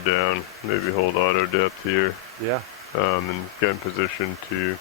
slow down, maybe hold auto depth here. Yeah. And get in position to,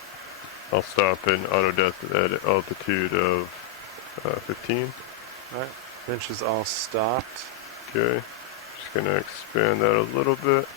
I'll stop in auto depth at altitude of 15. All right, winch is all stopped. Okay, just gonna expand that a little bit.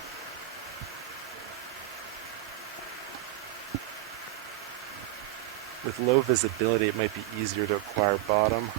With low visibility, it might be easier to acquire bottom.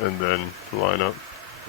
And then line up.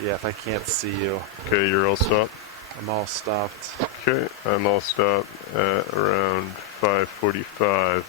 Yeah, if I can't see you. Okay, you're all stopped? I'm all stopped. Okay, I'm all stopped at around 5:45.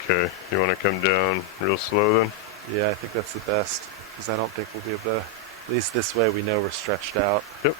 Okay, you want to come down real slow then? Yeah, I think that's the best, because I don't think we'll be able to, at least this way we know we're stretched out. Yep.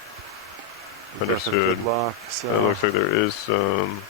We both have good lock, so. It looks like there is some.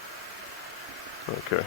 Okay.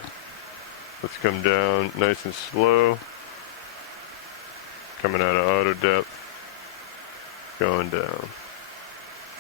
Let's come down nice and slow. Coming out of auto depth. Going down.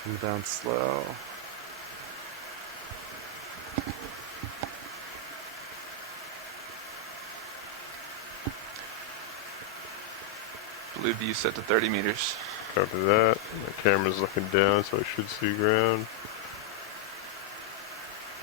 Come down slow. Blue view set to 30 meters. Copy that. My camera's looking down, so I should see ground.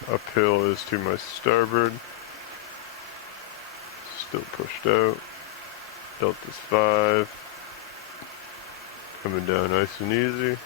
Uphill is to my starboard. Still pushed out. Delta's 5. Coming down nice and easy.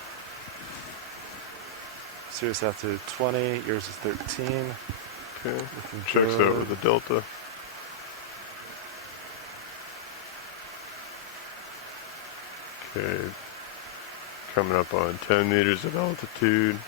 Cirrus altitude 20, yours is 13. Okay. Checks out with the delta. Okay. Coming up on 10 meters of altitude.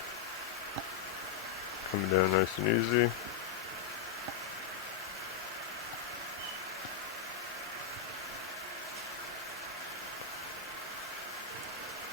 Coming down nice and easy.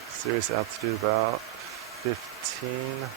Cirrus altitude about 15.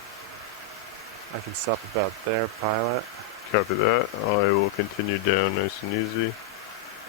I can stop about there, pilot. Copy that. I will continue down nice and easy.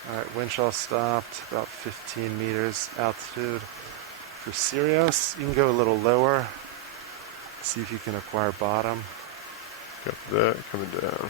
Alright, winch all stopped, about 15 meters altitude. For Sirius, you can go a little lower. See if you can acquire bottom. Copy that, coming down.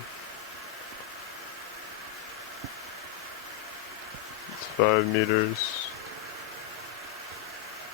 It's 5 meters.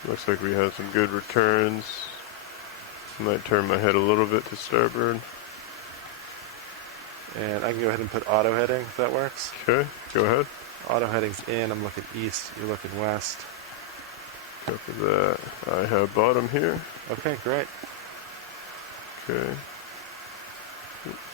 Looks like we have some good returns. Might turn my head a little bit to starboard. And I can go ahead and put auto heading if that works. Okay, go ahead. Auto heading's in, I'm looking east, you're looking west. Copy that. I have bottom here. Okay, great. Okay.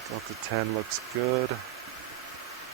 Delta 10 looks good.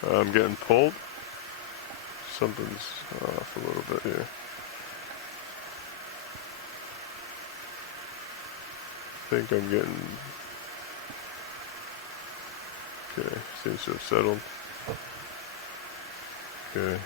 I'm getting pulled. Something's off a little bit here. I think I'm getting. Okay, seems to have settled. Okay.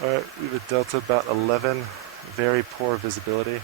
Alright, we have a delta about 11. Very poor visibility.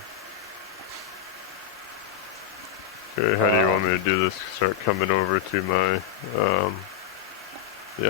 Okay, how do you want me to do this? Start coming over to my, yeah,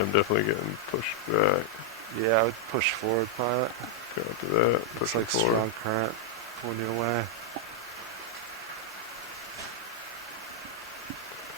I'm definitely getting pushed back. Yeah, I would push forward, pilot. Go to that, push Looks like forward. strong current pulling you away.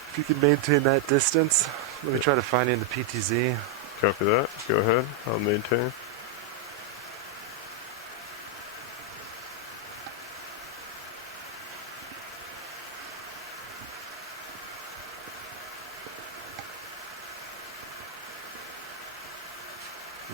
If you can maintain that distance, let me try to find you in the PTZ. Copy that, go ahead, I'll maintain.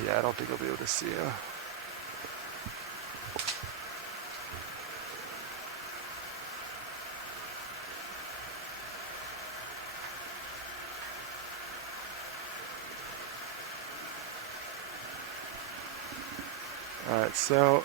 Yeah, I don't think I'll be able to see you. Alright, so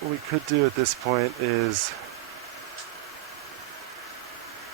what we could do at this point is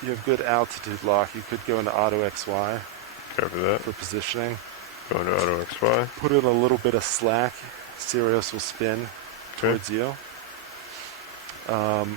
you have good altitude lock. You could go into auto XY. Copy that. For positioning. Go into auto XY. Put in a little bit of slack. Sirius will spin towards you. So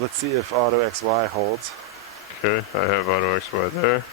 let's see if auto XY holds. Okay, I have auto XY there.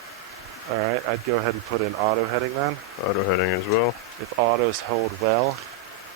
Alright, I'd go ahead and put in auto heading then. Auto heading as well. If autos hold well,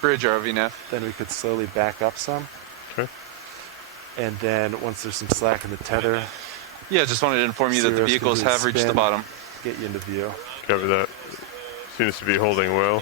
Bridge RV nav. then we could slowly back up some. Okay. And then once there's some slack in the tether, Yeah, just wanted to inform you that the Sirius can vehicles do a have reached the spin. bottom. get you into view. Copy that. Seems to be holding well.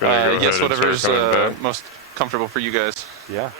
Gonna go Yes, ahead and start whatever's coming back. most comfortable for you guys. Yeah.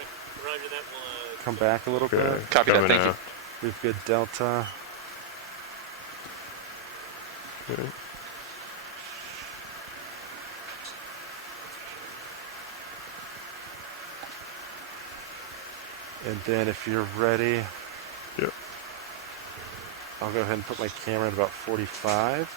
Roger that. We'll Come back a little Okay, bit. Copy that. coming Thank you. out. We have good delta. Okay. And then if you're ready, Yep. I'll go ahead and put my camera at about 45.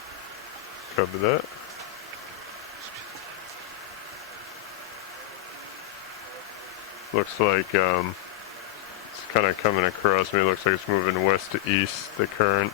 Copy that. Looks like it's kind of coming across me. Looks like it's moving west to east, the current.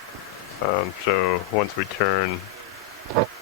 So once we turn,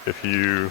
if you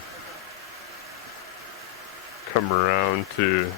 come around to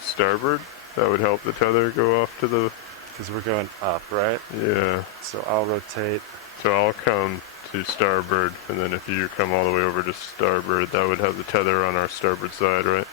starboard, that would help the tether go off to the, Because we're going up, right? yeah. So I'll rotate. So I'll come to starboard, and then if you come all the way over to starboard, that would have the tether on our starboard side, right?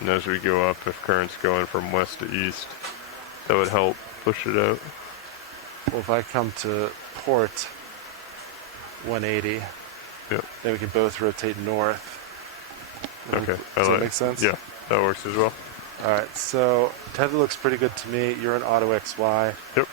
And as we go up, if current's going from west to east, that would help push it out. Well, if I come to port 180, Yep. then we can both rotate north. Okay. Does that make sense? Yeah, that works as well. All right, so tether looks pretty good to me. You're in auto XY. Yep.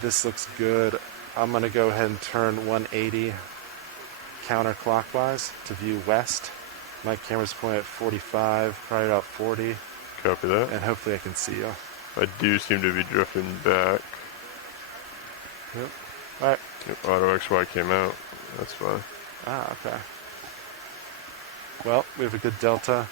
This looks good. I'm gonna go ahead and turn 180 counterclockwise to view west. My camera's pointed at 45, probably about 40, Copy that. and hopefully I can see you. I do seem to be drifting back. Yep. All right. Yep, Auto XY came out. That's fine. Ah, okay. Well, we have a good delta.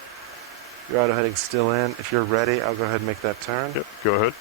Your auto heading's still in. If you're ready, I'll go ahead and make that turn. Yep, go ahead.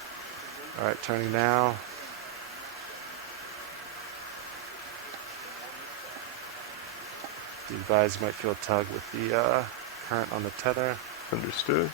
All right, turning now. Be advised you might feel a tug with the current on the tether. Understood.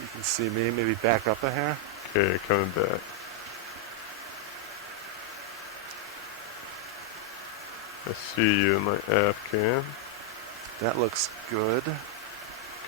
You can see me, maybe back up a hair. Okay, coming back. I see you in my app cam. That looks good.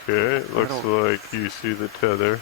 Okay, it looks don't- like you see the tether.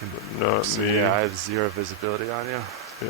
But not So, me. yeah, I have zero visibility on you. Yeah.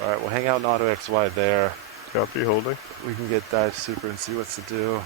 All right, we'll hang out in auto XY there. Copy, holding. We can get dive super and see what's to do.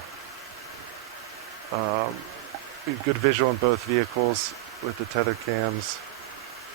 We have good visual in both vehicles with the tether cams.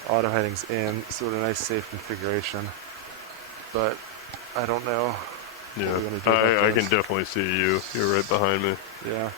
Auto heading's in, so a nice safe configuration. But I don't know. Yeah, we're gonna do about I can this. definitely see you. You're right behind me. Yeah.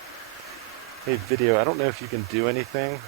Hey, video, I don't know if you can do anything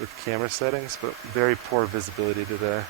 with camera settings, but very poor visibility today.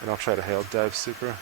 And I'll try to hail dive super.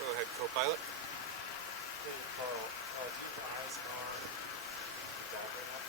Go ahead, co-pilot. Hey, Carl, do you have eyes on the dive right now?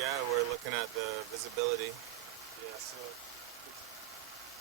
Yeah, we're looking at the visibility. Yeah, so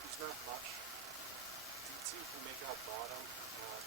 there's not much. D2 can make out bottom.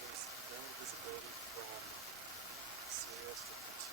There's no visibility from Sirius to D2.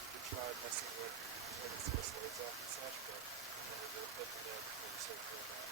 You could try messing with turning some of the slaves off and such, but I'm going to open there before we start doing that.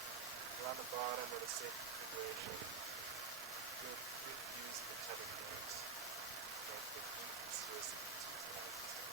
We're on the bottom with a safe configuration. Good views of the tether cams. But the view from Sirius to D2 is not as easy.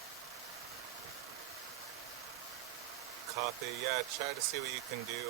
Copy. Yeah, try to see what you can do.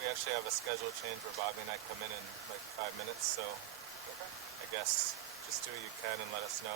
We actually have a schedule change where Bobby and I come in like 5 minutes, so I guess just do what you can and let us know.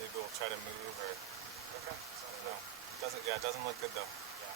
Maybe we'll try to move or I don't know. It doesn't look good though. Yeah.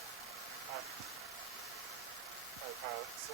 Alright, pilot. So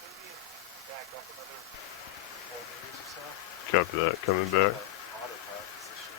maybe back up another 4 meters or so. Copy that. Coming back. Autopilot position.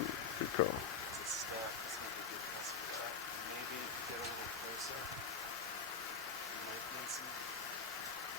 Ooh, good call. It's a step. It's not a good mess with that. Maybe get a little closer. You might need some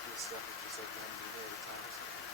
good stuff with just like 1 meter at a time or something.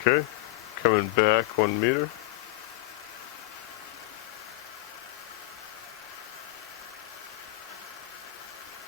Okay, coming back 1 meter.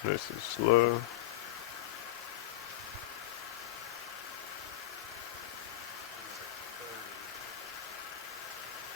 Nice and slow.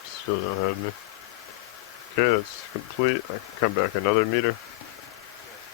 Still don't have me. Okay, that's complete. I can come back another meter.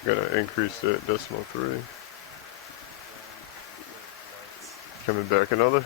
Gotta increase it, decimal 3. Coming back another.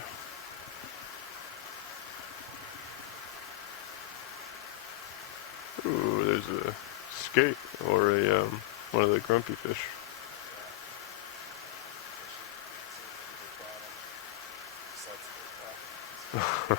Ooh, there's a skate or a one of the grumpy fish. So at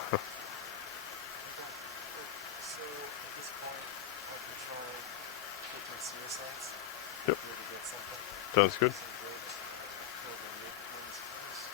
this point, I'll be trying to get suicides. Yep. Here to get something. Sounds good. Some birds. Kill the midlands first.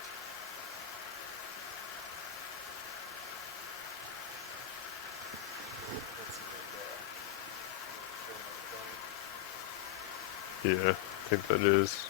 That's right there. Kill another dog. Yeah, I think that is.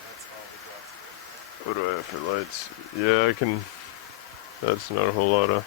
That's all we got to do. What do I have for lights? Yeah, I can. That's not a whole lot of.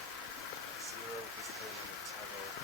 Zero is doing the tether.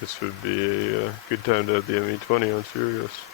This would be a good time to have the ME20 on Sirius. I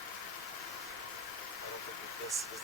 don't think that this is.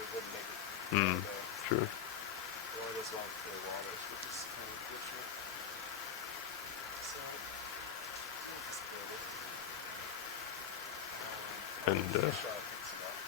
It wouldn't make it. Hmm, true. One of those long clear waters, which is kind of good shit. So, we'll just build it. And Fish out, it's enough.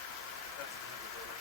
That's the builder.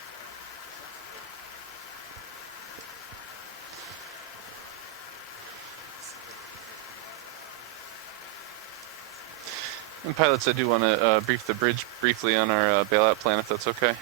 And pilots, I do want to brief the bridge briefly on our bailout plan, if that's okay.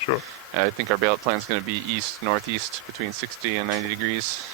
sure. I think our bailout plan is going to be east-northeast between 60 and 90 degrees.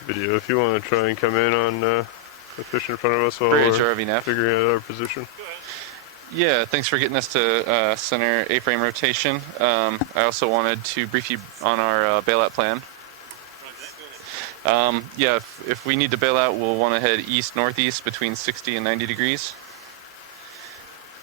Video, if you want to try and come in on the fish in front of us while Bridge, we're RV nav. figuring out our position. Yeah, thanks for getting us to center A-frame rotation. I also wanted to brief you on our bailout plan. Yeah, if we need to bail out, we'll want to head east-northeast between 60 and 90 degrees.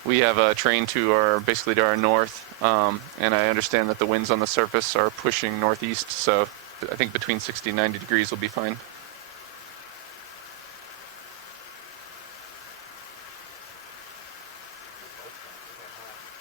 We have a train basically to our north, and I understand that the winds on the surface are pushing northeast, so I think between 60 and 90 degrees will be fine.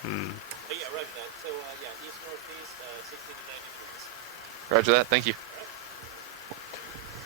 Yeah, roger that. So, yeah, east-northeast, 60 to 90 degrees. Roger that, thank you.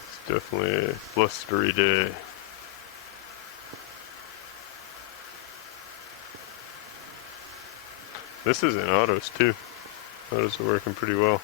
It's definitely a blustery day. This is in autos too. Autos are working pretty well.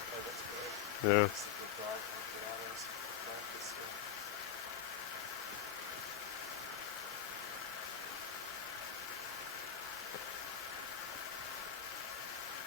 Yeah. It's a good dog, good autos, practice, so.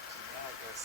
So now I guess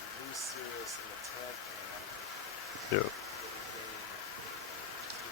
we lose Sirius in the tag cam. Yeah. Do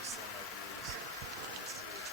some of these. Just see what's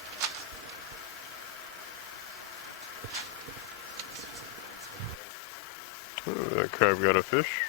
Oh, that crab got a fish.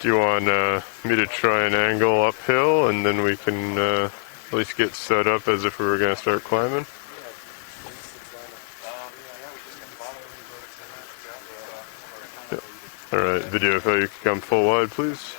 Do you want me to try an angle uphill and then we can at least get set up as if we were going to start climbing? Yep. Alright, video, if you could come full wide, please.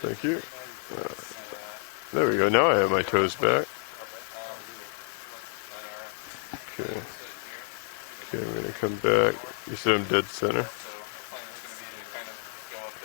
Thank you. There we go, now I have my toes back. Okay. Okay, I'm going to come back. You said I'm dead center.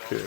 Okay.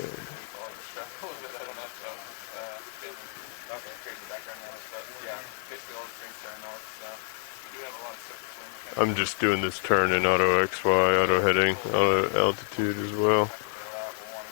I'm just doing this turn in auto XY, auto heading, auto altitude as well.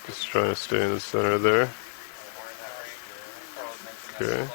Just trying to stay in the center there. Okay.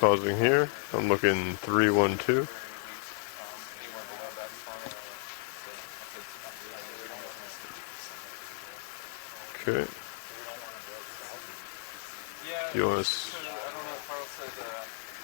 Pausing here. I'm looking 312. Okay. Do you want us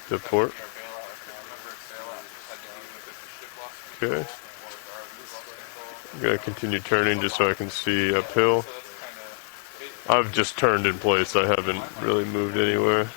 to port? Okay. I'm gonna continue turning just so I can see uphill. I've just turned in place. I haven't really moved anywhere.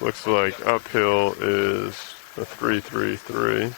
Looks like uphill is a 333.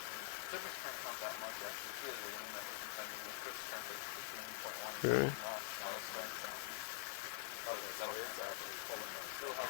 Okay.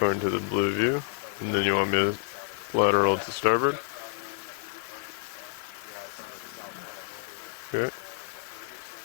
Going to the blue view. And then you want me to lateral to starboard? Okay.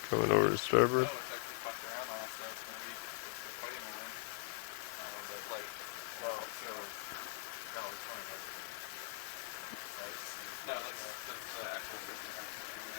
Coming over to starboard.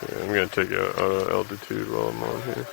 Okay, I'm gonna take a altitude while I'm on here.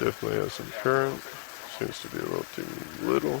Definitely has some current. Seems to be a little too little.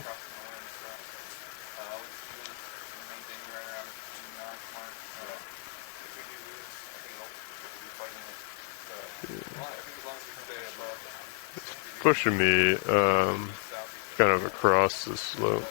Pushing me kind of across the slope.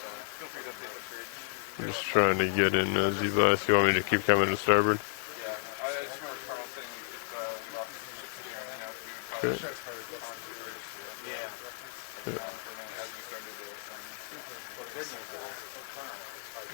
I'm just trying to get in Z-Vice. You want me to keep coming to starboard? Okay. Yeah.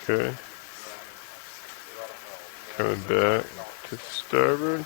Okay. Coming back to starboard.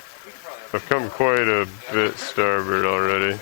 I've come quite a bit starboard already.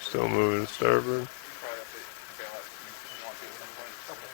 Still moving starboard.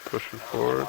Pushing forward.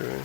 Okay.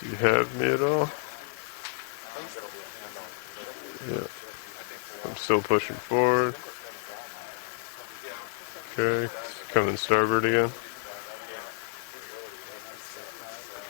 Do you have me at all? Yeah. I'm still pushing forward. Okay. Coming starboard again.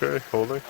Okay, holding.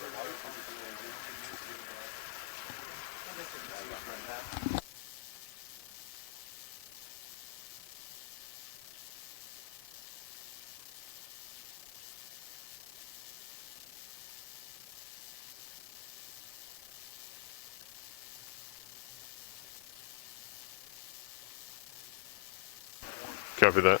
Copy that.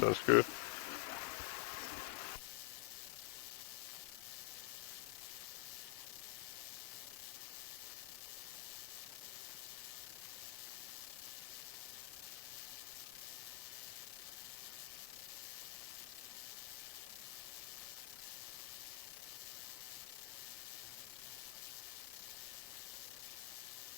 Sounds good.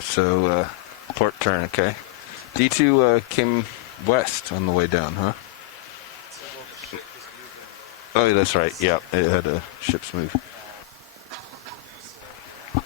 So, port turn, okay. D2 came west on the way down, huh? So well, the ship was moving. Oh, yeah, that's right. Yeah, it had a ship's move. So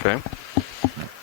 Okay.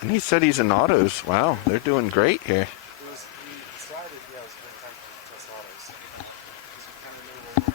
And he said he's in autos. Wow, they're doing great here. it was. We decided, yeah, it was a good time to test autos because we kind of knew we were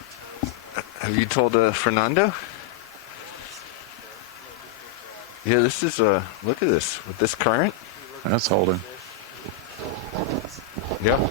on toes. Have you told Fernando? Yeah, this is, look at this. With this current? That's holding. Yep. So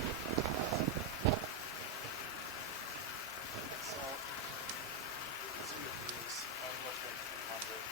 it's good news. I'm looking 100.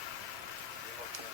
You're looking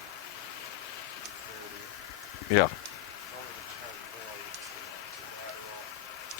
30. Yeah. Don't even turn more. You just get lateral.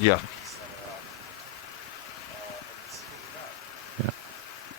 Yeah. Set it up. And this is what we got.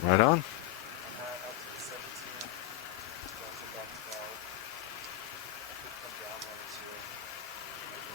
Right on. I'm at up to the 17. Going to back to 12. I could come down one or two. I just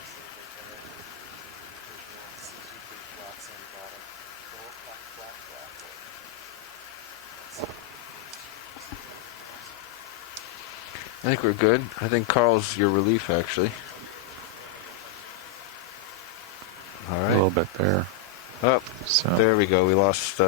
think they're kind of visual. Seems to be pretty flat, sand bottom. Well, not flat, but I think we're good. I think Carl's your relief, actually. All A right. little bit there. Oh, So there we go. We lost,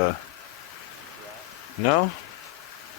no?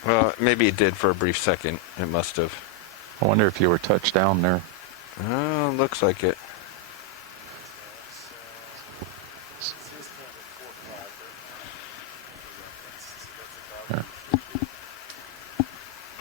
Well, maybe it did for a brief second. It must have. I wonder if you were touched down there. Oh, looks like it.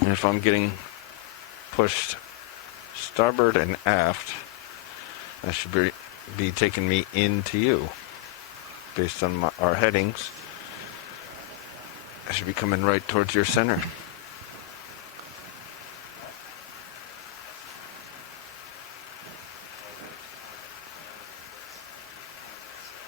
And if I'm getting pushed starboard and aft, that should be taking me into you. Based on our headings, I should be coming right towards your center.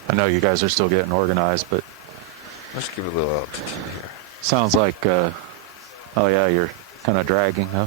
I know you guys are still getting organized, but Let's give it a little altitude here. sounds like, oh yeah, you're kind of dragging, huh?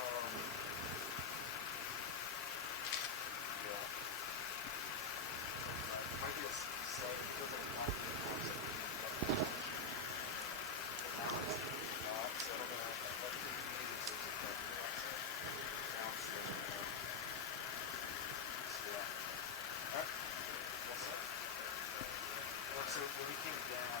So when we came down,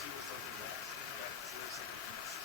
T was looking west, right? So there's like east.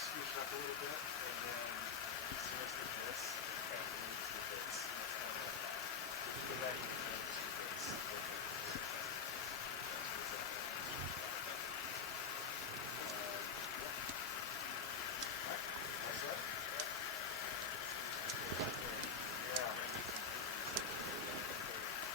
Scooched up a little bit, and then as soon as the this, okay, we need to do this. And that's kind of what I thought. If you go back and try to do this,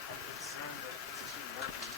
I'm concerned that it's too murky.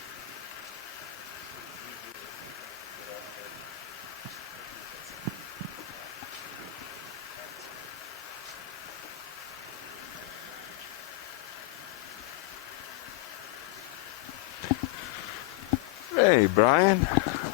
Hey, Brian.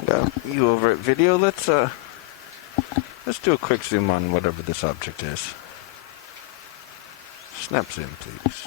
Got you over at video. Let's do a quick zoom on whatever this object is. Snap zoom, please.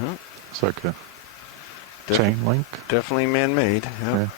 Oh, It's like a def- chain link. Definitely man-made. Yep. Yeah.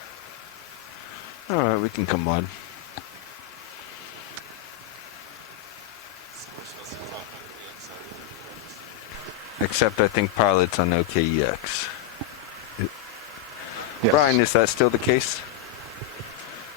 All right, we can come on. except I think pilot's on OKEX. Yes. Brian, is that still the case?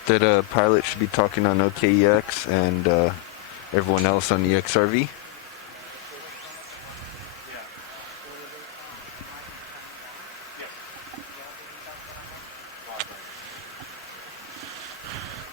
That a pilot should be talking on OKEX and everyone else on EXRV?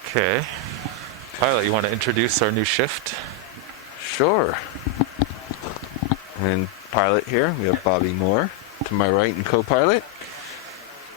Okay. Pilot, you want to introduce our new shift? Sure. And pilot here, we have Bobby Moore to my right and co-pilot.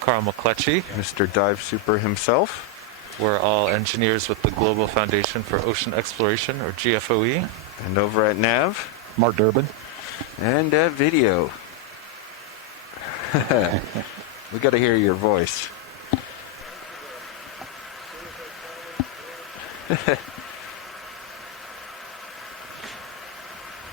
Carl McCletchy. Mr. Dive Super himself. We're all engineers with the Global Foundation for Ocean Exploration, or GFOE. And over at Nav. Mark Durbin. And at video. We got to hear your voice.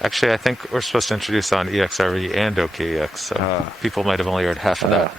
Actually, I think we're supposed to introduce on EXRV and OKEX, so people might have only heard half of that.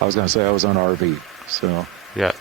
I was going to say I was on RV, so. Yeah.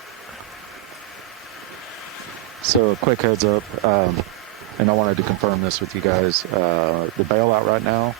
So a quick heads up, and I wanted to confirm this with you guys. The bailout right now,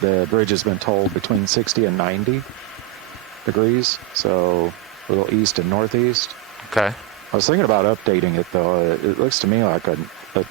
the bridge has been told between 60 and 90 degrees, so a little east and northeast. Okay. I was thinking about updating it, though. It looks to me like a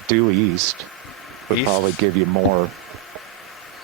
due east would probably give you more.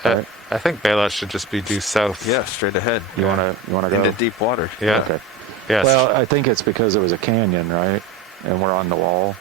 Right? I think bailout should just be due south. Yeah, straight ahead. You wanna go into deep water? Yeah. Okay. Yes. Well, I think it's because it was a canyon, right? And we're on the wall.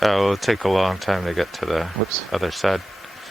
Oh, it'll take a long time to get to the other side.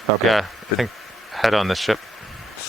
Okay. Yeah, I think head on the ship.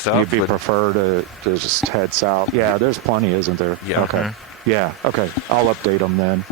You'd be prefer to just head south. Yeah, there's plenty, isn't there? Yeah. Okay. Mm-hmm. Yeah. Okay. I'll update them then.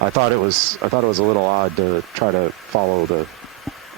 I thought it was a little odd to try to follow the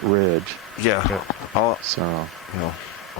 ridge. Yeah. All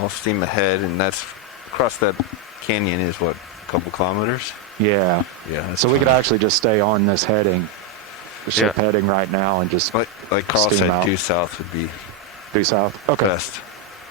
steam ahead, and that's across that canyon is what, a couple kilometers? Yeah. Yeah. So we could actually just stay on this heading, the ship heading right now, and just like Carl steam said, out. due south would be due south. Okay. best.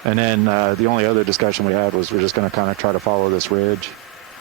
And then the only other discussion we had was we're just going to kind of try to follow this ridge,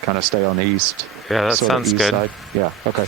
kind of stay on the east. Yeah, that sort of sounds east good. side. Yeah. Okay.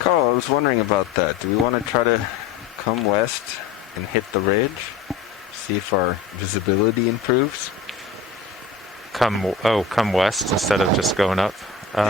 Carl, I was wondering about that. Do we want to try to come west and hit the ridge? See if our visibility improves? Come west instead of just going up.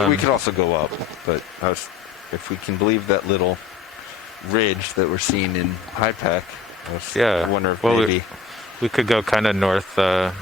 We could also go up, but if we can believe that little ridge that we're seeing in High Pack, I wonder if maybe we could go kind of northwest.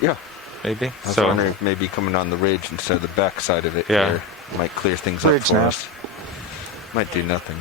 Yeah, maybe. I was wondering if maybe coming on the ridge instead of the back side of it here might clear things up for us. Might do nothing.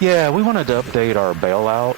Yeah, we wanted to update our bailout.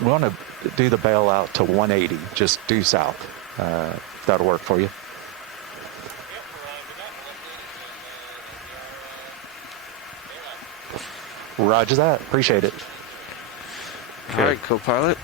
We want to do the bailout to 180, just due south. If that'll work for you. Roger that. Appreciate it. Okay. All right, co-pilot.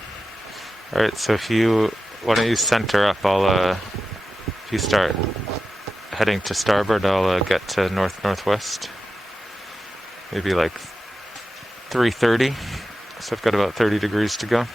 All right, so why don't you center up? If you start heading to starboard, I'll get to northwest. Maybe like 3:30. So I've got about 30 degrees to go.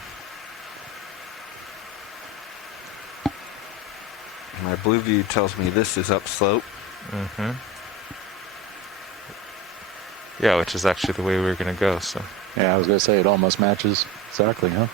My blue view tells me this is upslope. Mm-hmm. Yeah, which is actually the way we were going to go. So. Yeah, I was going to say it almost matches exactly, huh?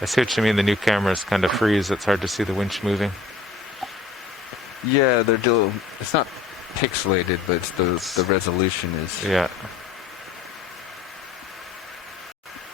I see what you mean. The new cameras kind of freeze. It's hard to see the winch moving. Yeah, it's not pixelated, but it's the resolution is. Yeah.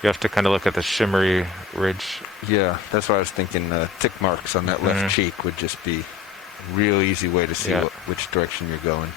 You have to kind of look at the shimmery ridge. Yeah, that's what I was thinking. Tick marks on that left cheek would just be a real easy way to see which direction you're going.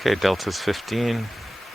Okay, delta's 15.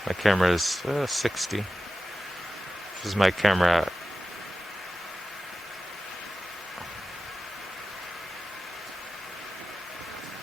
My camera is 60. This is my camera.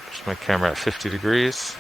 There's my camera at 50 degrees.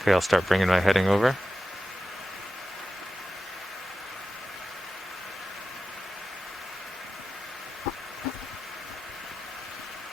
Okay, I'll start bringing my heading over.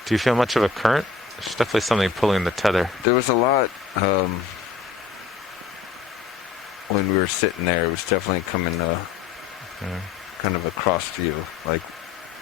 Do you feel much of a current? There's definitely something pulling the tether. There was a lot when we were sitting there. It was definitely coming kind of a cross view, like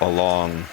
along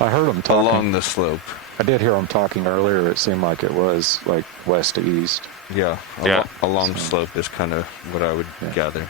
I heard them talking. along the slope. I did hear them talking earlier. It seemed like it was like west to east. Yeah, Yeah. along So- slope is kind of what I would Yeah. gather.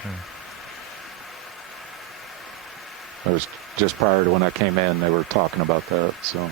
It was just prior to when I came in. They were talking about that, so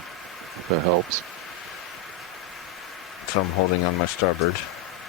that helps. So I'm holding on my starboard.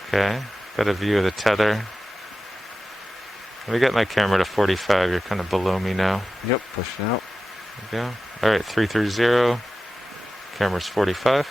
Okay, got a view of the tether. Let me get my camera to 45. You're kind of below me now. Yep, pushing out. There we go. All right, 330. Camera's 45.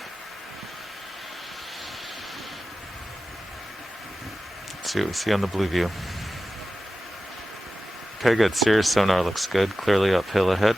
Let's see what we see on the blue view. Okay, good. Cirrus sonar looks good. Clearly uphill ahead.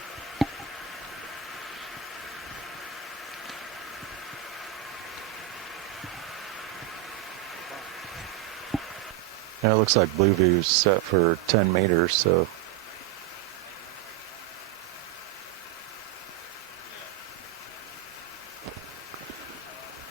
Yeah, it looks like blue view's set for 10 meters, so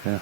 yeah.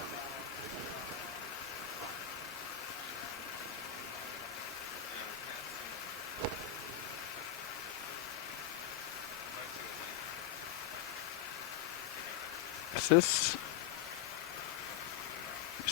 Is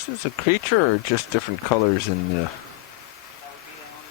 this a creature or just different colors in the...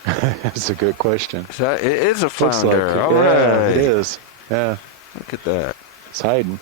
That's a good question. It is a Looks like flounder. All yeah, right. it is. Yeah, Look at that. it's hiding.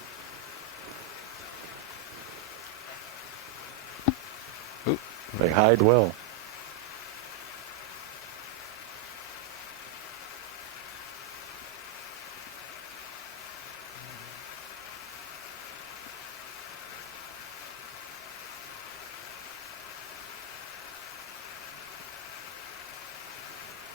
Oop. They hide well.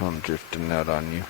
I'm drifting out on you.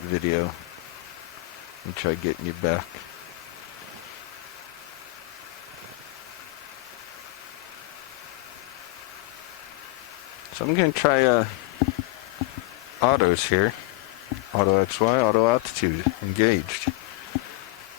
Video. Let me try getting you back. So I'm going to try autos here. Auto XY, auto altitude, engaged.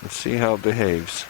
Let's see how it behaves.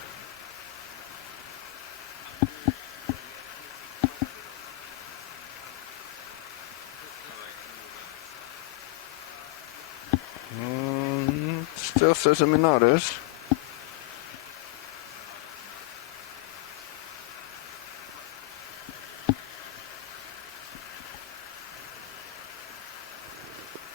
Still says I'm in autos.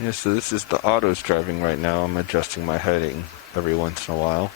Yeah, so this is the autos driving right now. I'm adjusting my heading every once in a while.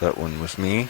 That one was me.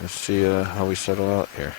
Let's see how we settle out here.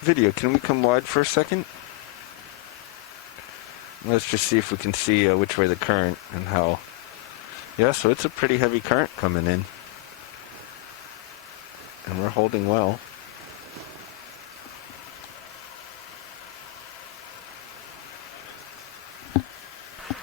Video, can we come wide for a second? Let's just see if we can see which way the current and how. Yeah, so it's a pretty heavy current coming in. And we're holding well.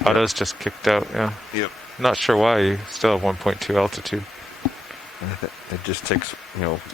Auto's just kicked out, yeah. Yep. Not sure why. You still have 1.2 altitude. It just takes,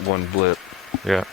one blip. Yeah.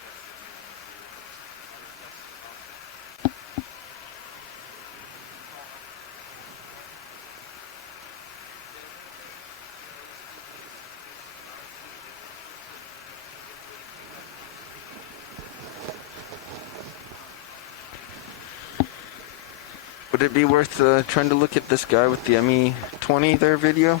Would it be worth trying to look at this guy with the ME20 there, video?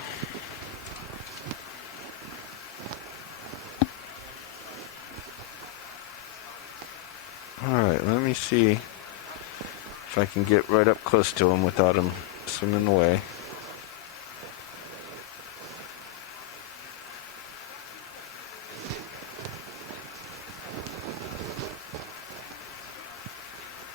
Alright, let me see if I can get right up close to him without him swimming away.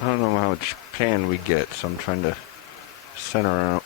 I don't know how much pan we get, so I'm trying to center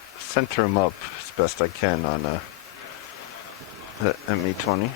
them up as best I can on the ME20.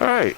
All right.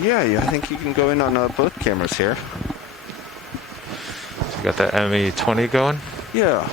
Yeah, I think you can go in on both cameras here. You got that ME20 going? Yeah.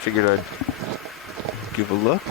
Figured I'd give a look.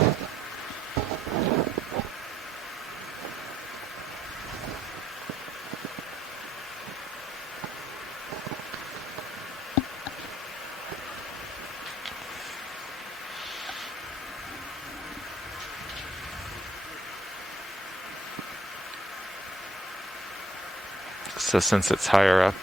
So since it's higher up,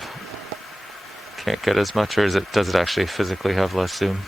can't get as much, or does it actually physically have less zoom?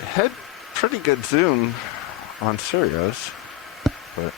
It had pretty good zoom on Sirius, but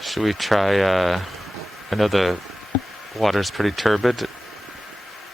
Should we try, I know the water's pretty turbid.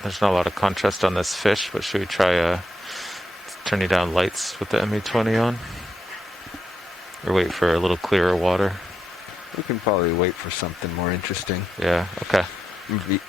There's not a lot of contrast on this fish, but should we try turning down lights with the ME20 on? Or wait for a little clearer water? we can probably wait for something more interesting. Yeah, okay.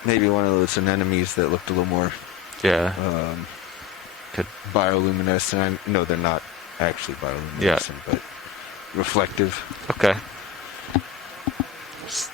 Maybe one of those anemones that looked a little more Yeah. bioluminescent. No, they're not actually bioluminescent, but reflective. Okay.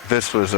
This was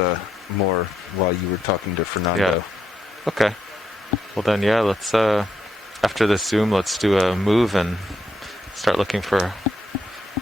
more while you were talking to Fernando. Yeah. Okay. Well then, yeah, let's, after this zoom, let's do a move and start looking for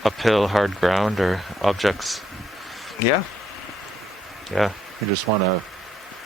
uphill, hard ground or objects. Yeah. Yeah. You just want to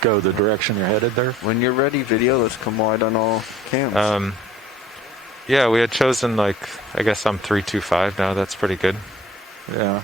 go the direction you're headed there? When you're ready, video, let's come wide on all cams. Yeah, we had chosen, I guess I'm 325 now. That's pretty good. Yeah.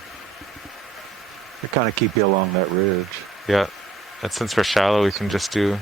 They kind of keep you along that ridge. Yeah. And since we're shallow, we can just do,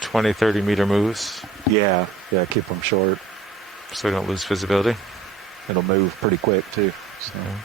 20, 30 meter moves Yeah, keep them short. so we don't lose visibility. It'll move pretty quick too. So. Yeah.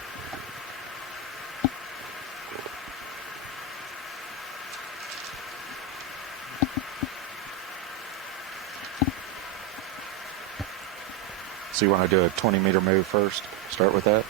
So you want to do a 20-meter move first? Start with that?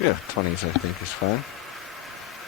Yeah, 20s I think is fine.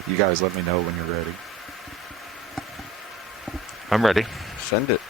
You guys let me know when you're ready. I'm ready. Send it.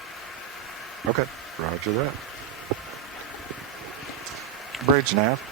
Okay. Roger that. Bridge nav.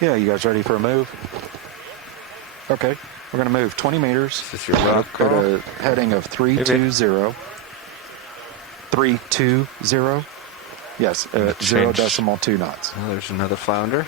Yeah, you guys ready for a move? Okay. We're going to move 20 meters. Is this your rock At crawl? a heading of 320. 320. Yes, at Change. 0.2 knots. Oh, there's another flounder.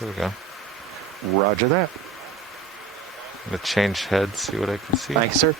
Here we go. Roger that. I'm going to change heads, see what I can see. Thanks, sir.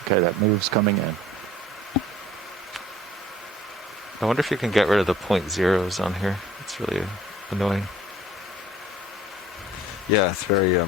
Okay, that move's coming in. I wonder if you can get rid of the point zeros on here. It's really annoying. Yeah, it's very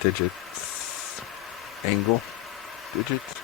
digits. Angle. Digits.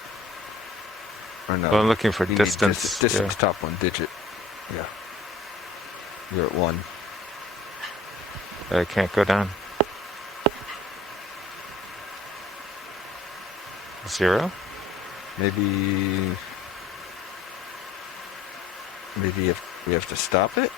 Or no. Well, I'm looking for you need distance. Distance Yeah. top one digit. Yeah. You're at 1. I can't go down. 0? Maybe if we have to stop it.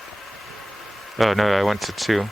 Oh, no, I went to 2.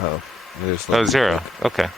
Oh, there's Oh, 0. Okay.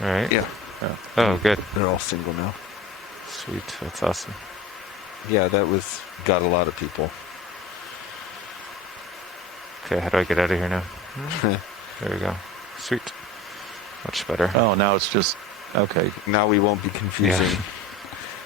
All right. Yeah, Oh, good. they're all single now. Sweet. That's awesome. Yeah, got a lot of people. Okay, how do I get out of here now? There we go. Sweet. Much better. Oh, now it's just, okay. Now we won't be confusing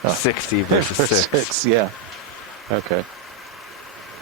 60 versus 6. Yeah. Okay.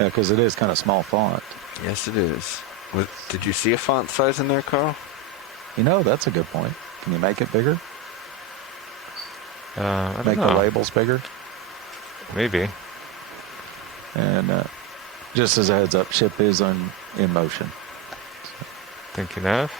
Yeah, because it is kind of small font. Yes, it is. Did you see a font size in there, Carl? You know, that's a good point. Can you make it bigger? I don't Make the know. labels bigger. Maybe. And just as a heads up, ship is in motion. Thinking of.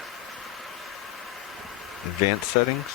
Advanced settings.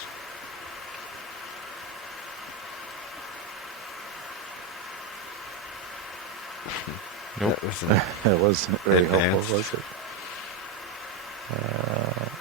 Nope. That was an It wasn't very Advanced. helpful, was it?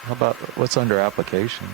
How about what's under application?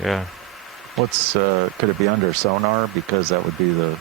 Yeah. What's could it be under sonar? Because that would be the.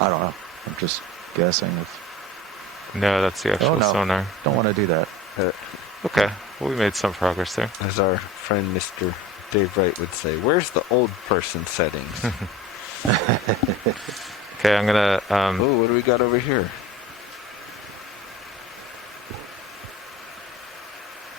I don't know. I'm just guessing. If No, that's the actual no. sonar. don't want to do that. Okay. Well, we made some progress there. As our friend Mr. Dave Wright would say, where's the old person settings? Okay, I'm gonna. Oh, what do we got over here?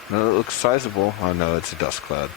No, it looks sizable. Oh no, it's a dust cloud.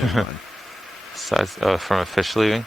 Never mind. Size from a fish leaving.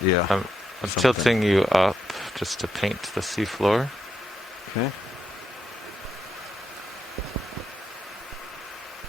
Yeah. I'm Something. tilting you up just to paint the seafloor. Okay.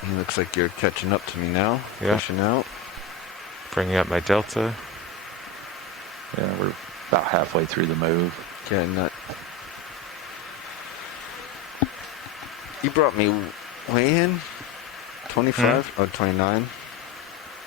It looks like you're catching up to me now. Yeah. Pushing out. Bringing up my delta. Yeah, we're about halfway through the move. Getting that. You brought me way in? 25? Oh, 29.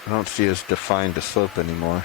I don't see as defined a slope anymore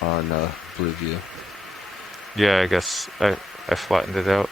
on Blue View. Yeah, I guess I flattened it out.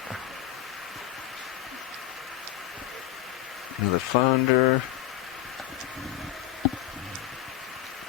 Another flounder.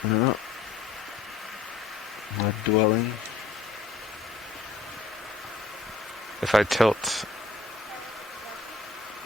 No. Mud dwelling. If I tilt,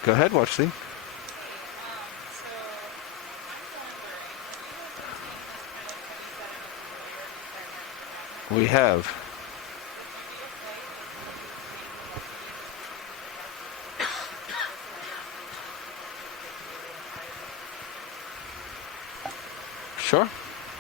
Go ahead, watch the. We have. Sure.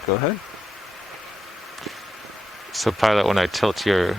Go ahead. so pilot, when I tilt your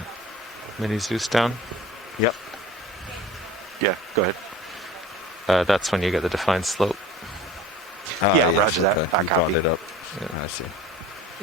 mini Zeus down, Yep. Yeah, go ahead. that's when you get the defined slope. Yeah, roger that. I You brought copy. it up. Yeah, I see.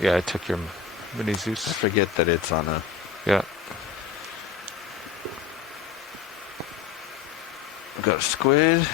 Yeah, I took your mini I Zeus. forget that it's on a. Yeah. We got a squid.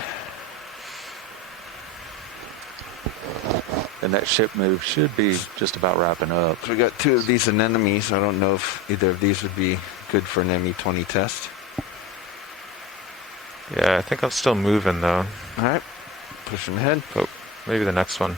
And that ship move should be just about wrapping up. So we got two of these anemones. I don't know if either of these would be good for an ME20 test. Yeah, I think I'm still moving though. All right. Pushing ahead. Oh, maybe the next one.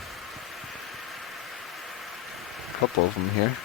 A couple of them here.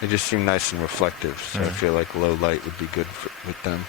They just seem nice and reflective, so I feel like low light would be good with them.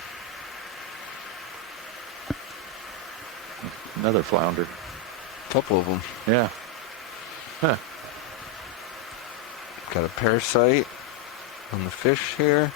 Another flounder. Couple of them. Yeah. Huh. Got a parasite on the fish here.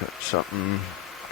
Got something.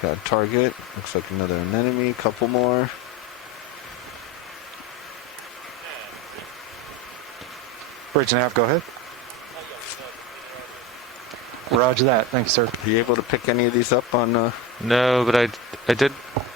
Got a target. Looks like another anemone. Couple more. Bridge nav, go ahead. Roger that. Thanks, sir. Are you able to pick any of these up on? No, but I did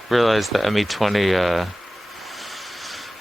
realize that ME20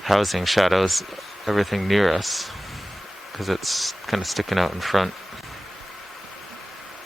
housing shadows everything near us because it's kind of sticking out in front.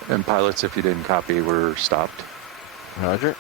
And pilots, if you didn't copy, we're stopped. Roger.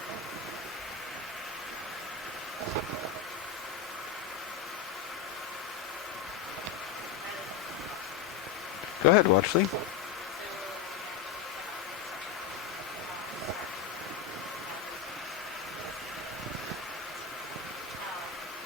Go ahead, Watchley.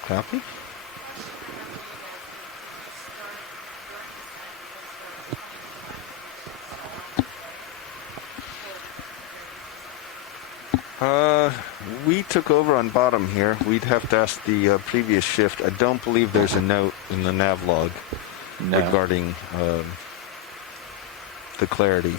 Copy. We took over on bottom here. We'd have to ask the previous shift. I don't believe there's a note in the nav log regarding the clarity.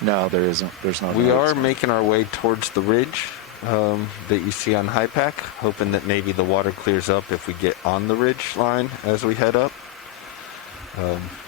No, there isn't. There's no. We notes. are making our way towards the ridge that you see on High Pack, hoping that maybe the water clears up if we get on the ridge line as we head up.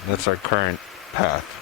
That's our current path.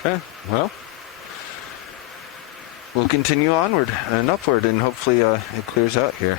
Okay, well, we'll continue onward and upward, and hopefully it clears out here.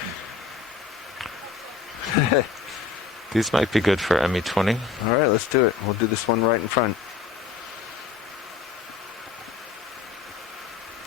These might be good for ME20. All right, let's do it. We'll do this one right in front.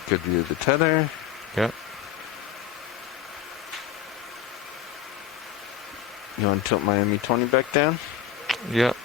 Good view of the tether. Yep. You want to tilt my ME20 back down? Yep.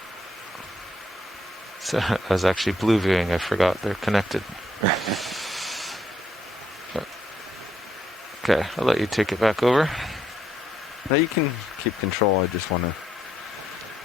So I was actually blue viewing. I forgot they're connected. Okay, I'll let you take it back over. Now you can keep control. I just want to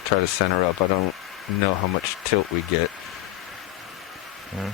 try to center up. I don't know how much tilt we get. Yeah.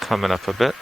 Coming up a bit.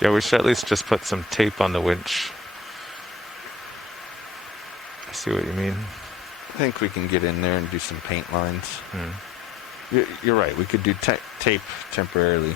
Yeah, we should at least just put some tape on the winch. I see what you mean. I think we can get in there and do some paint lines. Hmm. You're right. We could do tape temporarily.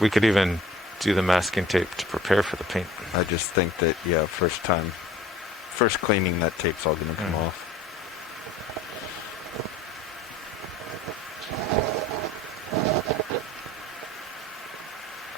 We could even do the masking tape to prepare for the paint. I just think that, yeah, first cleaning, that tape's all going to come off.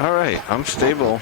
All right, I'm stable.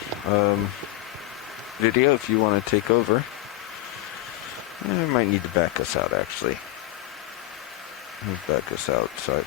Video, if you want to take over. I might need to back us out, actually. Back us out so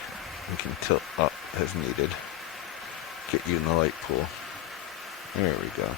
we can tilt up as needed. Get you in the light pool. There we go.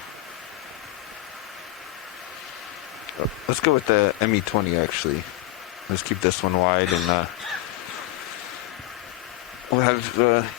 Oh, let's go with the ME20, actually. Let's keep this one wide, and we'll have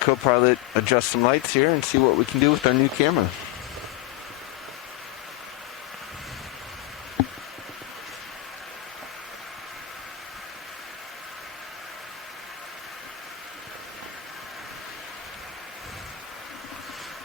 co-pilot adjust some lights here and see what we can do with our new camera.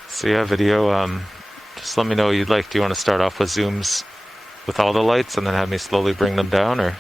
So yeah, video, just let me know what you'd like. Do you want to start off with zooms with all the lights and then have me slowly bring them down, or?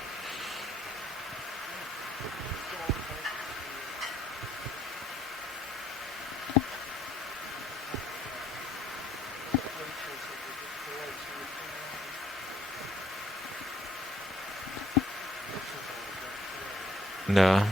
No.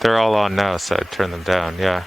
They're all on now, so I turn them down, yeah.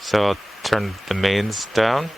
So I'll turn the mains down.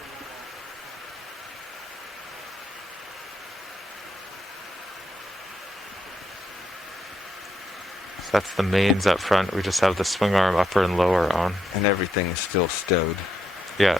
So that's the mains up front. We just have the swing arm upper and lower on. And everything is still stowed. Yeah.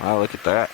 Wow, look at that.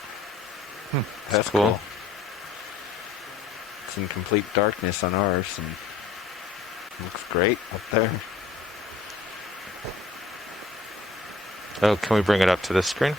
That's cool. It's in complete darkness on ours, and looks great up there. Oh, can we bring it up to this screen?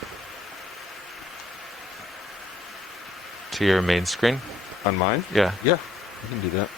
To your main screen? On mine? Yeah. Yeah, we can do that.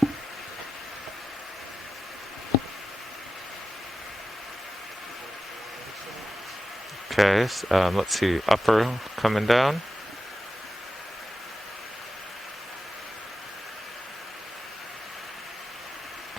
Okay, so, let's see. Upper coming down.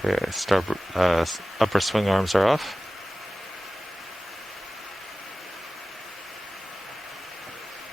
Okay, upper swing arms are off.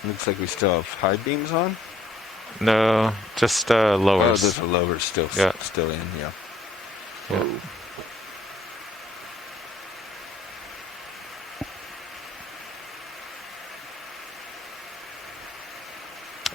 Looks like we still have high beams on. No, just lowers. Oh, those are lowers still in, yeah. Yeah. Whoa.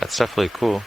That's definitely cool.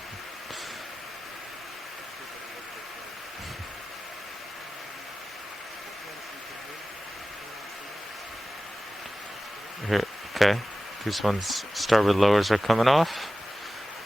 Here, okay. These ones, starboard lowers are coming off.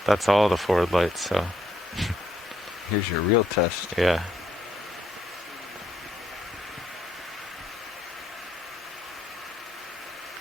That's all the forward lights, so Here's your real test. yeah.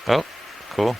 Oh, cool.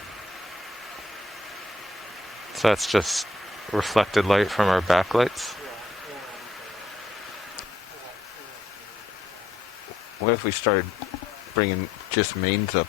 So that's just reflected light from our backlights. What if we started bringing just mains up?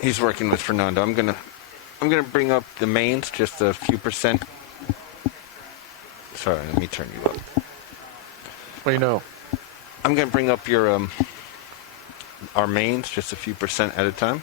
He's working with Fernando. I'm gonna bring up the mains just a few percent. Sorry, let me turn you up. What do you know? I'm gonna bring up your our mains just a few percent at a time.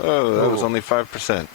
Oh, that was only 5%.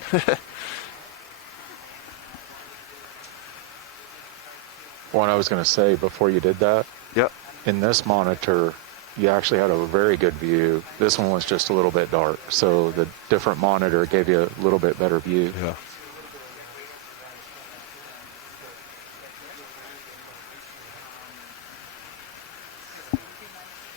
What I was going to say before you did that, Yep. in this monitor, you actually had a very good view. This one was just a little bit dark, so the different monitor gave you a little bit better view. Yeah.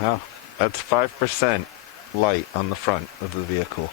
Wow, that's 5% light on the front of the vehicle.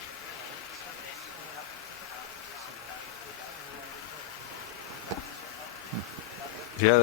Yeah,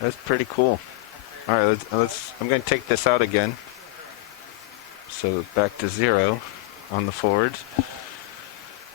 that's pretty cool. All right, let's. I'm going to take this out again. So back to 0 on the forwards,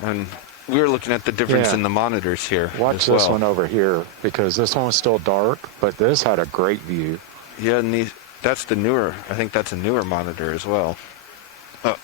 and we were looking at the difference Yeah. in the monitors here. Watch as this well. one over here, because this one was still dark, but this had a great view. Yeah, and that's the newer. I think that's a newer monitor as well.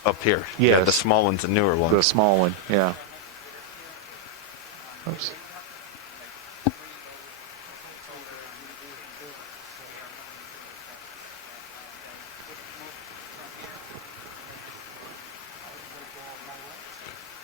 Up here. Yes. Yeah, the small one's a newer one. The small one, yeah. Oops.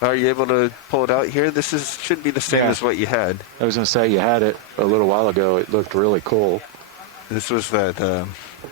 Are you able to pull it out here? This should be the same Yeah. as what you had. I was going to say, you had it a little while ago. It looked really cool. This was that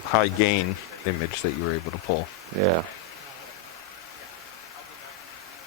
high gain image that you were able to pull. Yeah.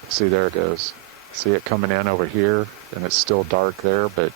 See, there it goes. See it coming in over here, and it's still dark there, but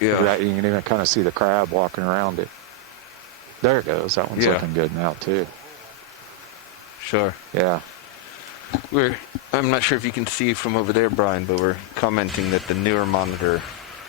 that, you can even kind of see the crab walking around it. There it goes. That one's Yeah. looking good now, too. Sure. Yeah. I'm not sure if you can see from over there, Brian, but we're commenting that the newer monitor,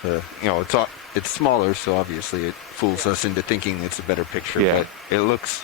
it's smaller, so obviously it fools us into thinking it's a better picture. Yeah. But it looks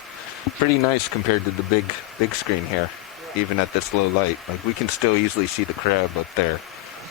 pretty nice compared to the big screen here, even at this low light. Like, we can still easily see the crab up there,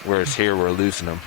whereas here we're losing them.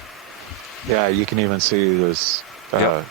Yeah, you can even see this, Yep.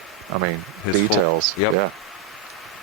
His details. full- yep. Yeah.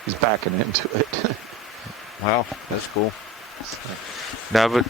He's backing into it. Wow, that's cool. Now, but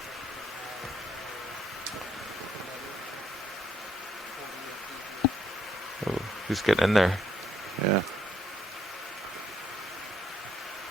oh, who's getting in there? Yeah.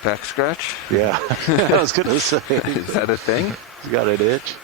Back scratch? Yeah. I was going to say. Is that a thing? He's got an itch.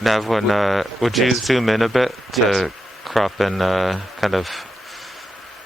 Nav, would you Yes. zoom in a bit to Yes. crop in kind of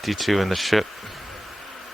D2 in the ship?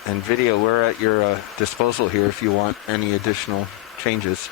And video, we're at your disposal here if you want any additional changes.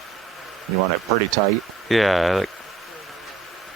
You want it pretty tight? Yeah,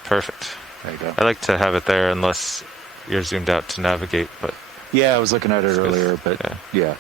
perfect. There you go. I like to have it there unless you're zoomed out to navigate, but Yeah, I was looking at it It's good. earlier, but yeah.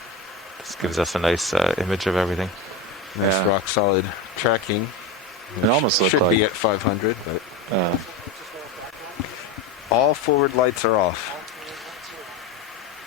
this gives us a nice image of everything. Nice Yeah. rock solid tracking. It almost looked should like be at 500, but uh, all forward lights are off.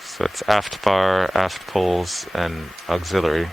So it's aft bar, aft poles, and auxiliary.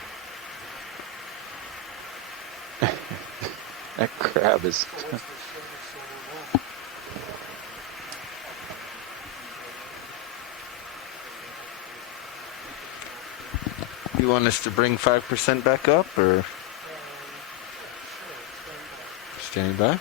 that crab is. You want us to bring 5% back up, or standing by?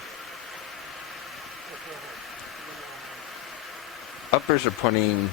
Uppers are pointing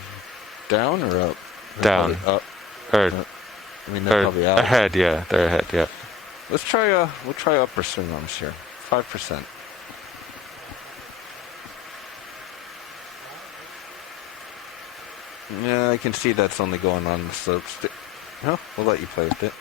down or up? They're Down. probably up. Or, They're probably out. ahead, yeah. They're ahead, yeah. Let's try. We'll try upper swing arms here. 5%. Yeah, I can see that's only going on the slopes. No, we'll let you play with it.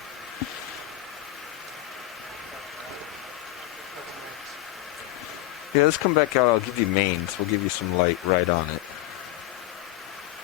Yeah, let's come back out. I'll give you mains. We'll give you some light right on it.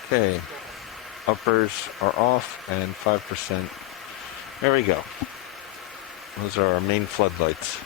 Okay. uppers are off, and 5%. There we go. Those are our main floodlights.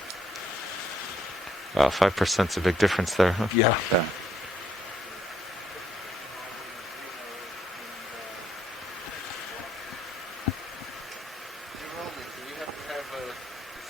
Wow, 5%'s a big difference there, huh? Yeah. Is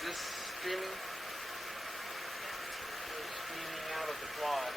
this streaming? Streaming out of the quad.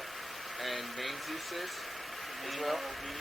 And main Zeus is? Main will be.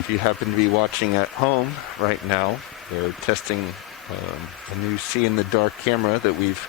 If you happen to be watching at home right now, we're testing a new see-in-the-dark camera that we've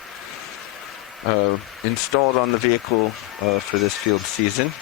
installed on the vehicle for this field season.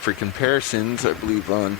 For comparisons, I believe on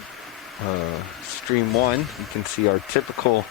Stream 1, you can see our typical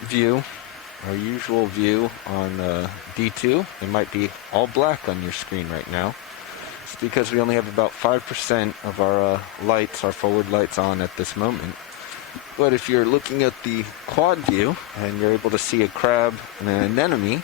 view, our usual view on D2. It might be all black on your screen right now. It's because we only have about 5% of our lights, our forward lights on at this moment. But if you're looking at the quad view and you're able to see a crab and an anemone,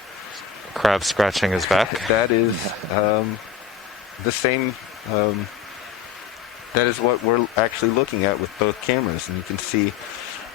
Crab scratching his back. that is the same. That is what we're actually looking at with both cameras, and you can see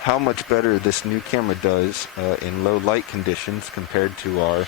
how much better this new camera does in low light conditions compared to our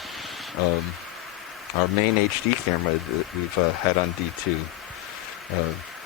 main HD camera that we've had on D2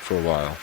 for a while.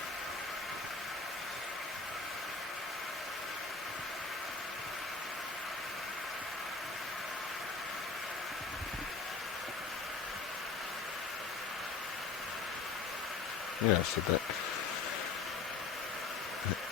Yeah, so that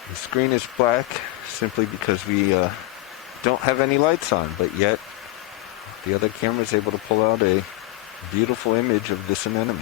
the screen is black simply because we don't have any lights on, but yet the other camera is able to pull out a beautiful image of this anemone.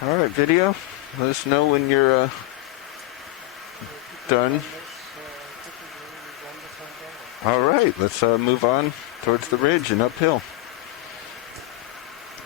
All right, video. Let us know when you're done. All right, let's move on towards the ridge and uphill.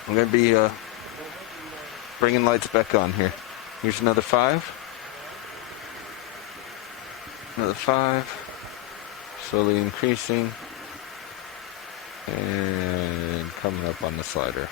I'm going to be bringing lights back on here. Here's another 5. Another 5. Slowly increasing. And coming up on the slider.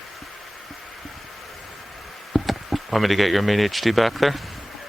Want me to get your main HD back there?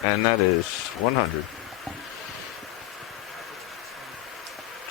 And that is 100.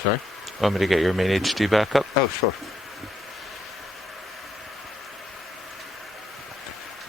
Sorry? Want me to get your main HD back up? Oh, sure.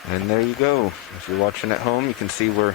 And there you go. If you're watching at home, you can see we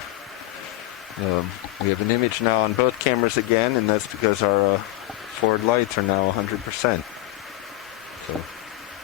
have an image now on both cameras again, and that's because our forward lights are now 100%. So,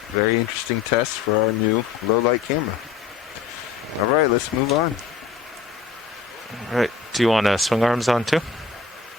very interesting test for our new low light camera. All right, let's move on. All right. Do you want swing arms on too?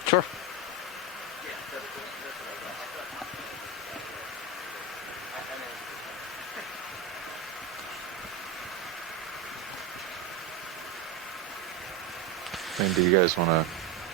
Sure. And do you guys want to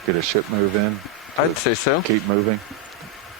get a ship move in? I'd say so. Keep moving.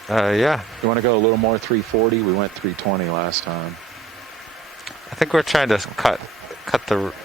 Yeah. You want to go a little more 340? We went 320 last time. I think we're trying to cut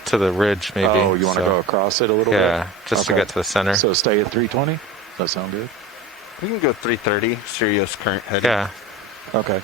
to the ridge maybe. Oh, you want to go across it a little bit? Yeah, just to get to the center. So stay at 320? Does that sound good? We can go 330, serious current heading. Yeah. Okay.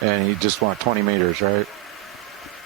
And you just want 20 meters, right?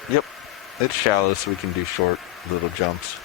Yep. It's shallow, so we can do short little jumps.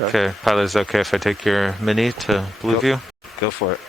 Okay. Pilot, is it okay if I take your Mini to Blue View? Go for it.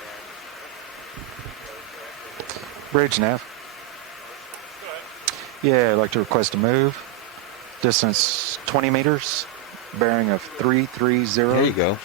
Bridge nav. Yeah, I'd like to request a move. Distance 20 meters. Bearing of 330. There you go.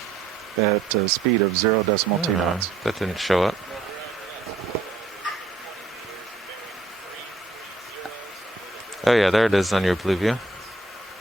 At a speed of 0.2 knots. That didn't show up. Oh yeah, there it is on your Blue View.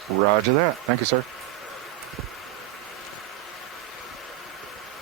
Roger that. Thank you, sir.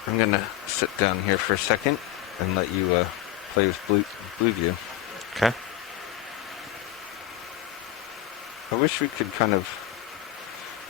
I'm going to sit down here for a second and let you play with Blue View. Okay. I wish we could kind of,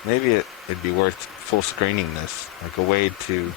maybe it'd be worth full screening this, like a way to...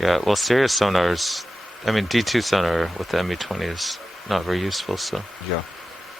Yeah, well, Sirius sonars, I mean, D2 sonar with the ME20 is not very useful, so... Yeah.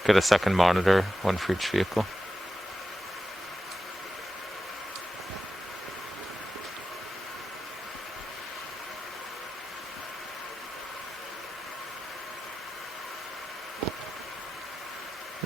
Get a second monitor, one for each vehicle.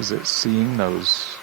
Is it seeing those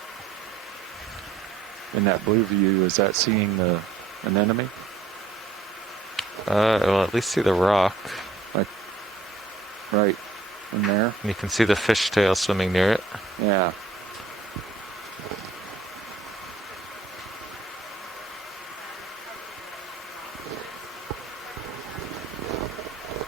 in that blue view? Is that seeing an enemy? Well, at least see the rock. Like right in there? And you can see the fishtail swimming near it. Yeah.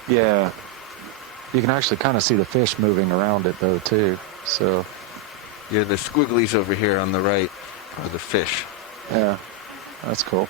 Yeah. You can actually kind of see the fish moving around it though too. So Yeah, the squigglies over here on the right are the fish. yeah, that's cool.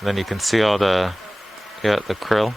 And then you can see all the krill.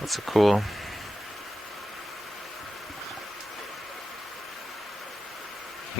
That's a cool.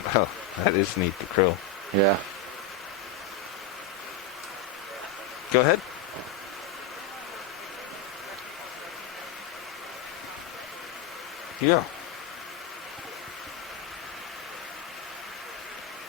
Wow, that is neat, the krill. Yeah. Go ahead. Yeah.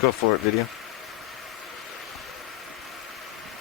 Go for it, video.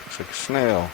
Looks like a snail.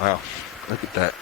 Wow, look at that.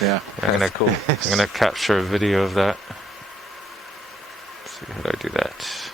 Yeah. That's cool. I'm gonna capture a video of that. Let's see, how do I do that?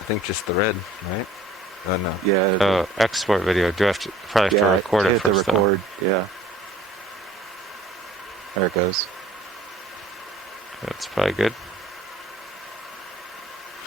I think just the red, right? Oh, no. Yeah. Oh, export video. Do I have to probably have to record it hit first? the record. Yeah. There it goes. That's probably good.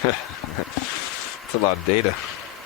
It's a lot of data.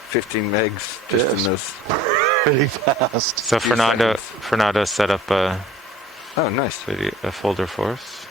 15 megs just Yes. in those. Pretty fast. So Few Fernando set up a Oh, nice. folder for us.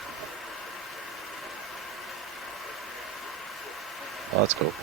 Oh, that's cool.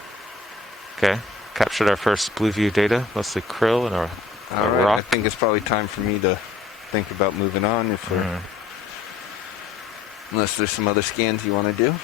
Okay, captured our first blue view data, mostly krill and a All right, I rock. think it's probably time for me to think about moving on if we're... Unless there's some other scans you want to do.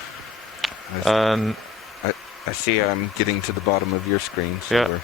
I see I'm getting to the bottom of your screen, so Yeah. we're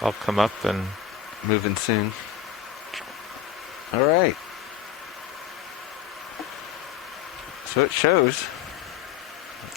I'll come up and moving soon. All right. So it shows.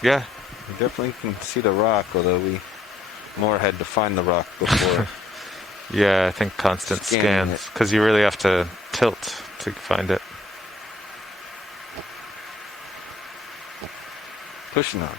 yeah. We definitely can see the rock, although we more had to find the rock before. Yeah, I think constant Scanning scans, because you really have to tilt to find it. Pushing on.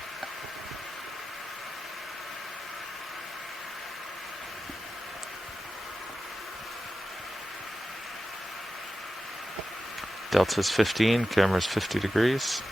Delta's 15, camera's 50 degrees.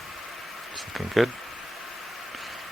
It's looking good.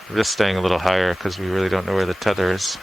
We're just staying a little higher because we really don't know where the tether is.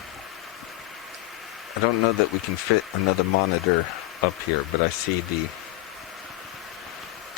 I don't know that we can fit another monitor up here, but I see the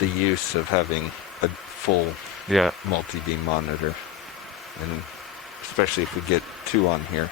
use of having a full Yeah, multi-beam monitor, and especially if we get two on here.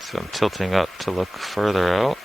so I'm tilting up to look further out.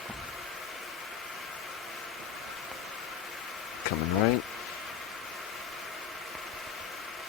Coming right.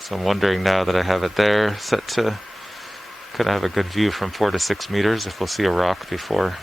So I'm wondering now that I have it there set to, could I have a good view from 4 to 6 meters if we'll see a rock before.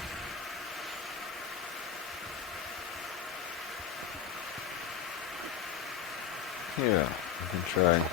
Yeah, we can try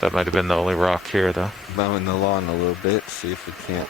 That might have been the only rock here though. mowing the lawn a little bit, see if we can't.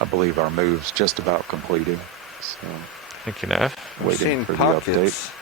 I believe our move's just about completed. So Thank you, Nav. I've waiting seen for the pockets. update.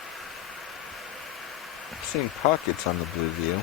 I've seen pockets on the blue view.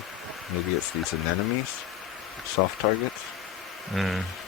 Maybe it's these anemones, soft targets.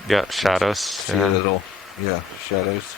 Yeah, shadows. See a Yeah, little, yeah, shadows.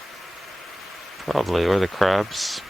probably, or the crabs.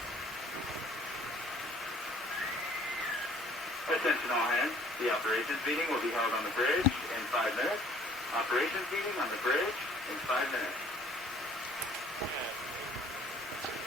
Attention all hands. The operations meeting will be held on the bridge in 5 minutes. Operations meeting on the bridge in 5 minutes.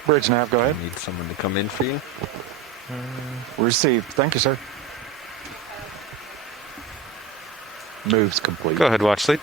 Bridge nav, go ahead. Need someone to come in for you. Received. Thank you, sir. Move's complete. Go ahead, watch lead.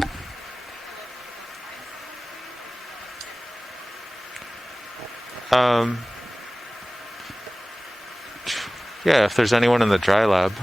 Yeah, if there's anyone in the dry lab,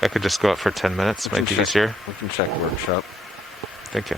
I could just go up for 10 minutes. Might be easier. We can check workshop. Thank you.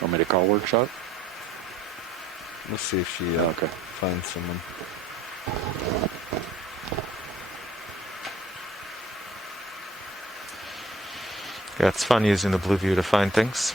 Want me to call workshop? Let's see if she Okay. finds someone. Yeah, it's fun using the blue view to find things.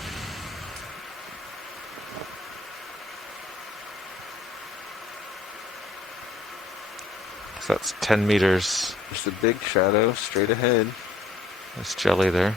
So that's 10 meters. There's a big shadow straight ahead. There's jelly there.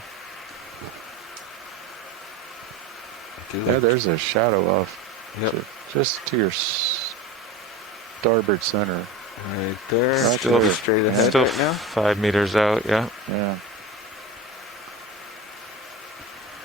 Yeah, there's a shadow off. Yep. Just to your starboard center. Right there. Right Still there. straight ahead Still right now. 5 meters out, yeah. Yeah.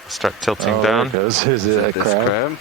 Start tilting Oh, down. there it goes. Is it a This crab?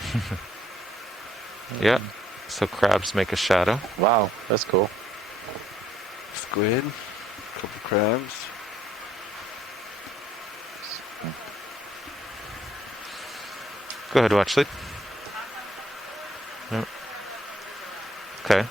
Yeah. So crabs make a shadow. Wow, that's cool. Squid. Couple crabs. Go ahead, watch lead. Yep. Okay.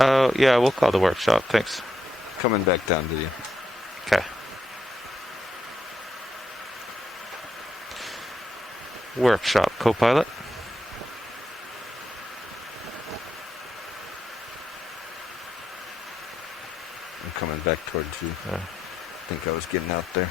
Oh, yeah, we'll call the workshop. Thanks. Coming back down to you. Okay. Workshop, co-pilot. I'm coming back towards you. I think I was getting out there.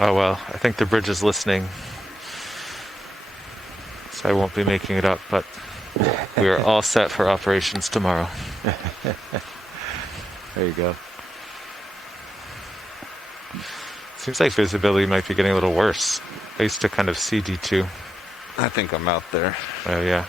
Oh, well, I think the bridge is listening. So I won't be making it up, but we are all set for operations tomorrow. There you go. Seems like visibility might be getting a little worse. I used to kind of see D2. I think I'm out there. Oh, yeah.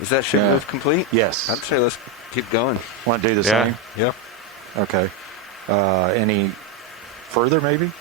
Is that ship Yeah. move complete? Yes. I'd say let's keep going. Want to do the Yeah. same? Yep. Okay. Any further, maybe?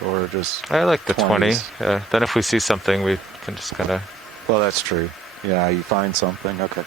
Or just... I like the 20. 20s. Then if we see something, we can just kind of... Well, that's true. Yeah, you find something. Okay.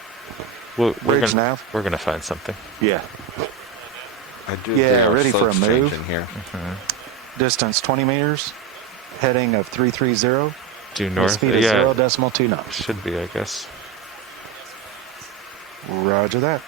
We're Bridge gonna, nav? We're going to find something. Yeah. I do Yeah, think our ready for a slope's move? changing here. Distance 20 meters. Heading of 330. Due north. Speed is Yeah, 0.2 knots. should be, I guess. Roger that.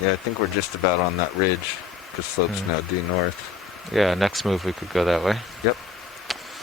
Yeah, I think we're just about on that ridge because slope's now due north. Yeah, next move we could go that way. Yep.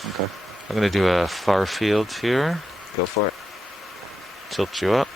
Okay. I'm going to do a far field here. Go for it. Tilt you up.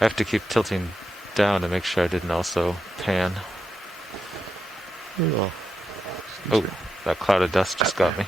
I have to keep tilting down to make sure I didn't also pan. Oh, that cloud of dust just got me.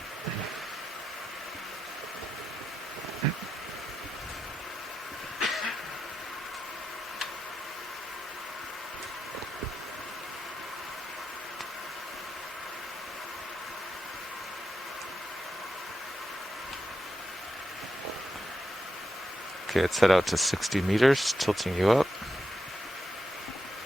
Okay, it's set out to 60 meters, tilting you up.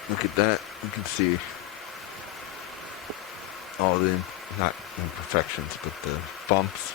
Look at that. You can see all the, not imperfections, but the bumps.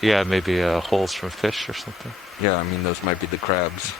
Yeah, maybe holes from fish or something. Yeah, I mean, those might be the crabs.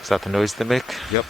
Is that the noise they make? Yep.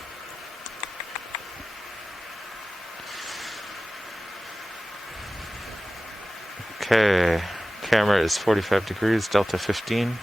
Okay, camera is 45 degrees, delta 15.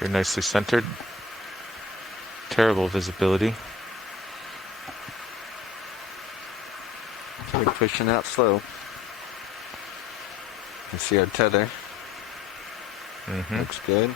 You're nicely centered. Terrible visibility. We're pushing out slow. You see our tether. Looks good.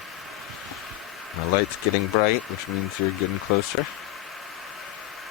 My light's getting bright, which means you're getting closer.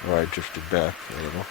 Or I drifted back a little.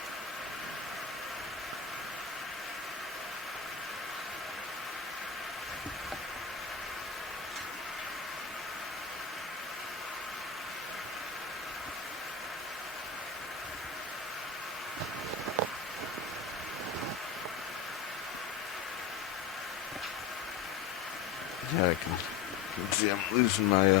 Yeah, I can see I'm losing my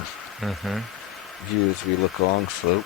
view as we look along slope.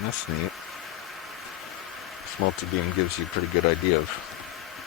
That's neat. This multi-beam gives you a pretty good idea of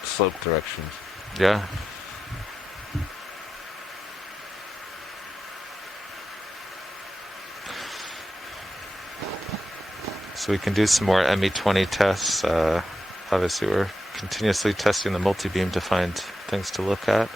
slope directions. Yeah. So we can do some more ME20 tests. Obviously, we're continuously testing the multi-beam to find things to look at.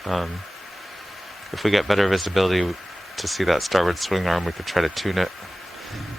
If we get better visibility to see that starboard swing arm, we could try to tune it.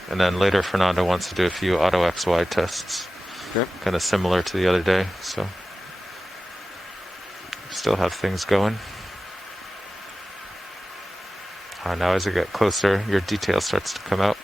And then later, Fernando wants to do a few auto XY tests, Yep. kind of similar to the other day. So still have things going. Now as I get closer, your detail starts to come out.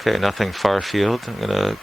Okay, nothing far field. I'm gonna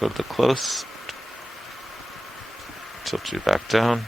go to the close. Tilt you back down.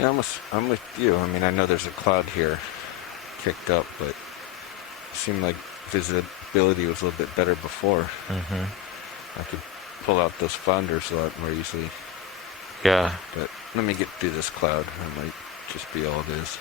Yeah, I'm with you. I mean, I know there's a cloud here kicked up, but it seemed like visibility was a little bit better before. I could pull out those founders a lot more easily. Yeah. But let me get through this cloud. It might just be all it is.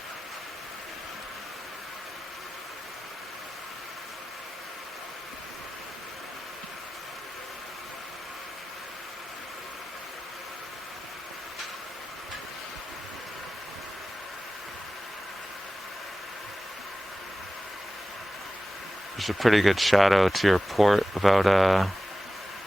There's a pretty good shadow to your port, about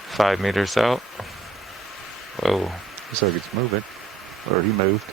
5 meters out. Whoa. Looks like it's moving. Or he moved.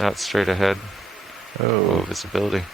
Not straight ahead. Oh. Whoa, visibility.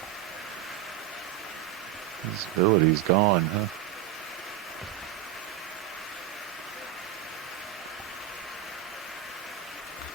Visibility's gone, huh?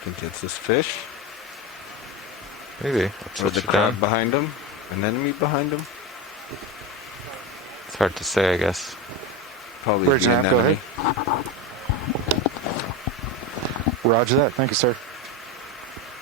Think it's this fish? Maybe. I'll Or tilt the you crowd down. behind him? An enemy behind him? It's hard to say, I guess. Probably Bridge be an nav, go enemy. ahead. Roger that. Thank you, sir.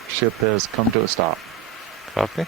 Ship has come to a stop. Copy.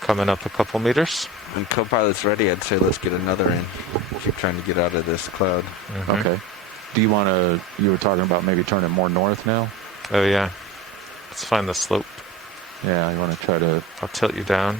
Coming up a couple meters. When co-pilot's ready, I'd say let's get another in. Keep trying to get out of this cloud. Okay. Do you want to, you were talking about maybe turning more north now? Oh yeah. Let's find the slope. Yeah, you want to try to... I'll tilt you down.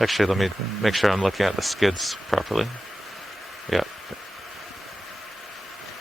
Actually, let me make sure I'm looking at the skids properly. Yeah.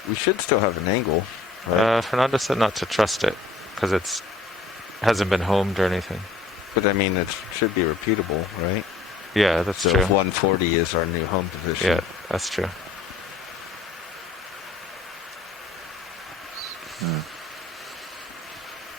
We should still have an angle. Right? Fernando said not to trust it because it's hasn't been homed or anything. But I mean, it should be repeatable, right? Yeah, that's So true. if 140 is our new home position. Yeah, that's true.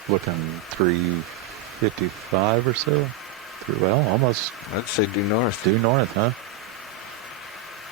Looking 355 or so? Well, almost I'd say due north. due north, huh?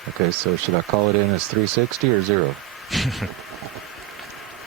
Okay, so should I call it in as 360 or 0?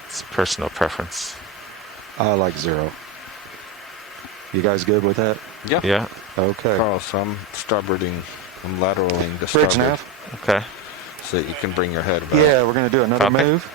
It's personal preference. I like 0. You guys good with that? Yeah. Okay. Carl, so I'm starboarding. I'm lateraling to Bridge starboard nav? Okay. so that you can bring your head about. Yeah, we're going to do another Copy. move.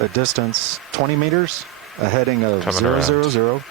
A distance 20 meters, a heading of Coming 000 around.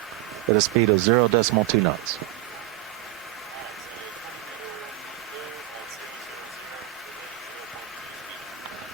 at a speed of 0.2 knots.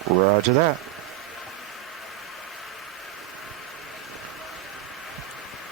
Roger that.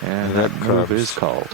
And that that move crab's- is called.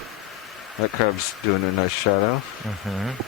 That crab's doing a nice shadow. Mm-hmm.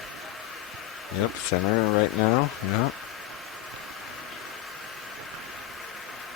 Yep, center right now. Yeah.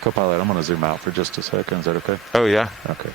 Co-pilot, I'm going to zoom out for just a second. Is that okay? Oh yeah. Okay.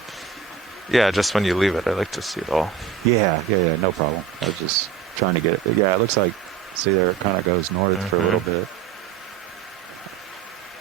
Yeah, just when you leave it, I like to see it all. Yeah, no problem. I was just trying to get it. Yeah, it looks like, see there, it kind of goes north for a little bit.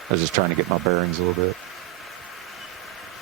I was just trying to get my bearings a little bit.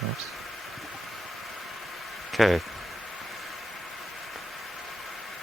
Oops. Okay.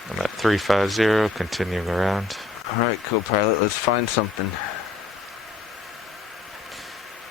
I'm at 350, continuing around. All right, co-pilot, let's find something.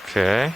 Okay.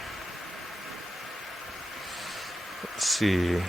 Let's see.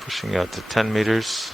Pushing out to 10 meters.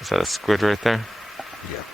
Is that a squid right there? Yep.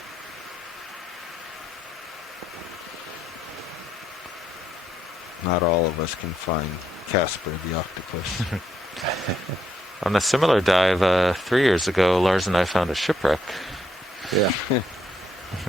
Not all of us can find Casper the octopus. On a similar dive 3 years ago, Lars and I found a shipwreck. Yeah.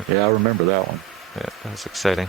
Yeah, I remember that one. Yeah, that was exciting.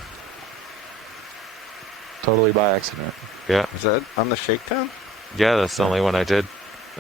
Totally by accident. Yeah. Is that on the shakedown? Yeah, that's the only one I did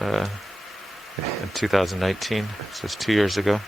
in 2019. This was 2 years ago.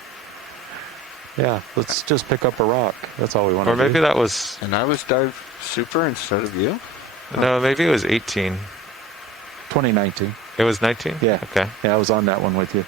Yeah, let's just pick up a rock. That's all we want Or to do. maybe that was... And I was dive super instead of you? No, maybe it was 18. 2019. It was 19? Yeah. Okay. Yeah, I was on that one with you.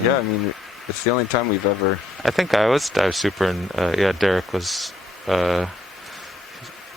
Yeah, I mean, it's the only time we've ever... I think I was dive super and yeah, Derek was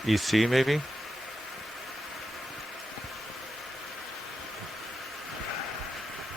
EC maybe?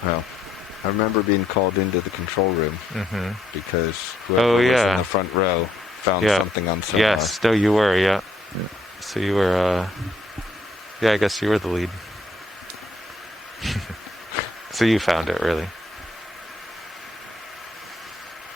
Well, I remember being called into the control room Mm-hmm. because whoever was yeah. in the front row found Yeah. something on sonar. Yes, no, you were, yeah. So you were, yeah, I guess you were the lead. So you found it, really.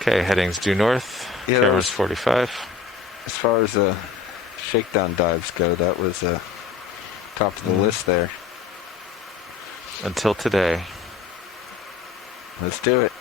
Okay, headings due north. Yeah, that Cameras was- 45. As far as shakedown dives go, that was top of the list there. Until today. Let's do it.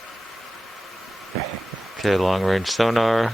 Okay, long range sonar.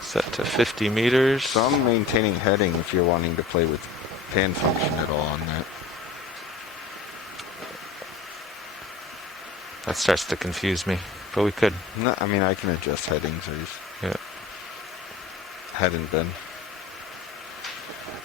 Set to 50 meters. So I'm maintaining heading if you're wanting to play with pan function at all on that. That starts to confuse me, but we could. No, I mean, I can adjust headings. I just Yeah. hadn't been.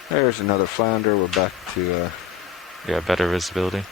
There's another flounder. We're back to... Yeah, better visibility.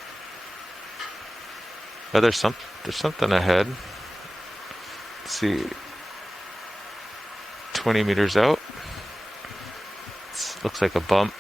Oh, there's something ahead. Let's see. 20 meters out. Looks like a bump.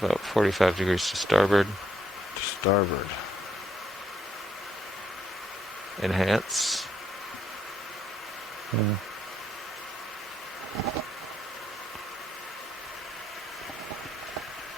About 45 degrees to starboard. starboard. Enhance.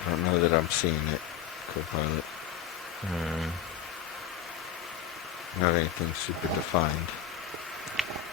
I don't know that I'm seeing it, Copilot. Not anything super defined.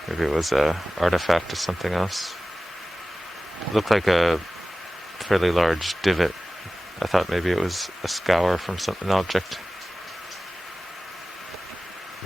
Maybe it was a artifact of something else. It looked like a fairly large divot. I thought maybe it was a scour from an object.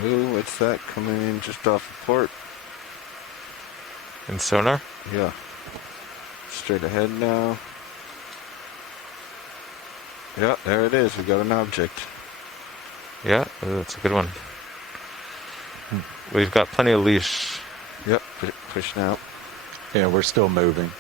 Ooh, what's that coming in just off the port? In sonar? Yeah. Straight ahead now. Yeah, there it is. We got an object. Yeah, that's a good one. We've got plenty of leash. Yep, pushing out. Yeah, we're still moving.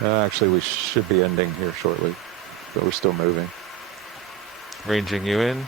Actually, we should be ending here shortly, but we're still moving. Ranging you in.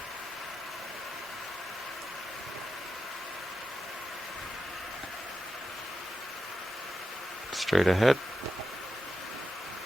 Straight ahead.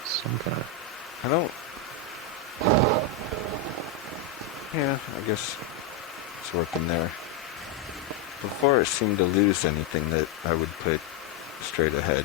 Some kind of... I don't... Yeah, I guess it's working there. Before it seemed to lose anything that I would put straight ahead.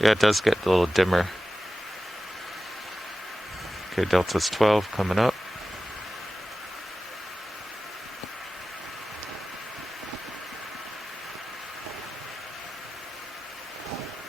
Yeah, it does get a little dimmer. Okay, Delta's 12 coming up.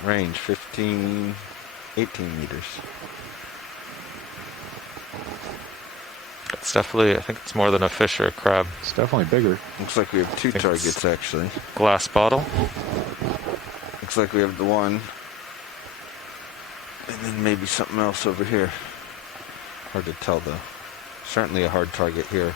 Range 15, 18 meters. It's definitely, I think it's more than a fish or a crab. It's definitely bigger. Looks like we have two Think it's- targets actually. Glass bottle. Looks like we have the one. And then maybe something else over here. Hard to tell though. Certainly a hard target here.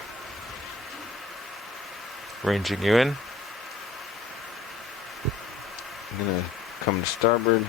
Ranging you in. I'm gonna come to starboard.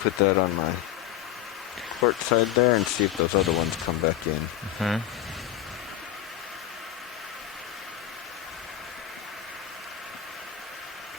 Put that on my port side there and see if those other ones come back in. Hmm.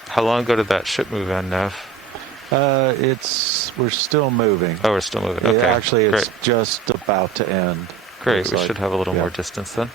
How long ago did that ship move in, Nav? We're still moving. Oh, we're still moving. Okay. Actually, it's great. just about to end. Great. Looks We like. should have a little Yeah. more distance then.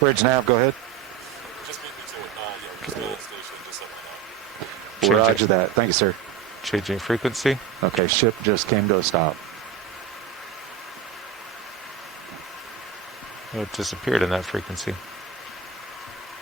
Bridge nav, go ahead. Just meet me to just the station, just let me know. Roger that. Thank you, sir. Changing frequency. Okay, ship just came to a stop. Oh, it disappeared in that frequency.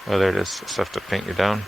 Oh, there it is. Just have to paint you down.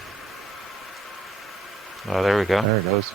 Oh, there we go. There it goes.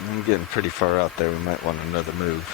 I'm getting pretty far out there. We might want another move.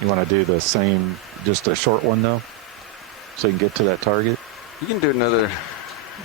You want to do the same, just a short one though, so you can get to that target. You can do another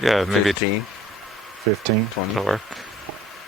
Yeah, maybe 15, 15. 20. it'll work.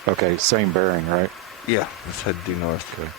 Okay, same bearing, right? Yeah, let's head due north here.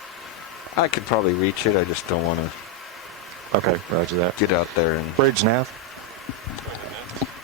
I could probably reach it. I just don't want to Okay, roger that. get out there and... Bridge nav.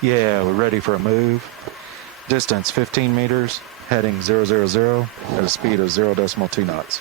Yeah, we're ready for a move. Distance 15 meters, heading 000 at a speed of 0.2 knots.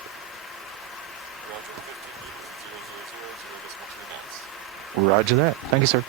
Roger that. Thank you, sir.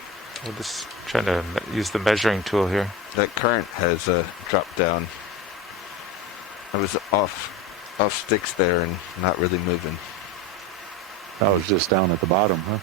We're just trying to use the measuring tool here. That current has dropped down I was off sticks there and not really moving. I was just down at the bottom, huh?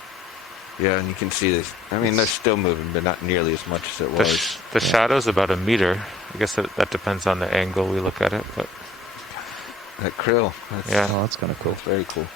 Yeah, and you can see this. I mean, they're still moving, but not nearly as much as it was. The shadow's about a meter. I guess that depends on the angle we look at it, but That krill. That's, yeah. Oh, that's kind of cool. That's very cool.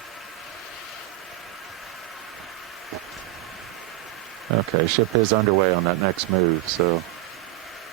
Okay, ship is underway on that next move, so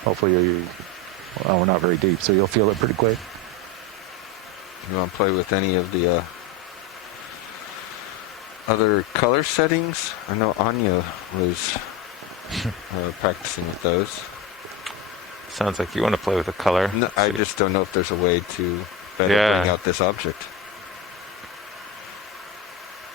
hopefully we're not very deep, so you'll feel it pretty quick. You want to play with any of the other color settings? I know Anya was practicing with those. Sounds like you want to play with the color. No, I just don't know if there's a way to better bring out this object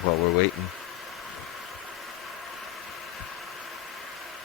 while we're waiting.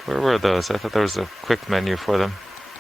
Where were those? I thought there was a quick menu for them.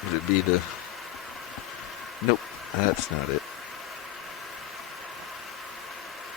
Would it be the... Nope, that's not it.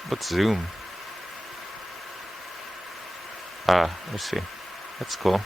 What's zoom? Ah, I see. That's cool.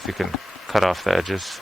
So you can cut off the edges.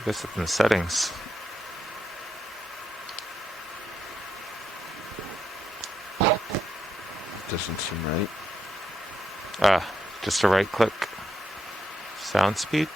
I guess it's in settings. Doesn't seem right. Ah, just a right click. Sound speed?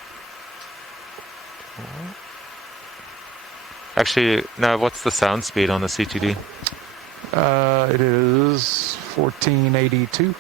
Actually, no, what's the sound speed on the CTD? It is 1482.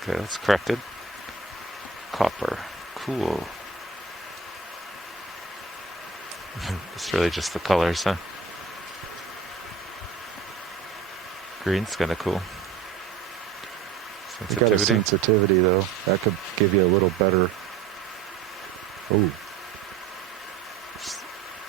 Okay, that's corrected. Copper. Cool. It's really just the colors, huh? Green's kind of cool. You got a sensitivity though. That could give you a little better. Oh.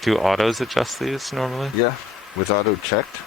Do autos adjust these normally? Yeah, with auto checked.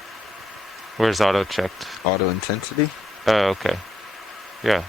Where's auto checked? Auto intensity. Oh, okay. Yeah.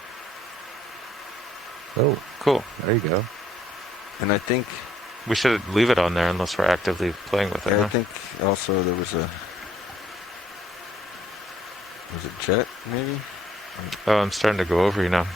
Oh, cool. There you go. And I think we should leave it on there unless we're actively playing with it. I huh? think also there was a... Was it jet, maybe? Oh, I'm starting to go over you now.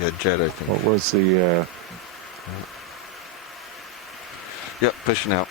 Yeah, jet, I think. What was the... Yep, pushing out.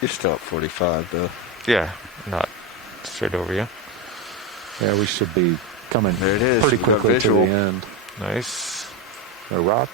You're still at 45, though. Yeah, not straight over you. Yeah, we should be coming There it is. pretty We got quickly to the visual. end. Nice. A rock?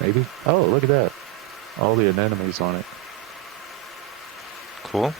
Maybe? Oh, look at that. All the anemones on it. Cool.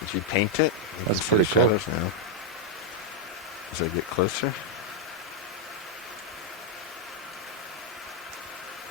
Did you paint it? You That's can see the pretty cool. shadows now. As I get closer.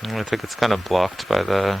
I think it's kind of blocked by the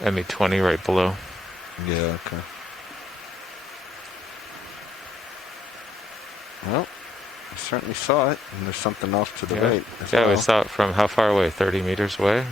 ME20 right below. Yeah, okay. Well, I certainly saw it, and there's something off to the right as Yeah, well. we saw it from how far away? 30 meters away?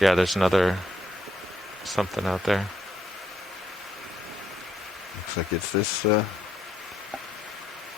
Yeah, there's another something out there. Looks like it's this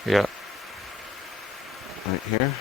Yeah. right here.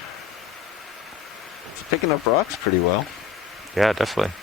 It's picking up rocks pretty well. Yeah, definitely.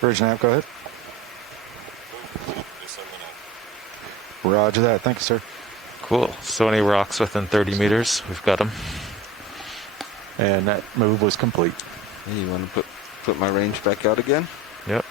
Bridge nav, go ahead. Roger that. Thank you, sir. Cool. So any rocks within 30 meters, we've got them. And that move was complete. Hey, you want to put my range back out again? Yep.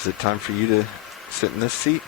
Is it time for you to sit in this seat?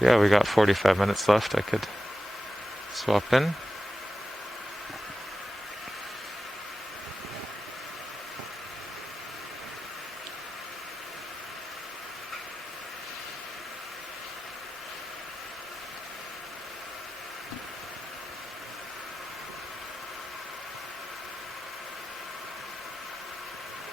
Yeah, we got 45 minutes left. I could swap in.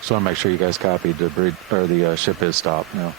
Just want to make sure you guys copied the bridge or the ship is stopped now.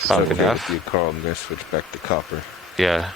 Copy okay that. with you, Carl. I'm going to switch back to copper. Yeah.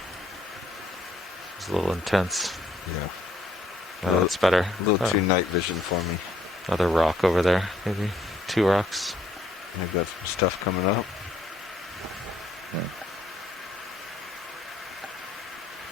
It's a little intense. Yeah. Oh, that's better. A little Oh, too night vision for me. another rock over there, maybe. 2 rocks. I got some stuff coming up.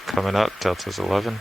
Coming up, Delta's 11.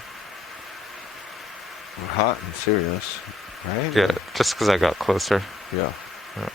We're hot and serious, right? Yeah, just because I got closer. Yeah. Yeah.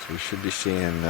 So we should be seeing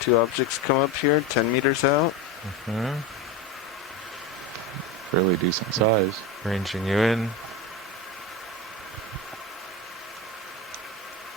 2 objects come up here, 10 meters out. Hmm. Fairly decent size. Ranging you in.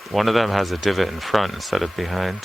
One of them has a divot in front instead of behind.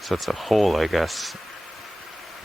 So it's a hole, I guess.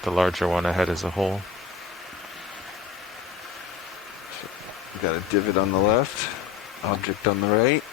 The larger one ahead is a hole. We got a divot on the left, object on the right.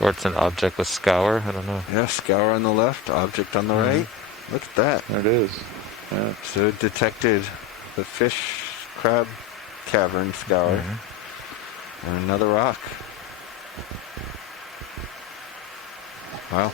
Or it's an object with scour, I don't know. Yeah, scour on the left, object on the right. Look at that. There it is. Yeah. So it detected the fish crab cavern scour and another rock. Wow.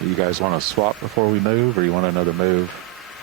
You guys want to swap before we move, or you want another move?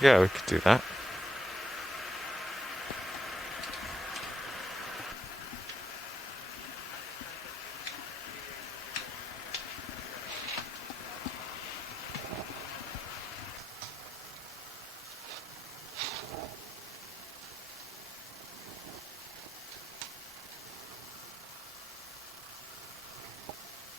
Yeah, we could do that.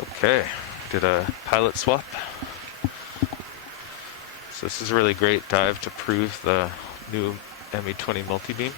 Okay, did a pilot swap. So this is a really great dive to prove the new ME20 multi-beam.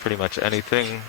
Pretty much anything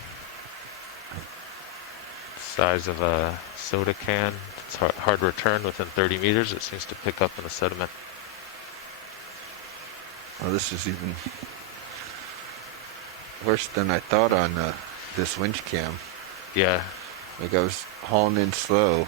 size of a soda can, it's hard return within 30 meters, it seems to pick up in the sediment. Oh, this is even worse than I thought on this winch cam. Yeah, Like I was hauling in slow.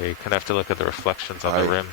you kind of have to look at the reflections on the rim.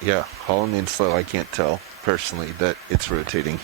Yeah, hauling in slow, I can't tell personally that it's rotating.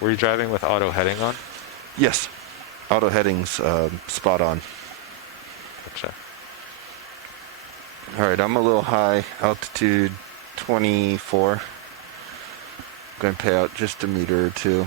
Were you driving with auto heading on? Yes, auto heading's spot on. Gotcha. All right, I'm a little high, altitude 24. Going to pay out just a meter or two.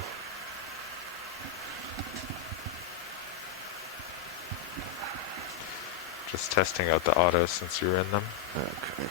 Just testing out the autos since you were in them. Okay.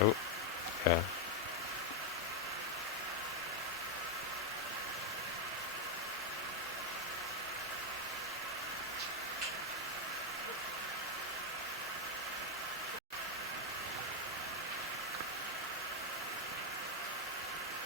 Oh, yeah.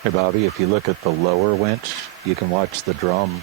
Hey, Bobby, if you look at the lower winch, you can watch the drum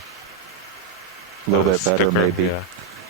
a little bit better, sticker, maybe. Yeah.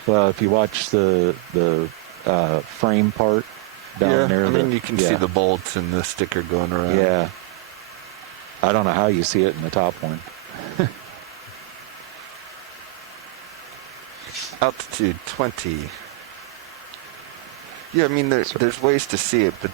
Well, if you watch the frame part down near I mean, you can see the bolts and the sticker going around. Yeah. I don't know how you see it in the top one. Altitude 20. Yeah, I mean, there's ways to see it, but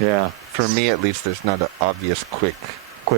Yeah. for me at least, there's not an obvious quick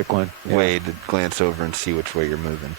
One. Yeah. way to glance over and see which way you're moving.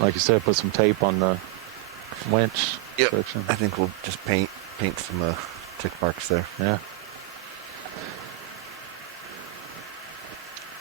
Like you said, put some tape on the winch section. I think we'll just paint some tick marks there. Yeah.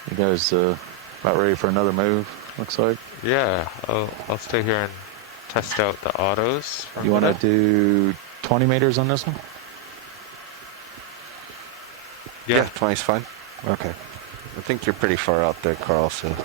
You guys about ready for another move, looks like? Yeah, I'll stay here and test out the autos. You want to do 20 meters on this one? Yeah, 20's fine. Okay. I think you're pretty far out there, Carl, so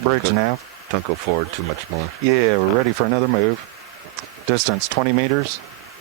Bridge Good. now. don't go forward too much more. Yeah, we're ready for another move. Distance 20 meters,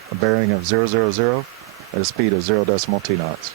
a bearing of 000 at a speed of 0 decimal T knots.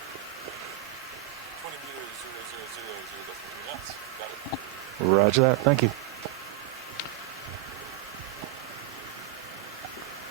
20 meters, 0, 0, 0, 0 knots. Got it. Roger that. Thank you.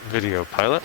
Video pilot.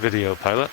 Video pilot.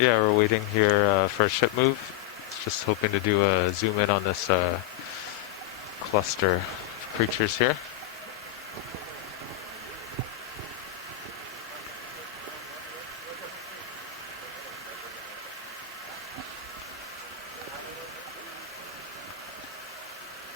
Yeah, we're waiting here for a ship move. Just hoping to do a zoom in on this cluster of creatures here.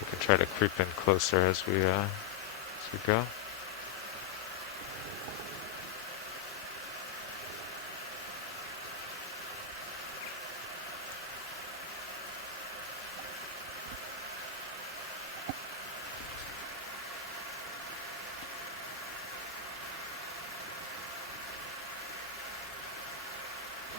We can try to creep in closer as we go.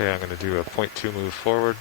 Okay, I'm going to do a 0.2 move forward.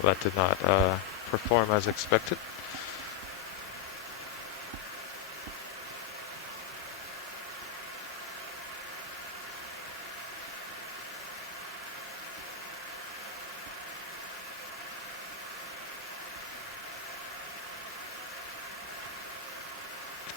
Well, that did not perform as expected.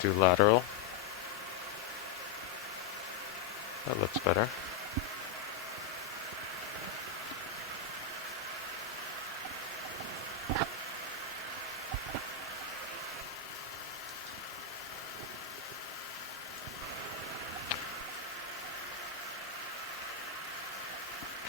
Do lateral. That looks better.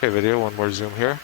Okay, video, one more zoom here.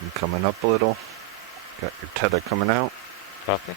I'm coming up a little. Got your tether coming out. Copy.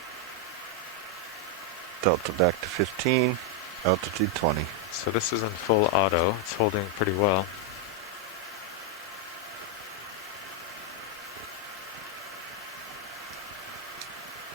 Delta back to 15. Altitude 20. So this is in full auto. It's holding pretty well.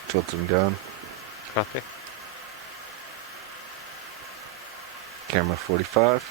Tilting down. Copy. Camera 45.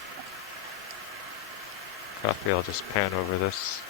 Copy. I'll just pan over this.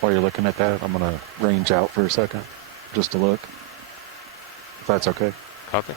While you're looking at that, I'm going to range out for a second, just to look, if that's okay. Copy.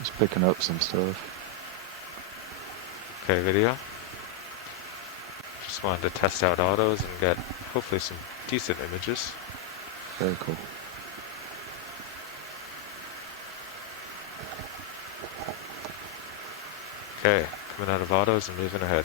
Just picking up some stuff. Okay, video. Just wanted to test out autos and get hopefully some decent images. Very cool. Okay, coming out of autos and moving ahead.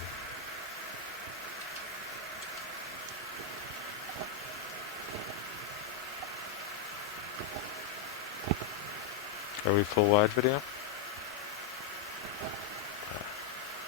Are we full wide video?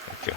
Thank you.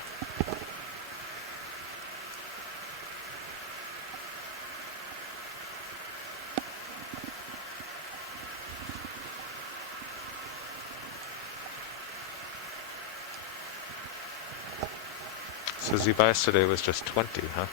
So Z-bias today was just 20, huh?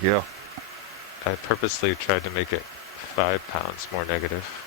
Yeah. I purposely tried to make it 5 pounds more negative.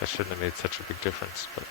That shouldn't have made such a big difference, but...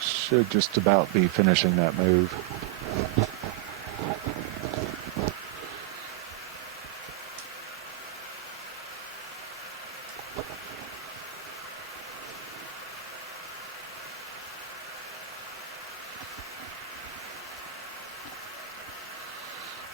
Should just about be finishing that move.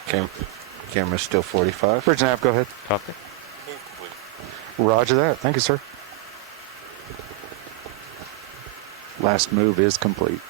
Camera's still 45. Bridge nav, go ahead. Copy. Move complete. Roger that. Thank you, sir. Last move is complete.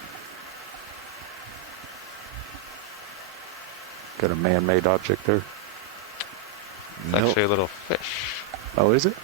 Got a man-made object there. It's Nope. actually a little fish. Oh, is it?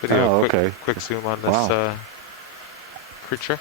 Video, Oh, quick, okay. quick zoom on this Wow. creature.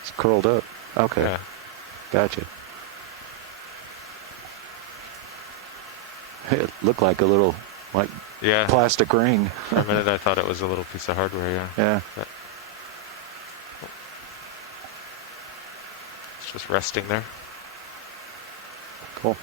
It's curled up. Okay. Yeah. Gotcha. It looked like a little, like, Yeah. plastic ring. For a minute I thought it was a little piece of hardware, yeah. Yeah. But it's just resting there. Cool.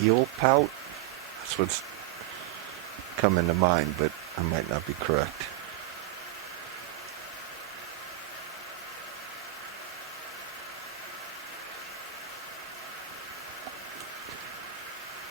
Eel pout? That's what's coming to mind, but I might not be correct.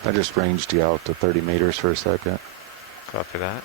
I just ranged you out to 30 meters for a second. Copy that.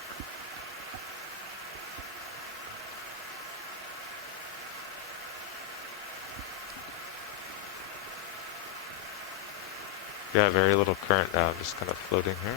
Yeah, very little current now. I'm just kind of floating here.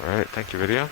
All right, thank you, video.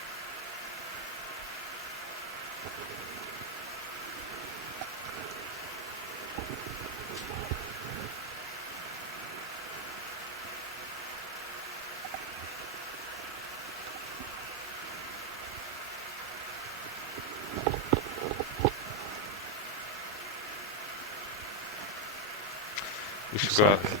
We should go out and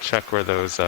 check where those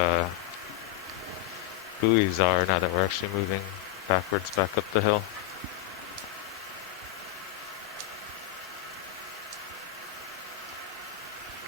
buoys are now that we're actually moving backwards back up the hill.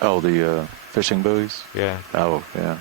Oh, the fishing buoys? Yeah. Oh, yeah.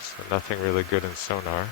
So nothing really good in sonar.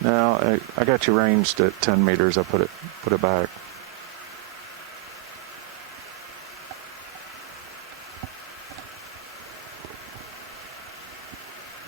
No, I got you ranged at 10 meters. I put it back.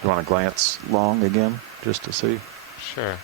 You want to glance long again, just to see? Sure.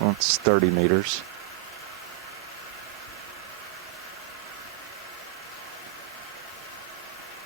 Well, it's 30 meters.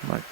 Might.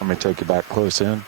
Let me take you back close in.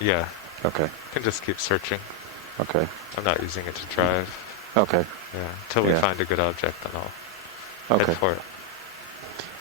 Yeah. Okay. Can just keep searching. Okay. I'm not using it to drive. Okay. Yeah. Until we Yeah. find a good object, then I'll Okay. head for it.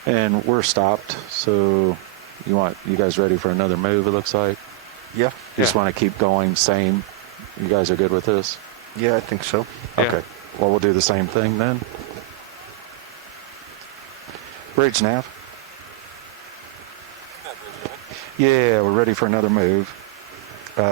And we're stopped, so you guys ready for another move, it looks like? Yeah. You just Yeah. want to keep going, same. You guys are good with this? Yeah, I think so. Yeah. Okay. Well, we'll do the same thing then. Bridge nav. That bridge, right? Yeah, we're ready for another move.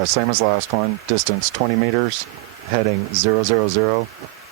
Same as last one. Distance 20 meters, heading 000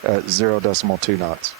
at 0.2 knots.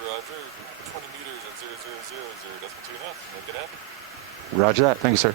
Roger. 20 meters at 0.000.2 knots. Make it happen. Roger that. Thank you, sir.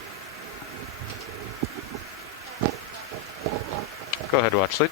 Go ahead, watch lead.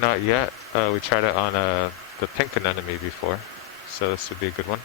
Not yet. We tried it on the pink anemone before, so this would be a good one.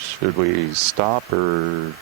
Should we stop or?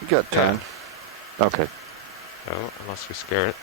We got time. Okay. Oh, unless we scare it.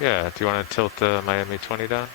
Yeah, do you want to tilt the Miami 20 down?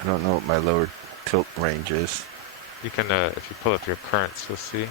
I don't know what my lower tilt range is. You can, if you pull up your currents, you'll see.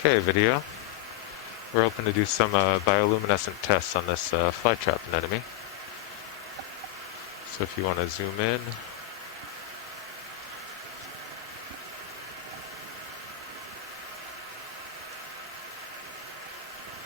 Okay, video. We're hoping to do some bioluminescent tests on this flytrap anemone. So if you want to zoom in.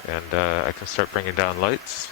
And I can start bringing down lights.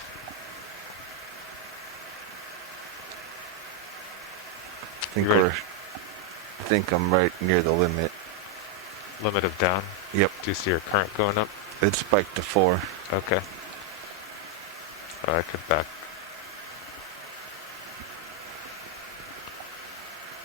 I think I'm right near the limit. Limit of down? Yep. Do you see your current going up? It spiked to 4. Okay. I could back.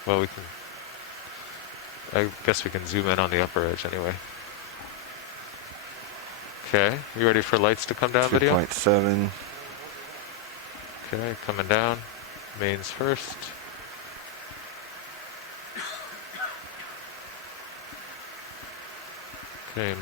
Well, we can... I guess we can zoom in on the upper edge anyway. Okay, you ready for lights to come down, video? 2.7. Okay, coming down. Mains first. Okay,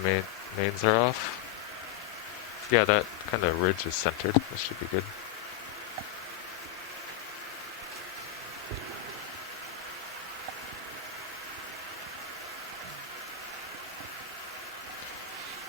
mains are off. Yeah, that kind of ridge is centered. This should be good.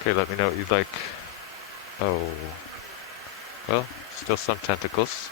Okay, let me know what you'd like. Oh. Well, still some tentacles.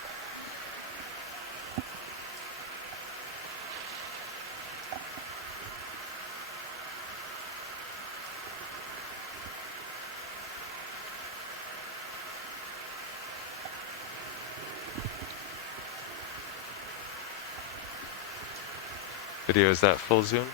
Video, is that full zoom?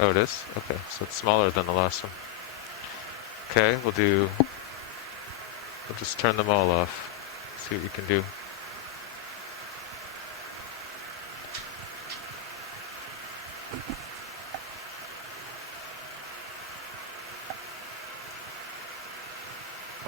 Oh, it is? Okay, so it's smaller than the last one. Okay, we'll just turn them all off. See what you can do.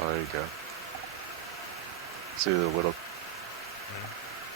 Oh, there you go. See the little...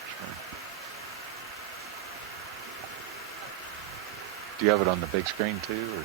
Sure. Do you have it on the big screen too, or?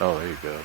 Oh, there you go.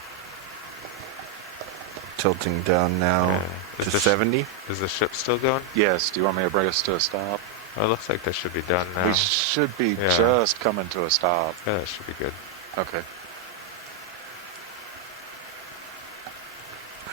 Tilting down now to 70. Is the ship still going? Yes. Do you want me to bring us to a stop? Well, it looks like that should be done now. We should be just coming to a stop. Yeah, that should be good. Okay.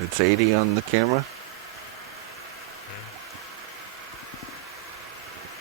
It's 80 on the camera.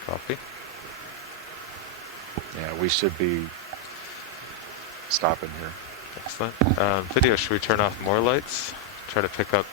Copy. Yeah, we should be stopping here. Excellent. Video, should we turn off more lights? Try to pick up.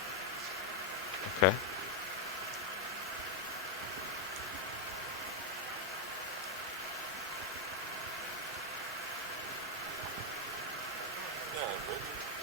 Okay.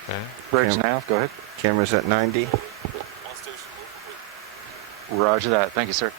Okay. Bridge now, go ahead. Camera's at 90. Roger that. Thank you, sir.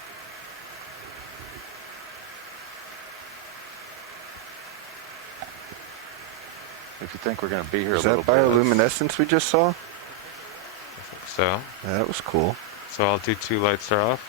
If you think we're going to be here Is a that little bit. bioluminescence we just saw? I think so. Yeah, that was cool. So I'll do 2 lights are off.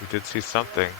We did see something.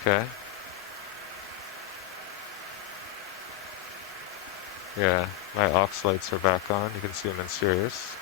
Okay. Yeah, my aux lights are back on. You can see them in Sirius.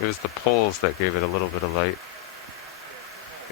It was the poles that gave it a little bit of light.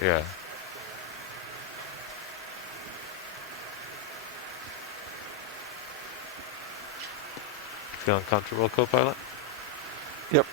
Yeah. Feeling comfortable, co-pilot? Yep.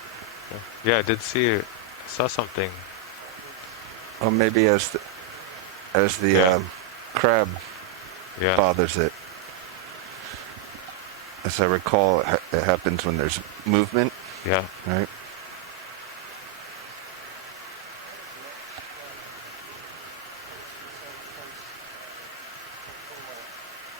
Okay. Yeah, I did see it. I saw something. Well, maybe as the crab bothers it. As I recall, it happens when there's movement. Yeah. Right.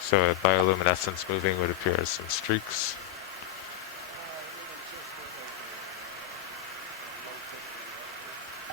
So a bioluminescence moving would appear as some streaks.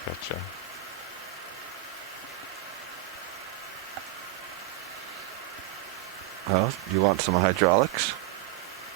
Gotcha. Well, you want some hydraulics?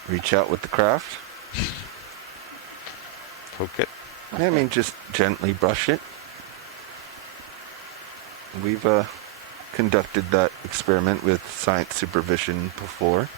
Reach out with the craft. Poke it. I mean, just gently brush it. We've conducted that experiment with science supervision before.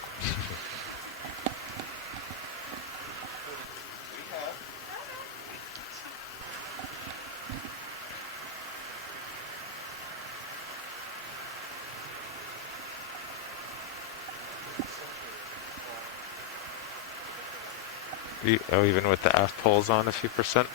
Oh, even with the aft poles on a few percent?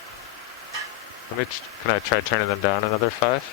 Can I try turning them down another 5?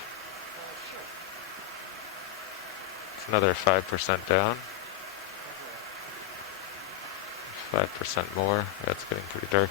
It's another 5% down. 5% more. That's getting pretty dark.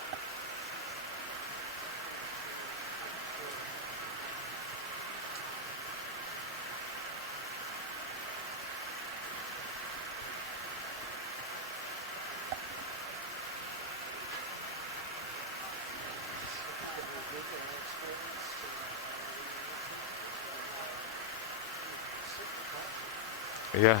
Yeah.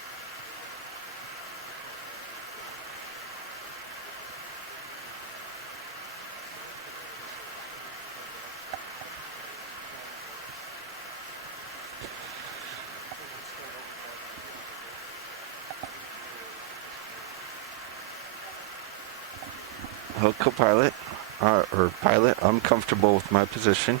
Well, co-pilot, or pilot, I'm comfortable with my position.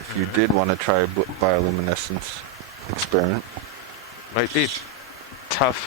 If you did want to try a bioluminescence experiment. Might be tough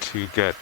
to get,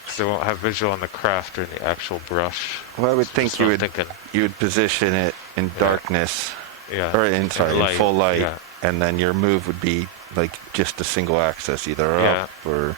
because they won't have visual on the craft or in the actual brush. Well, I would That's think what you I'm would thinking. you would position it in darkness, Yeah. or in full light, Yeah. and then your move would be like just a single axis, either up or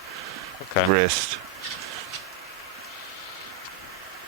Okay. wrist.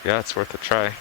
Yeah, it's worth a try.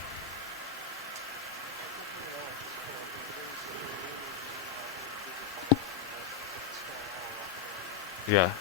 Yeah.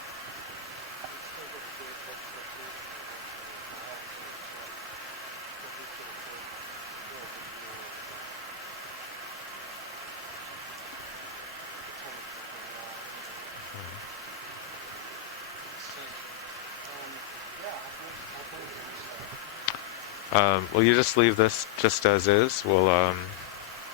Will you just leave this just as is? We'll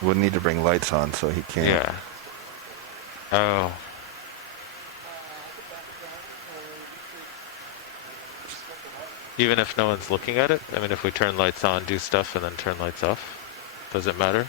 need to bring lights on so he can't. Yeah. Oh. Even if no one's looking at it? I mean, if we turn lights on, do stuff, and then turn lights off, does it matter?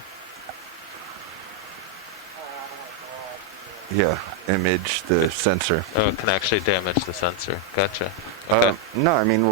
Yeah, image the sensor. Oh, it can actually damage the sensor. Gotcha. Okay. No, I mean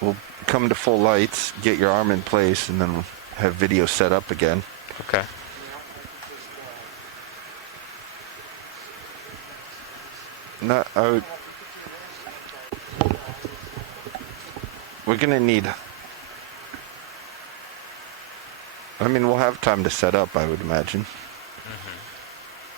we'll come to full lights, get your arm in place, and then we'll have video set up again. Okay. No, we're gonna need. I mean, we'll have time to set up, I would imagine.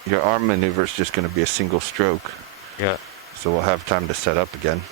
Your arm maneuver is just going to be a single stroke. Yeah. So we'll have time to set up again.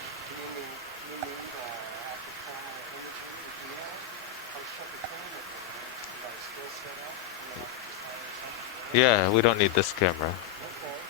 Yeah, we don't need this camera.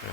Yeah.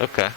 Okay.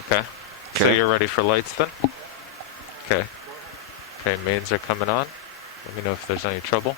Okay. So you're ready for lights then? Okay. Okay, mains are coming on. Let me know if there's any trouble.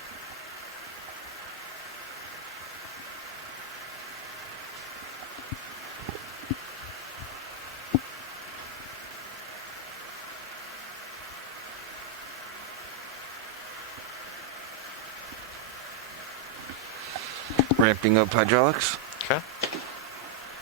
Ramping up hydraulics. Okay.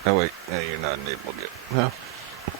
Oh wait, yeah, you're not enabled yet. No.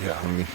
Yeah, let me.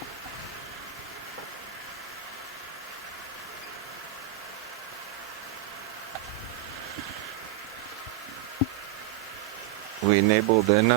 We enable then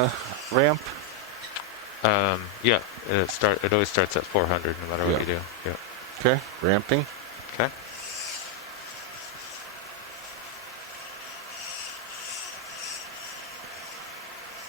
ramp. Yeah, it always starts at 400 no matter what you do. Yeah. Okay, ramping. Okay.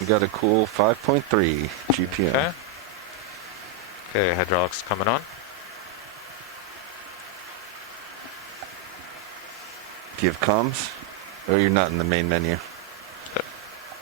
We got a cool 5.3 GPM. Okay. Okay, hydraulics coming on. Give comms. Oh, you're not in the main menu.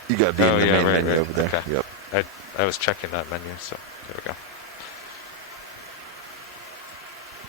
You gotta be in the main menu over there. Okay. Yep. I was checking that menu, so there we go.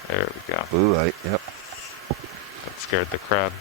There we go. Blue light. Yep. That scared the crab.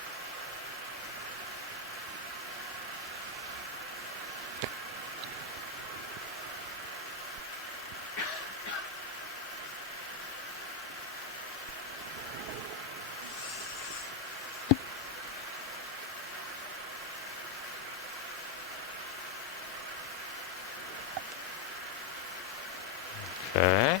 Okay.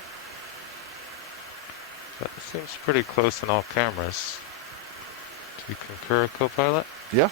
That seems pretty close in all cameras. Do you concur, co-pilot? Yeah.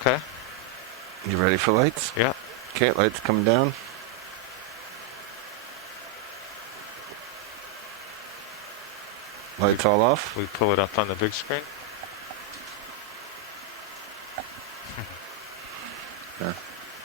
Okay. You ready for lights? Yeah. Okay, lights coming down. Lights all off. We pull it up on the big screen.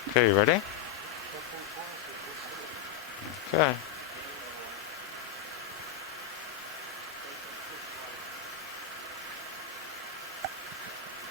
Okay, you ready? Okay.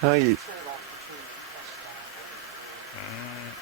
How you?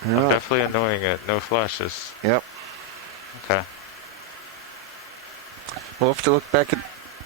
I'm definitely annoying it. No flashes. Yep. Okay. We'll have to look back at.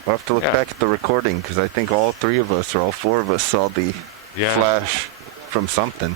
We'll have to look back at the recording because I think all three of us or all four of us saw the flash from something.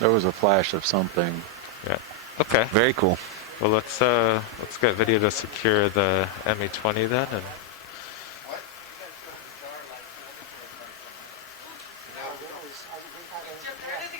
There was a flash of something. Yeah. Okay. Very cool. Well, let's get video to secure the ME20 then, and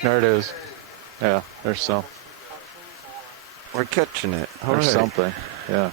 There it is. Yeah, there's some. We're catching it. All There's right. something. Yeah.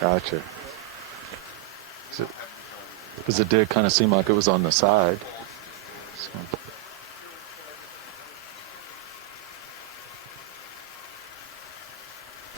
Gotcha. Because it did kind of seem like it was on the side. So.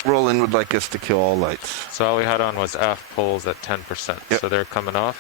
Roland would like us to kill all lights. so all we had on was aft poles at 10%. Yep. So they're coming off.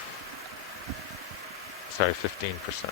Sorry, 15%.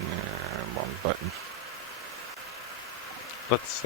Yeah, wrong button. Let's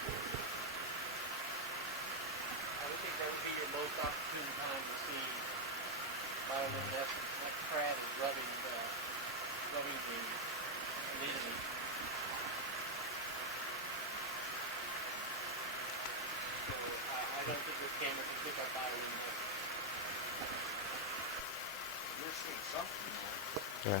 Yeah.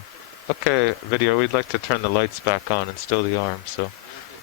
Okay, video, we'd like to turn the lights back on and still the arm, so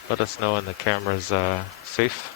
let us know when the camera's safe.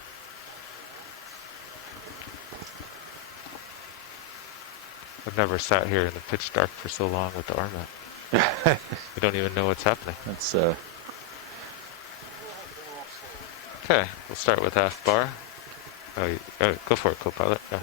I've never sat here in the pitch dark for so long with the arm out. We don't even know what's happening. That's Okay, we'll start with half bar. Go for it, co-pilot. Yeah.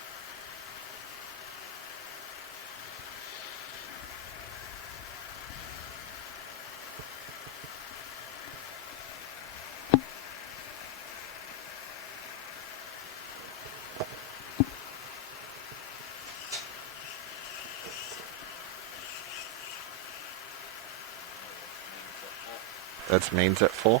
That's mains at full.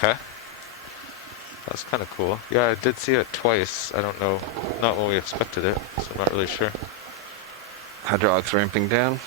Okay. That's kind of cool. Yeah, I did see it twice. I don't know, not when we expected it, so I'm not really sure. Hydraulics ramping down.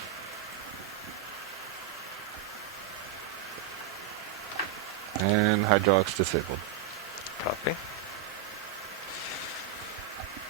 And hydraulics disabled. Copy.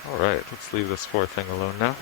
Alright, let's leave this 4 thing alone now.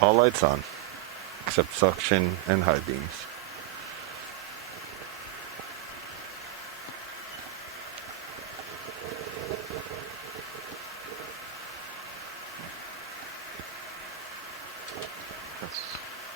All lights on, except suction and high beams.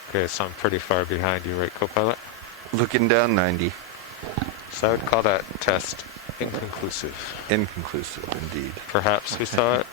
Okay, so I'm pretty far behind you, right, Copilot? Looking down 90. So I would call that test inconclusive. Inconclusive, indeed. Perhaps we saw it.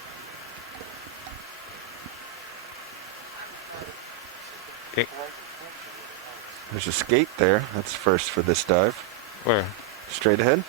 There's a skate there. That's first for this dive. Where? Straight ahead.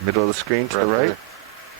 Middle of the screen to the right. there.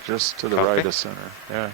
Just to the Copy. right of center. Yeah.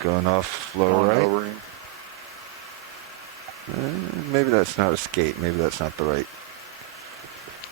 Going off lower right. Lowering. Maybe that's not a skate. Maybe that's not the right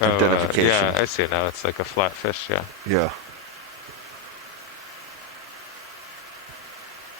Oh, identification. yeah, I see it now. It's like a flat fish, yeah. Yeah.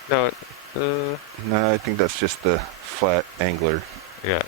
No, No, I think that's just the flat angler. yeah.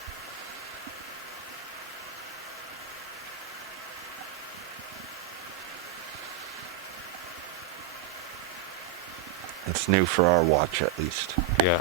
It's new for our watch, at least. Yeah.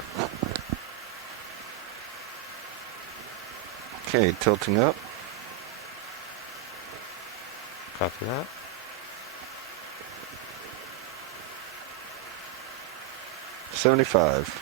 Okay, tilting up. Copy that. $75.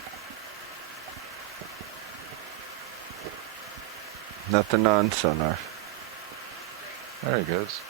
Nothing on sonar. There he goes.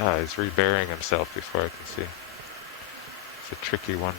Ah, he's rebearing himself before I can see. It's a tricky one.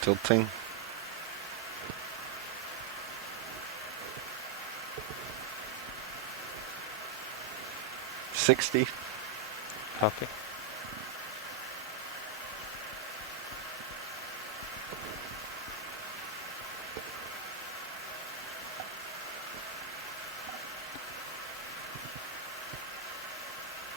Tilting. $60. Copy.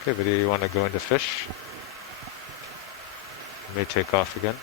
Okay, but do you want to go into fish? You may take off again.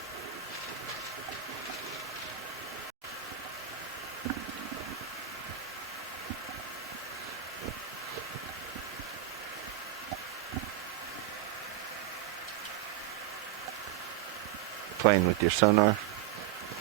Playing with your sonar.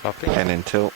Copy. And in tilt.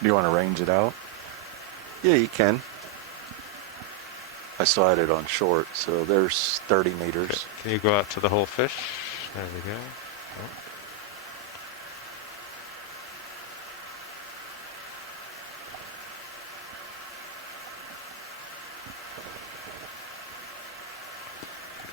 Do you want to range it out? Yeah, you can. I still had it on short, so there's 30 meters. Okay. Can you go out to the whole fish? There we go. Oh.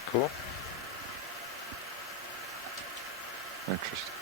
Cool. Interesting.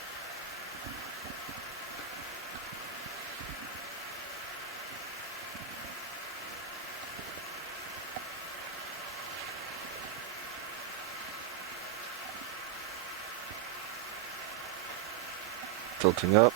Tilting up.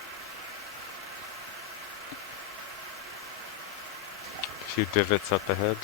A few divots up ahead.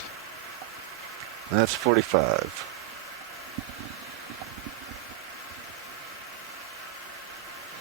That's 45.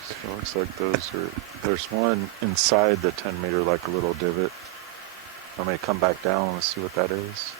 So it looks like those are, there's one inside the 10 meter, like a little divot. I'm going to come back down and see what that is.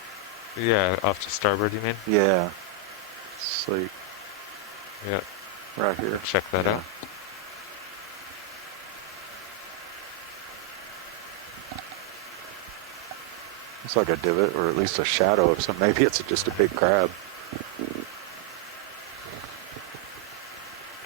Yeah, off to starboard, you mean? Yeah. Sleep Yeah, right here. check that Yeah. out. It's like a divot, or at least a shadow of some. Maybe it's just a big crab.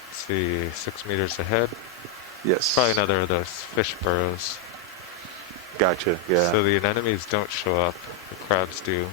Let's see, 6 meters ahead. Yes. Probably another of those fish burrows. Gotcha. Yeah. So the anemones don't show up, the crabs do.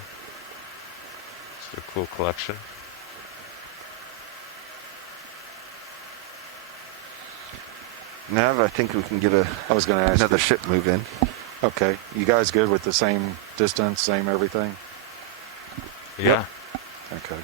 It's a cool collection. Nav, I think we can get I was going to ask another you. ship move in. Okay. You guys good with the same distance, same everything? Yeah. Okay.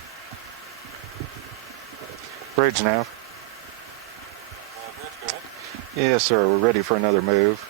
Bridge nav. Bridge, go ahead. Yes, sir. We're ready for another move.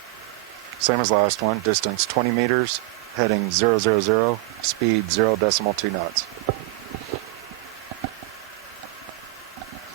Same as last one. Distance 20 meters, heading 000, speed 0.2 knots.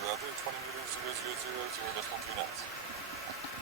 Roger, 20 meters, 0.2 knots.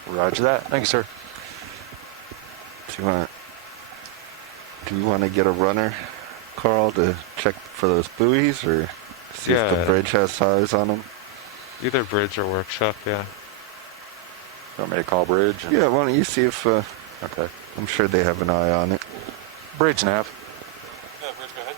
Roger that. Thank you, sir. Do you want to get a runner, Carl, to check for those buoys, or see if the Yeah. bridge has size on them? Either bridge or workshop, yeah. Want me to call bridge? Yeah, why don't you see if... Okay. I'm sure they have an eye on it. Bridge nav. Yeah, Bridge, go ahead.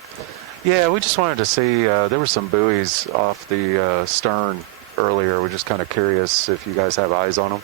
Yeah, we just wanted to see, there were some buoys off the stern earlier. We're just kind of curious if you guys have eyes on them.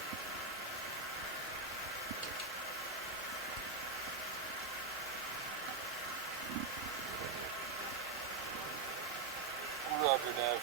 Roger, Nav.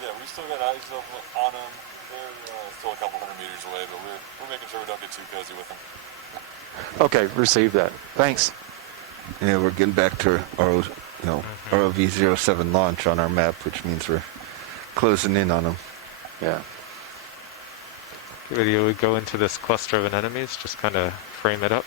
Yeah, we still got eyes on them. They're still a couple hundred meters away, but we're making sure we don't get too cozy with them. Okay, received that. Thanks. Yeah, we're getting back to ROV-07 launch on our map, which means we're closing in on them. Yeah. Video would go into this cluster of anemones, just kind of frame it up.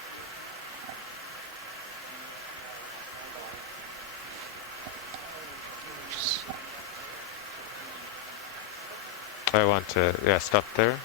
I want to, yeah, stop there.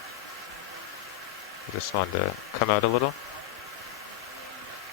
I just wanted to come out a little.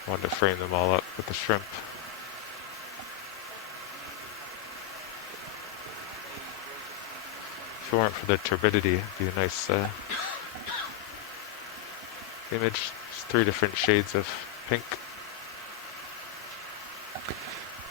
I wanted to frame them all up with the shrimp. If it weren't for the turbidity, it'd be a nice image. It's 3 different shades of pink.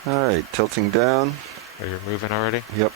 All right, tilting down. Oh, you're moving already? Yep.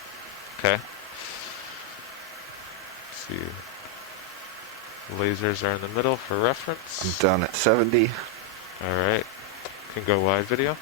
Okay. Let's see. Lasers are in the middle for reference. I'm down at 70. All right. Can go wide video.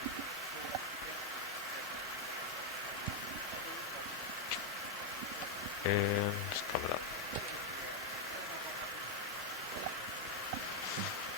And it's coming up.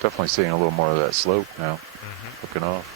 Definitely seeing a little more of that slope now. Looking off.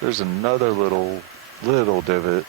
There's another little divot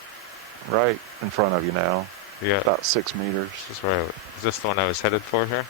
right in front of you now. Yeah. About 6 meters. This is where is this the one I was headed for here?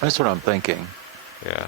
That's what I'm thinking. Yeah.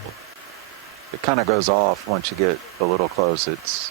It kind of goes off once you get a little close.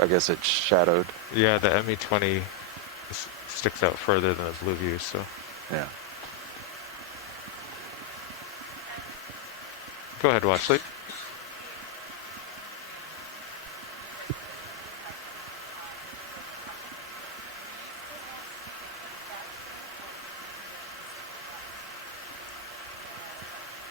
I guess it's shadowed. Yeah, the ME20 sticks out further than the blue view, so. Yeah. Go ahead, watch sleep.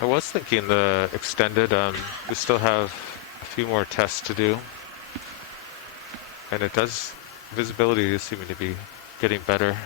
I was thinking the extended, we still have a few more tests to do. And it does, visibility is seeming to be getting better.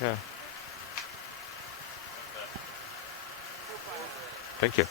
Yeah. Thank you.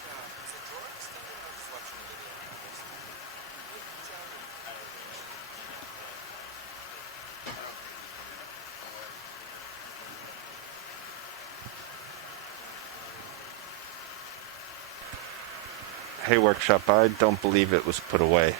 Hey, workshop, I don't believe it was put away.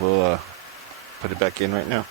We'll put it back in right now.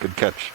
Good catch.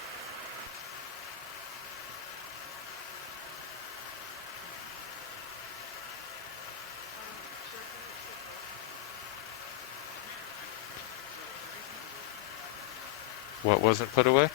What wasn't put away?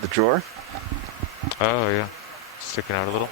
The drawer? Oh, yeah. Sticking out a little.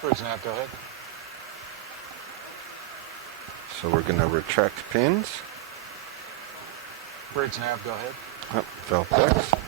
Bridge nav, go ahead. So we're going to retract pins. Bridge nav, go ahead. Up, Velpex.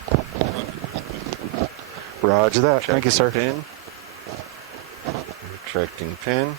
Roger that. Thank you, sir. Pin. Retracting pin.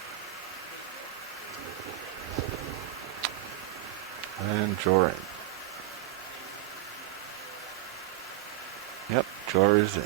And drawer in. Yep, drawer is in.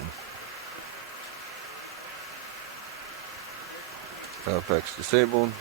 Velpex disabled.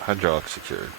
Hydraulic secured.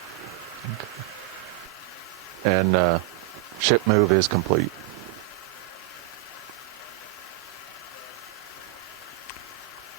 And ship move is complete.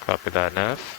Copy that, Nav.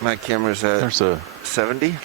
My camera's at There's a 70.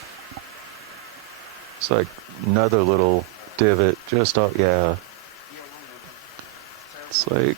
It's like another little divot just off, yeah. It's like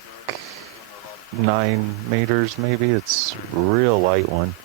9 meters maybe. It's a real light one.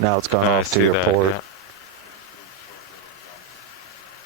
Now it's gone I off to see your that, port. yeah.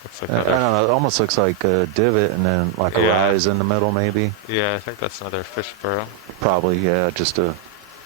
Looks like I don't know. It almost looks like a divot and then like a Yeah. rise in the middle maybe. Yeah, I think that's another fish burrow. Probably, yeah. Just a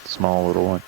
small little one.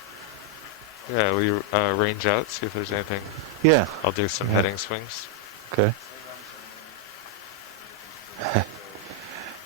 Yeah, will you range out, see if there's anything? Yeah. I'll do some Yeah. heading swings. Okay.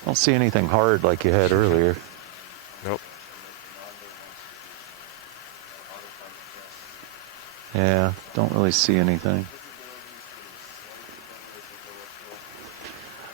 Don't see anything hard like you had earlier. Nope. Yeah, don't really see anything.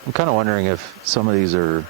I'm kind of wondering if some of these are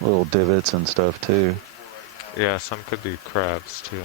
little divots and stuff too. Yeah, some could be crabs too.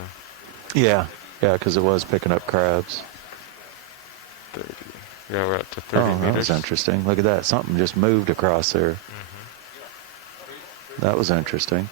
Yeah, yeah, because it was picking up crabs. 30. Yeah, we're up to 30 Oh, that meters. was interesting. Look at that. Something just moved across there. That was interesting.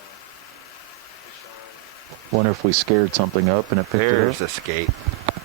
Wonder if we scared something up and it picked There's it up. a skate.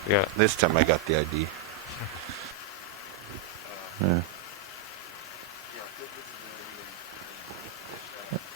Yeah. This time I got the ID. Yeah.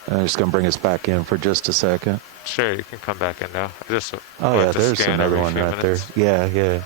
I'm just going to bring us back in for just a second. Sure, you can come back in now. I just Oh, want yeah, to there's scan another every one few right minutes. there. Yeah, yeah.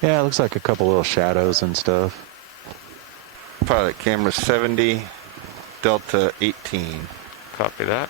Yeah, it looks like a couple little shadows and stuff. Pilot camera 70, Delta 18. Copy that.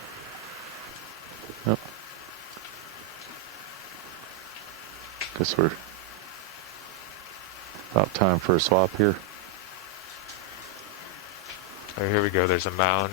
Yep. Guess we're about time for a swap here. Oh, here we go. There's a mound.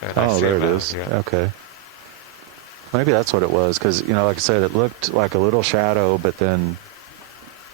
And I Oh, see a there it mound, is. Yeah. Okay. Maybe that's what it was, because, you know, like I said, it looked like a little shadow, but then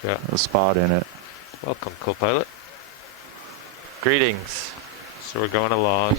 Yeah. a spot in it. Welcome, co-pilot. Greetings. So we're going along,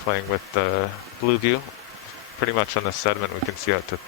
playing with the blue view. Pretty much on the sediment, we can see out to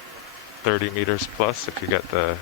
30 meters plus if you get the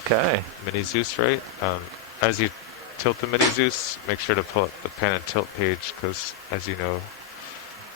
Okay. mini Zeus right. As you tilt the mini Zeus, make sure to pull up the pan and tilt page because, as you know,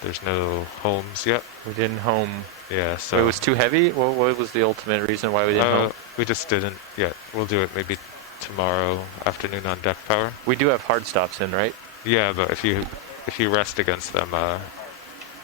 there's no homes yet. We didn't home. Yeah, so It was too heavy? What was the ultimate reason why we didn't home? we just didn't yet. We'll do it maybe tomorrow afternoon on deck power. We do have hard stops in, right? Yeah, but if you rest against them,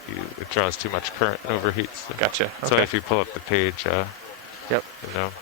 it draws too much current and overheats. Gotcha. So Okay. if you pull up the page, Yep. you know.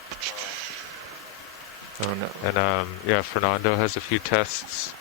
Oh, no. And yeah, Fernando has a few tests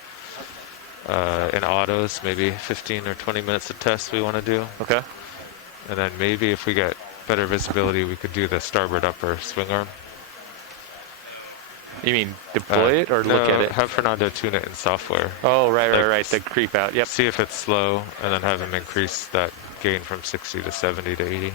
in autos, maybe 15 or 20 minutes of tests we want to do. Okay. And then maybe if we get better visibility, we could do the starboard upper swing arm. You mean deploy it or look No, at it? Have Fernando tune it in software. Oh, right. like, The creep out. Yep. See if it's slow, and then have him increase that gain from 60 to 70 to 80.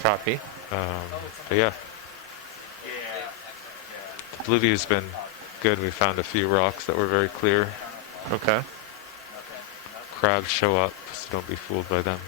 Copy. But yeah, the blue view's been good. We found a few rocks that were very clear. Okay. Crabs show up, so don't be fooled by them.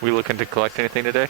We looking to collect anything today?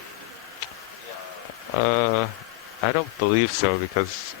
I don't believe so because,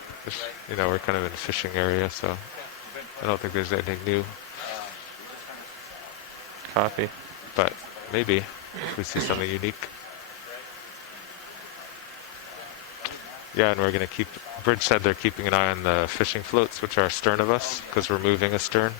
you know, we're kind of in a fishing area, so I don't think there's anything new. Copy. But maybe if we see something unique. Yeah, and we're going to keep, Bridge said they're keeping an eye on the fishing floats, which are astern of us, because we're moving astern.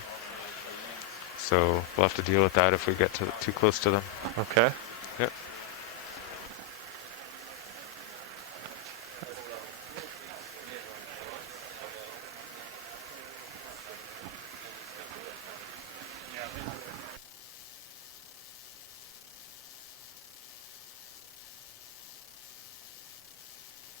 So we'll have to deal with that if we get too close to them. Okay. Yep.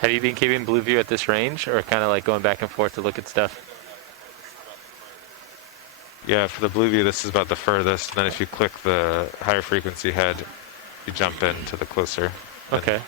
Have you been keeping blue view at this range, or kind of like going back and forth to look at stuff? Yeah, for the blue view, this is about the furthest. And then if you click the higher frequency head, you jump into the closer. Okay.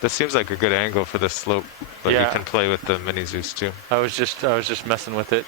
This seems like a good angle for the slope, but Yeah. you can play with the mini Zeus too. I was just messing with it.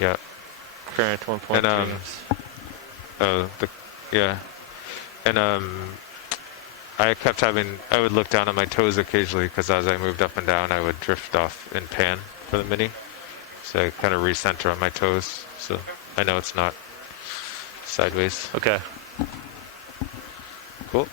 Yeah. Current 1.3 And amps. yeah. And I kept I would look down at my toes occasionally because as I moved up and down, I would drift off in pan for the mini. So I kind of recenter on my toes. So I know it's not sideways. Okay. Cool.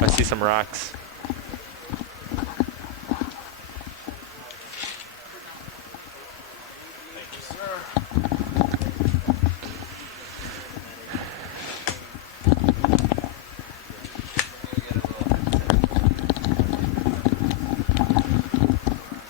I see some rocks.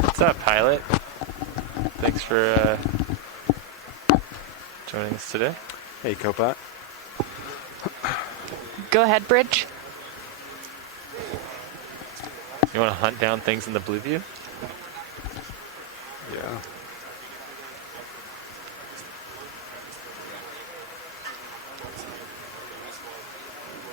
What's up, pilot? Thanks for joining us today. Hey, Copilot. Go ahead, Bridge. You want to hunt down things in the blue view? Yeah.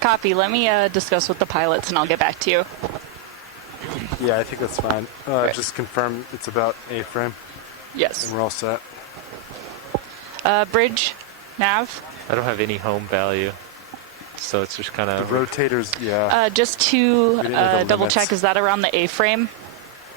Copy. Let me discuss with the pilots and I'll get back to you. Yeah, I think that's fine. Just confirm it's about A-frame Yes. and we're all set. Bridge, Nav. I don't have any home value, so it's just kind The of. rotators, yeah. Just to didn't know the double limits. check, is that around the A-frame?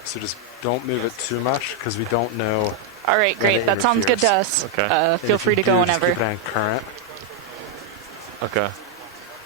So just don't move it too much because we don't know. All right, when great. it That sounds good to us. Okay. And Feel if free you to go do, just whenever. Keep it on current. Okay.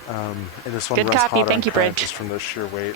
And this one Good runs copy. hotter Thank on you, current Bridge. just from the sheer weight.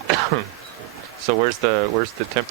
So where's the temp?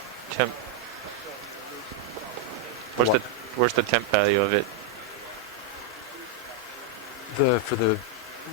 What? Where's the temp value of it?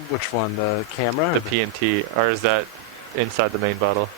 Which one? The camera? or The PNT, or is that inside the main bottle?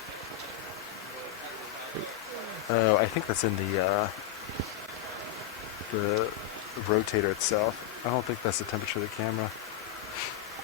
Oh, I think that's in the rotator itself. I don't think that's the temperature of the camera.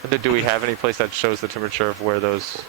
And then do we have any place that shows the temperature of where those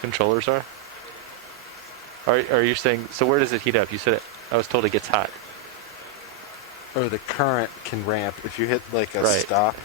controllers are? Are you saying, so where does it heat up? You said I was told it gets hot. Oh, the current can ramp if you hit like a Right. stop,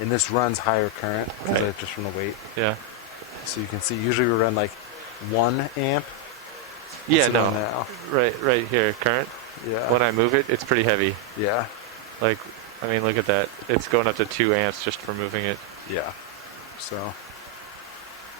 and this runs higher current because Right. just from the weight. Yeah. So you can see usually we run like 1 amp. Yeah, What's it no. on now? Right here, current. Yeah. When I move it, it's pretty heavy. Yeah. Like, I mean, look at that. It's going up to 2 amps just for moving it. Yeah. So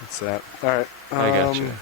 that's that. All right. I got you.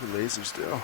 What do lasers do?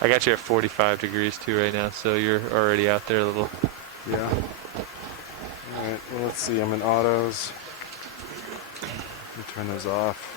I got you at 45 degrees too right now, so you're already out there a little. Yeah. All right. Well, let's see. I'm in autos. Let me turn those off.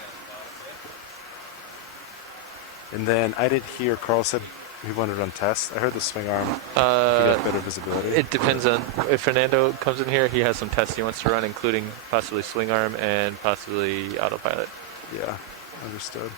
And then I did hear Carl said he wanted to run tests. I heard the swing arm. To get better visibility. It depends on if Fernando comes in here. He has some tests he wants to run, including possibly swing arm and possibly autopilot. Yeah. Understood.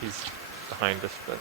He's behind us, but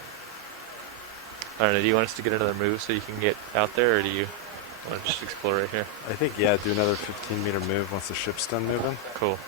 I don't know. Do you want us to get another move so you can get out there, or do you want to just explore right here? I think, yeah, do another 15-meter move once the ship's done moving. Cool.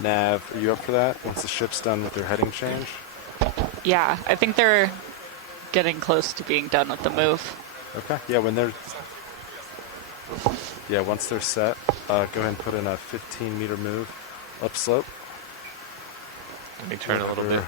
Nav, are you up for that? Once the ship's done with their heading change? Yeah, I think they're getting close to being done with the move. Okay. Yeah, when they're... Yeah, once they're set, go ahead and put in a 15-meter move upslope. Let me turn a little bit.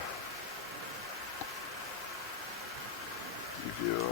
View.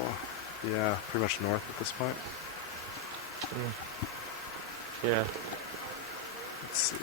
Yeah, pretty much north at this point. Yeah. Let's see.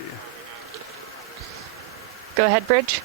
Go ahead, Bridge.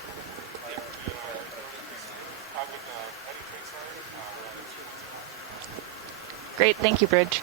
Great, thank you, Bridge.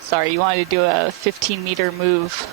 Sorry, you wanted to do a 15-meter move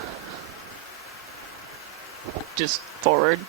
just forward.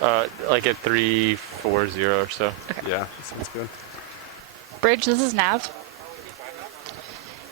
Like at 340 or so. Okay. Yeah, that sounds good. Bridge, this is Nav.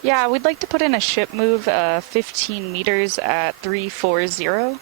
Yeah, we'd like to put in a ship move 15 meters at 340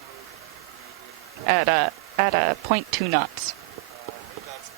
at a 0.2 knots. That's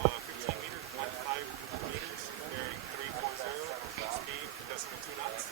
15 meters, 1.5 meters, bearing 340, speed, decimal 2 knots.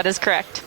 That is correct.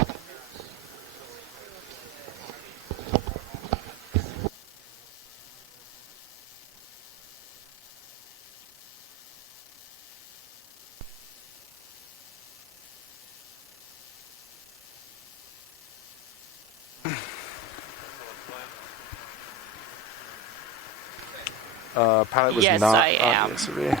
Pilot was Yes, not I on am. the XRV.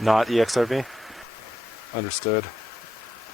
Not EXRV. Understood.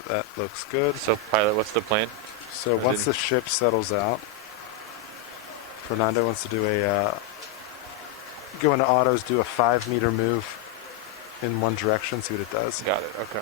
That looks good. So, pilot, what's the plan? So once the ship settles out, Fernando wants to do a go into autos, do a 5-meter move in one direction, see what it does. Got it. Okay.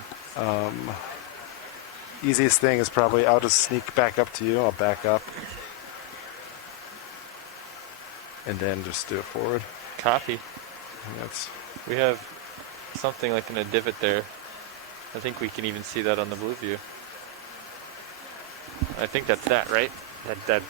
Easiest thing is probably I'll just sneak back up to you. I'll back up, and then just do it forward. Copy. That's We have something like in a divot there. I think we can even see that on the blue view. I think that's that, right? That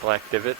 black divot.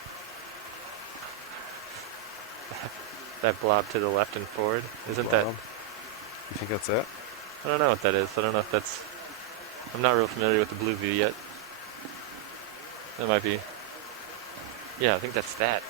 That blob to the left and forward. Isn't that? You think that's it? I don't know what that is. I don't know if that's... I'm not real familiar with the blue view yet. That might be... Yeah, I think that's that.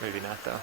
Maybe not, though.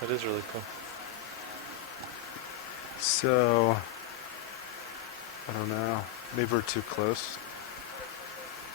That is really cool. So, I don't know. Maybe we're too close.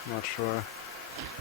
I'm not sure.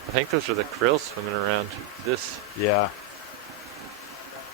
I think those are the krill swimming around. This. Yeah.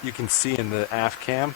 You can see in the aft cam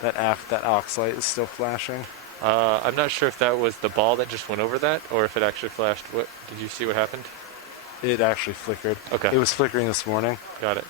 that aux light is still flashing. I'm not sure if that was the ball that just went over that, or if it actually flashed. What did you see? What happened? It actually flickered. Okay. It was flickering this morning. Got it.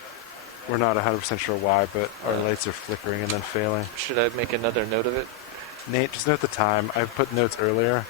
We're not 100% sure why, but our lights are flickering and then failing. Should I make another note of it? Nate, just note the time. I put notes earlier.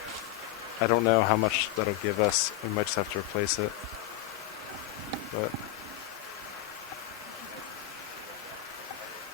I don't know how much that'll give us. We might just have to replace it. But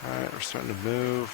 alright, we're starting to move.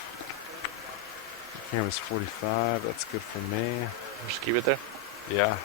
The camera's 45. That's good for me. Just keep it there? Yeah.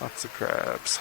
Lots of crabs.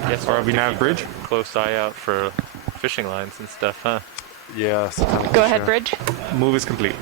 Yes, Are we now at bridge? Close eye out for fishing lines and stuff, huh? Yeah. Go ahead, Bridge. Move is complete.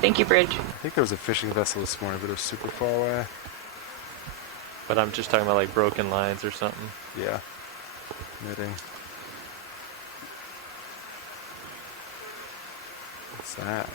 Thank you, Bridge. I think there was a fishing vessel this morning, but it was super far away. But I'm just talking about like broken lines or something. Yeah. Knitting. What's that?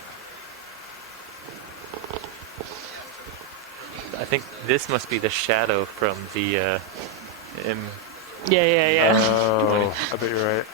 I think this must be the shadow from the Yeah. Oh, I bet you're right.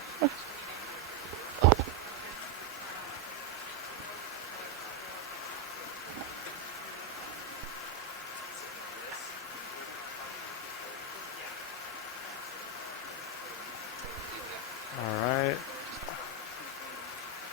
Alright.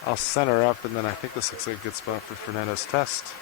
I'll center up, and then I think this looks like a good spot for Fernando's test.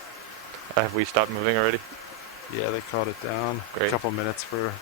Have we stopped moving already? Yeah, they called it down. Great. A couple minutes for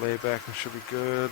layback and should be good.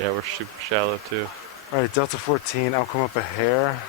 Yeah, we're super shallow too. Alright, Delta 14, I'll come up a hair.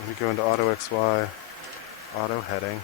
Let me go into auto XY. Auto heading.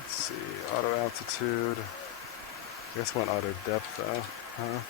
Let's see, auto altitude. I guess I want auto depth though, huh?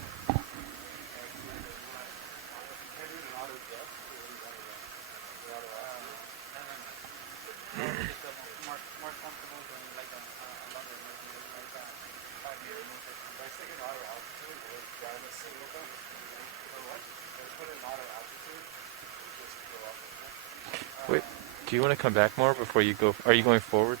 Do you want to come back more before you go? Are you going forward?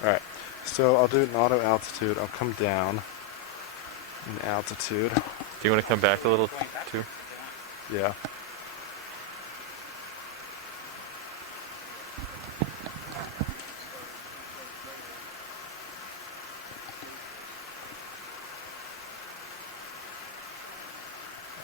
Alright, so I'll do an auto altitude. I'll come down in altitude. Do you want to come back a little too? Yeah.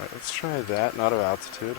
Alright, let's try that in auto altitude.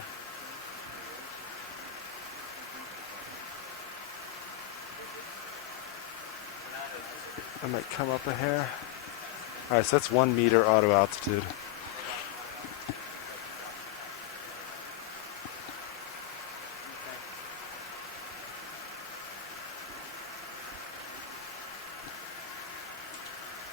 I might come up a hair. Alright, so that's 1 meter auto altitude.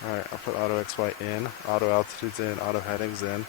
Alright, I'll put auto XY in, auto altitudes in, auto headings in.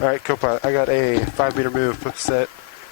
Alright, Copilot, I got a 5 meter move, put set,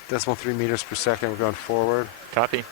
0.3 meters per second, we're going forward. Copy.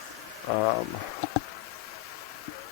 I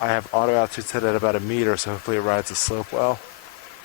have auto altitude set at about 1 meter, so hopefully it rides the slope well,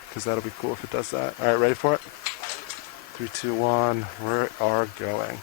because that'll be cool if it does that. Alright, ready for it? 3, 2, 1, we are going.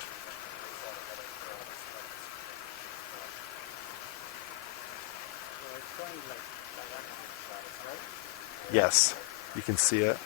Yes, you can see it.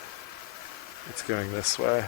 It's going this way.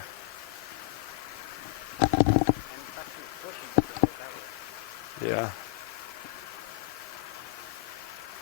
Yeah.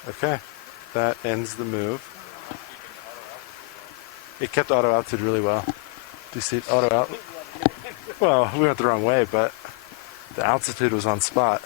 Okay, that ends the move. It kept auto altitude really well. Do you see auto out? Well, we went the wrong way, but the altitude was on spot.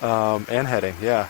And heading, yeah.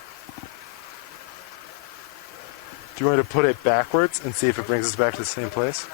Do you want me to put it backwards and see if it brings us back to the same place?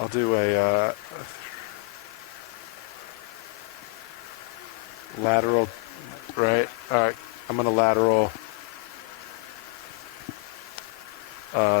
I'll do a lateral, right? Alright, I'm going to lateral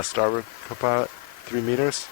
starboard Copilot, 3 meters.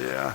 Yeah,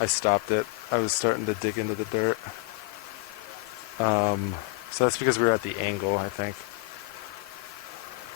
I stopped it. I was starting to dig into the dirt. So that's because we were at the angle, I think.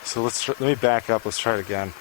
So let me back up. Let's try it again.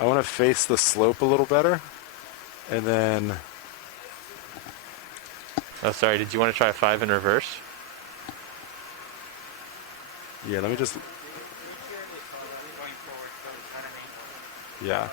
I want to face the slope a little better, and then. Oh, sorry. Did you want to try a 5 in reverse? Yeah, let me just. Yeah.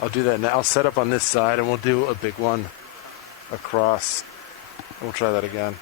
I'll do that now. I'll set up on this side and we'll do a big one across. We'll try that again.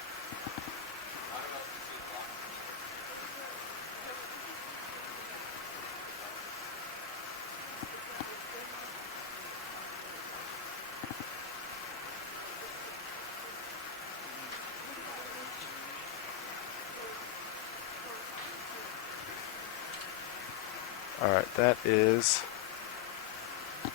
All right, that is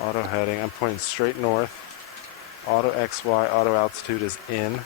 auto heading. I'm pointing straight north. Auto XY, auto altitude is in.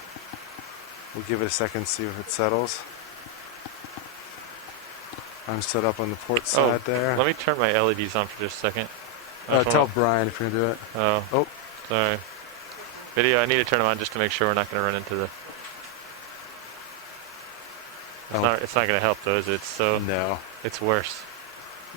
We'll give it a second, see if it settles. I'm set up on the port side there. Let me turn my LEDs on for just a second. Tell Brian if you're going to do it. Oh, sorry. Video, I need to turn them on just to make sure we're not going to run into the... It's not going to help though, is it? So no. It's worse.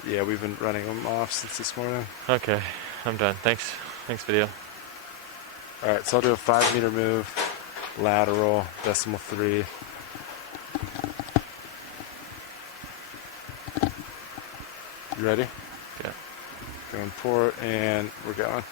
Yeah, we've been running them off since this morning. Okay, I'm done. Thanks. Thanks, video. All right, so I'll do a 5 meter move, lateral, 0.3. You ready? Yeah. Going port, and we're going.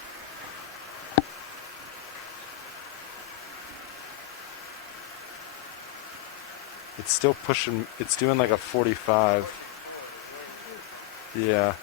It's still pushing. It's doing like a 45. Yeah.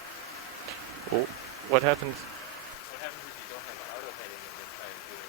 Well, what happens? What happens if you don't have auto heading and then try and do it?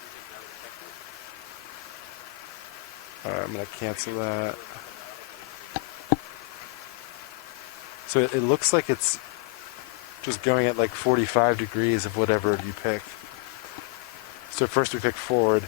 You just not check it? Alright, I'm going to cancel that. So it looks like it's just going at like 45 degrees of whatever you pick. So first we picked forward,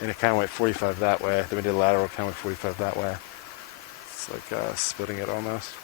and it kind of went 45 that way. Then we did lateral, kind of went 45 that way. It's like splitting it almost.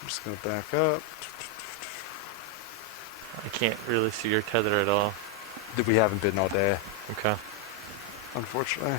I'm just going to back up. I can't really see your tether at all. We haven't been all day, Okay. unfortunately.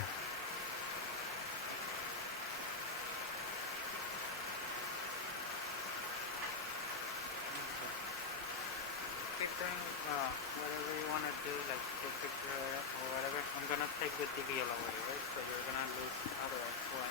Whatever you want to do, like take picture or whatever, I'm going to take the DVL away, right? So you're going to lose auto X1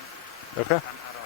Okay. and auto.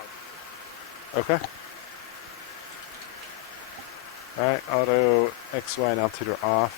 Okay. Alright, auto XY and altitude are off.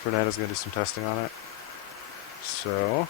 Fernando's going to do some testing on it. So,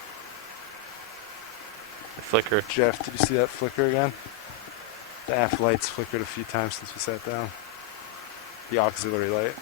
The flicker. Jeff, did you see that flicker again? The aft lights flickered a few times since we sat down. The auxiliary light.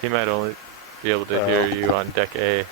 He might only be able to hear you on deck A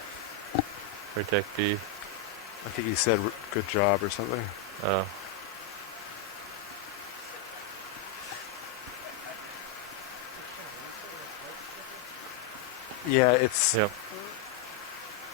or deck B. I think he said good job or something. Oh. Yeah, it's Yep.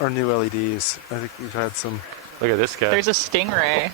our new LEDs. I think we've had some. Look at this guy. There's a stingray.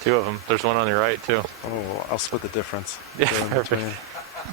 Two of them. There's one on your right too. Oh, I'll split the difference. Yeah, Throw in perfect.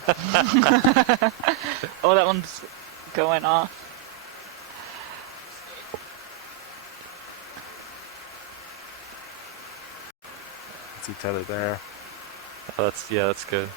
between. Oh, that one's going off. See tether there. Oh, that's good.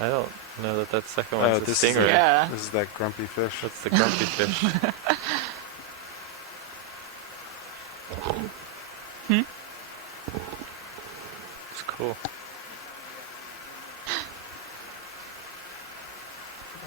I don't know that that second one's a this stinger. Is Yeah. this is that grumpy fish. That's the grumpy fish. It's cool.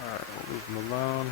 Alright, we'll leave him alone.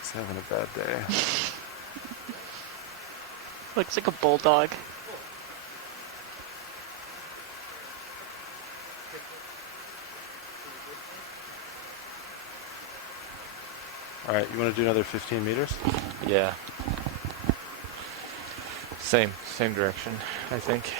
He's having a bad day. Looks like a bulldog. Alright, you want to do another 15 meters? Yeah. Same direction, I think.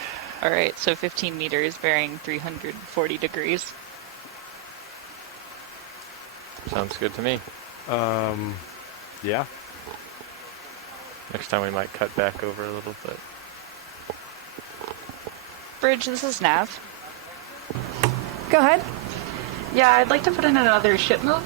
All right, so 15 meters bearing 340 degrees. Sounds good to me. Yeah. Next time we might cut back over a little bit. Bridge, this is Nav. Go ahead. Yeah, I'd like to put in another ship move.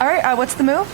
All right, what's the move?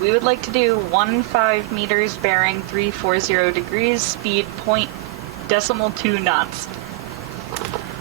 We would like to do 15 meters bearing 340 degrees, speed 0.2 knots.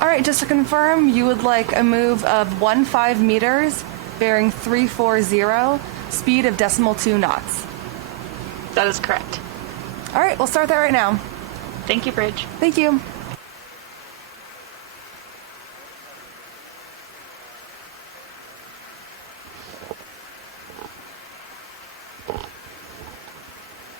All right, just to confirm, you would like a move of 15 meters bearing 340, speed of 0.2 knots. That is correct. All right, we'll start that right now. Thank you, Bridge. Thank you.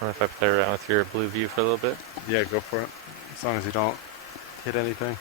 I wonder if I play around with your blue view for a little bit. Yeah, go for it. As long as you don't hit anything.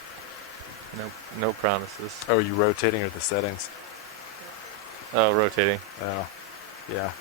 No promises. Oh, are you rotating or the settings? Oh, rotating. Oh, yeah.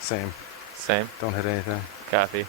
Same. Same. Don't hit anything. Copy.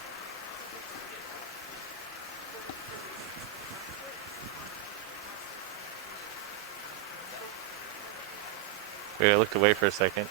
Wait, I looked away for a second.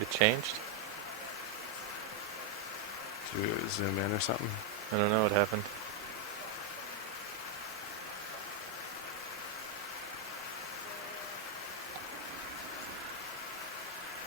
It changed? Should we zoom in or something? I don't know what happened.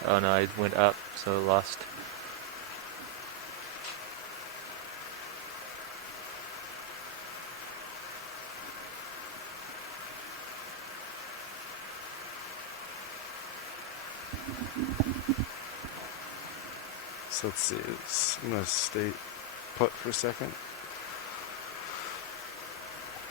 Oh no, I went up, so lost. So let's see. I'm gonna stay put for a second.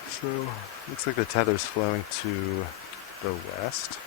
So looks like the tether's flowing to the west.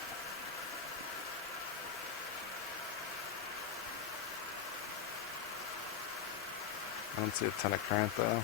I don't see a ton of current though.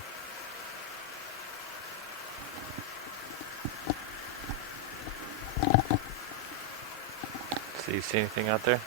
So you see anything out there?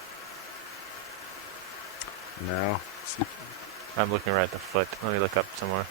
No. See, I'm looking right at the foot. Let me look up some more.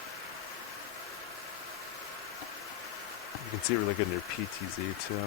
you can see it really good in your PTZ too.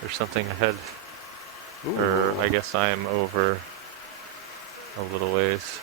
There's something ahead. Ooh. Or I guess I am over a little ways.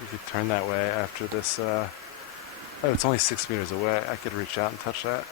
You could turn that way after this. Oh, it's only 6 meters away. I could reach out and touch that.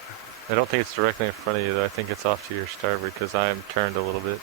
I don't think it's directly in front of you though. I think it's off to your starboard because I am turned a little bit.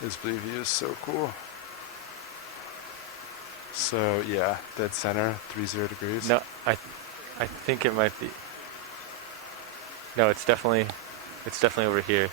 This blue view is so cool. So yeah, dead center, 30 degrees. No, I think it might be. No, it's definitely over here.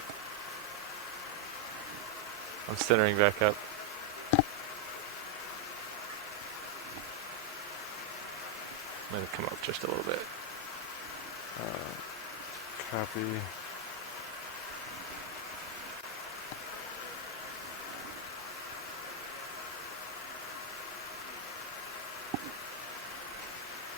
I'm centering back up. I'm gonna come up just a little bit. Copy.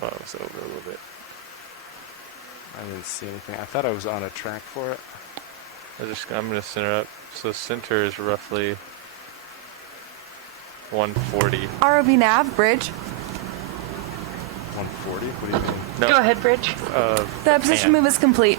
Oh, I was over a little bit. I didn't see anything. I thought I was on a track for it. I'm gonna center up. So center is roughly 140. ROB nav, bridge. 140? What do you mean? No, Go ahead, Bridge. The position move is complete.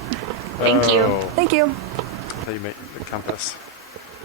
Thank you. Oh. Thank you. I thought you meant the compass.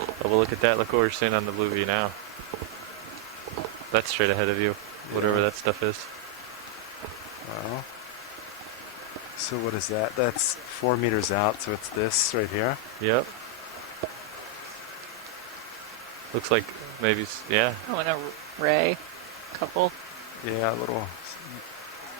Oh, well, look at that. Look what we're seeing on the blue view now. That's straight ahead of you, whatever that stuff is. Well, so what is that? That's 4 meters out, so it's this right here. Yep. Looks like maybe, yeah. Oh, and a ray. Couple. Yeah, a little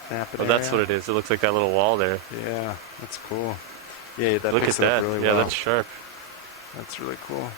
napid Oh, that's area. what it is. It looks like that little wall there. Yeah, that's cool. Yeah, that Look at picks it up that. really Yeah, well. that's sharp. That's really cool.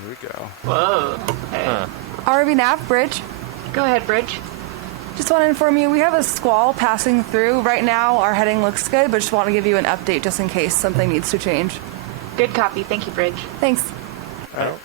Here we go. Whoa. Hey. Huh. ROB nav, bridge. Go ahead, Bridge. Just want to inform you, we have a squall passing through. Right now, our heading looks good, but just want to give you an update just in case something needs to change. Good copy. Thank you, Bridge. Thanks. Alright.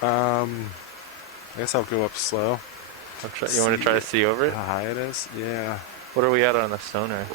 I guess I'll go up slow. You want to try to see over it? How high it is? Yeah. What are we at on the sonar?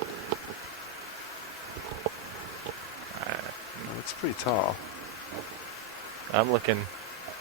It looks pretty tall. I'm looking.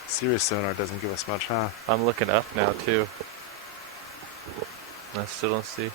Serious sonar doesn't give us much, huh? I'm looking up now too. I still don't see.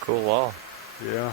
Cool wall. Yeah.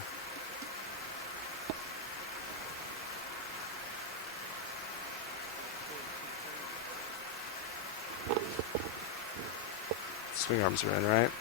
Swing arms are in, right?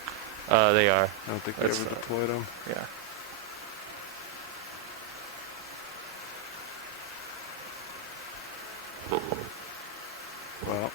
They are. I don't think we That's ever deployed them. Yeah. Well.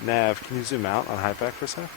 Nav, can you zoom out on high back for a sec?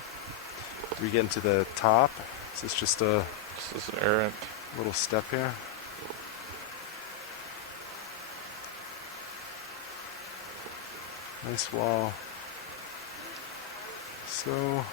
Do we get into the top? Is this just a This is an errant. little step here? Nice wall. So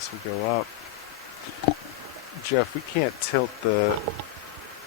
guess we go up. Jeff, we can't tilt the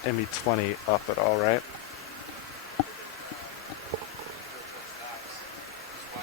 ME20 up at all, right?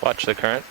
Watch the current.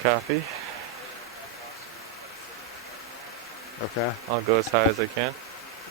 Copy. Okay. I'll go as high as I can.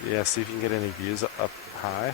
Yeah, see if you can get any views up high.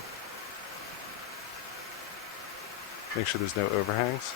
Make sure there's no overhangs.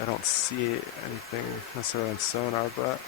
I don't see anything necessarily on sonar, but...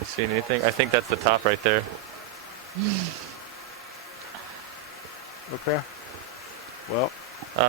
You see anything? I think that's the top right there. Okay. Well...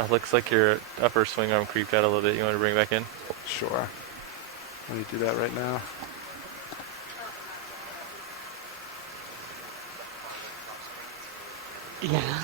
Looks like your upper swing arm creeped out a little bit. You want to bring it back in? Sure. Let me do that right now. Yeah.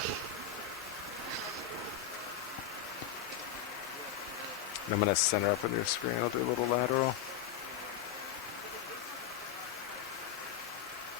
And I'm going to center up on your screen. I'll do a little lateral.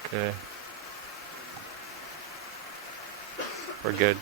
Okay. We're good.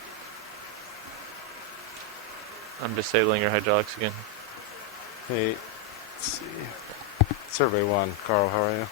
I'm disabling your hydraulics again. Hey, let's see. Survey 1. Carl, how are you?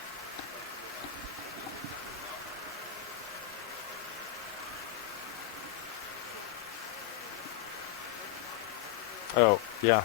Oh, yeah.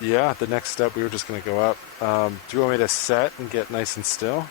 Yeah, the next step, we were just going to go up. Do you want me to set and get nice and still?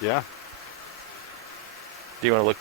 Yeah. Do you want to look?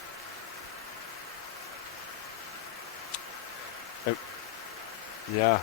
Yeah.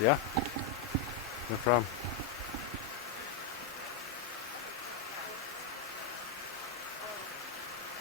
Yeah. No problem.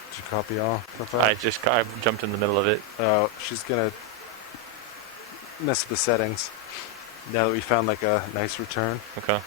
Did you copy all? I jumped in the middle of it. Oh, she's gonna mess with the settings. Now that we found like a nice return. Okay.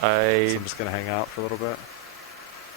So I'm just gonna hang out for a little bit.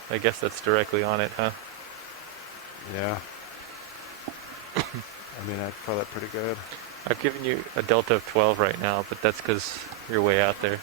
I guess that's directly on it, huh? Yeah. I mean, I'd call that pretty good. I've given you a delta of 12 right now, but that's because you're way out there.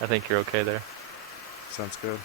I think you're okay there. Sounds good.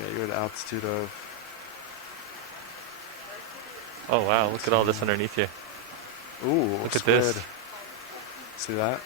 Yeah, you're at an altitude of... Oh wow, look at all this underneath you. Ooh, look at squid. this. See that?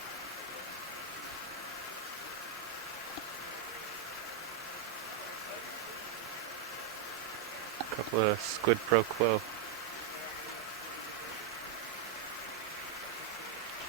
A couple of squid pro quo.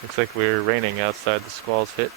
Looks like we're raining outside. The squalls hit.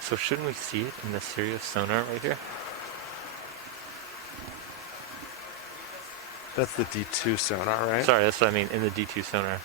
So shouldn't we see it in the Sirius sonar right here? That's the D2 sonar, right? Sorry, that's what I mean, in the D2 sonar.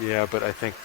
Yeah, but I think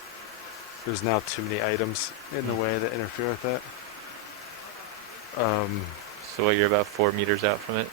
there's now too many items in the way that interfere with it. So what, you're about 4 meters out from it?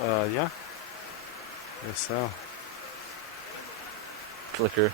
Yeah. I guess so. Flicker.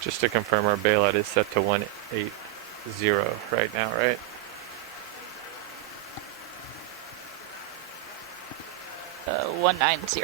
Just to confirm, our bailout is set to 180 right now, right? 190.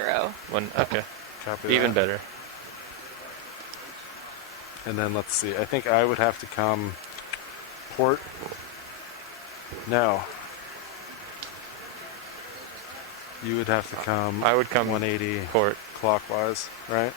Okay. Copy Even that. better. And then let's see. I think I would have to come port. No. You would have to come. I would come 180 port clockwise, right?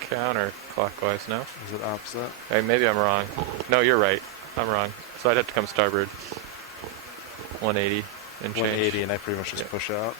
Counterclockwise, no? Is it opposite? Hey, maybe I'm wrong. No, you're right. I'm wrong. So I'd have to come starboard. 180 and change. 180, and I pretty much just push out.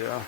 Yeah.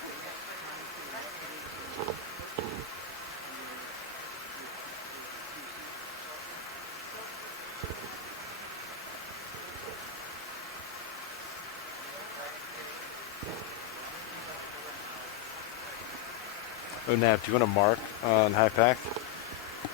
Oh, Nav, do you want to mark on high pack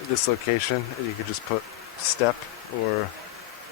this location? And you could just put step or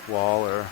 wall or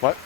what?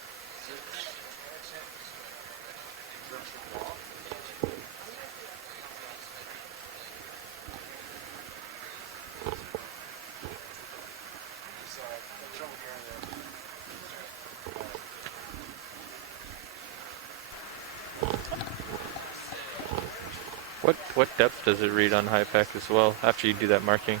What depth does it read on high pack as well after you do that marking?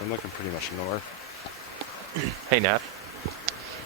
I'm looking pretty much north. Hey Nav,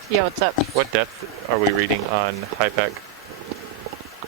Yeah, what's up? what depth are we reading on high pack?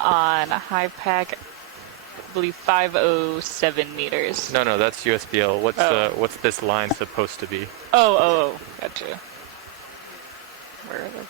On high pack, I believe 507 meters. No, that's USBL. Oh. What's this line supposed to be? Oh, gotcha. Where are they?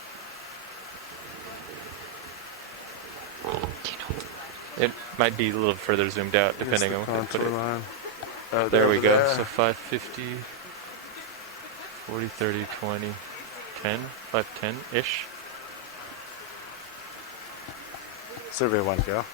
Do you know? It might be a little further zoomed out depending on what they put it. Line. Oh, there we go. There. So 550, 40, 30, 20, 10, 510-ish. Survey 1, go.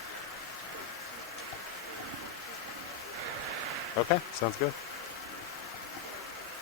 Okay, sounds good.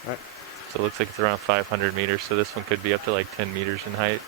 All right. So it looks like it's around 500 meters. So this one could be up to like 10 meters in height.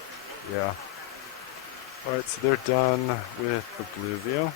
Yeah. All right, so they're done with the blue view.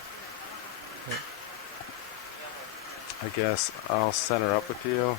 I guess I'll center up with you,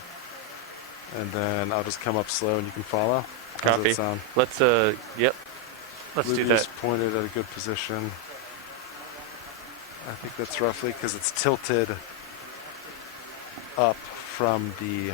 and then I'll just come up slow and you can follow. How's Copy. that sound? Let's yep. Let's Blue do view's that. pointed at a good position. I think that's roughly because it's tilted up from the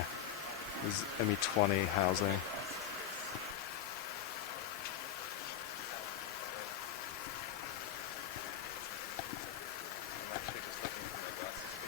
ME20 housing.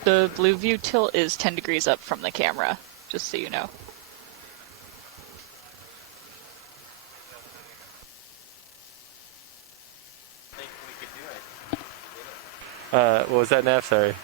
The blue view tilt is 10 degrees up from the camera, just so you know. What was that, Nav? Sorry.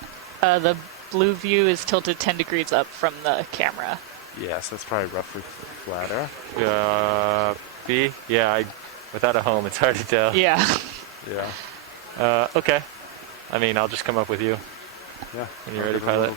The blue view is tilted 10 degrees up from the camera. Yes, that's probably roughly flatter. B? Yeah, without a home, it's hard to tell. Yeah. Yeah. Okay. I mean, I'll just come up with you. Yeah. When you're ready, pilot.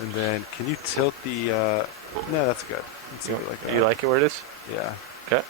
And then, can you tilt the? No, that's good. Let's do it like that. You like it where it is? Yeah. Okay.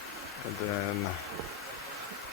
And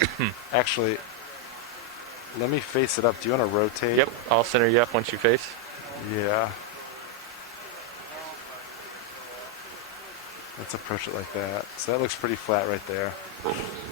then, actually, let me face it up. Do you want to rotate? Yep. I'll center you up once you face. Yeah. Let's approach it like that. So that looks pretty flat right there.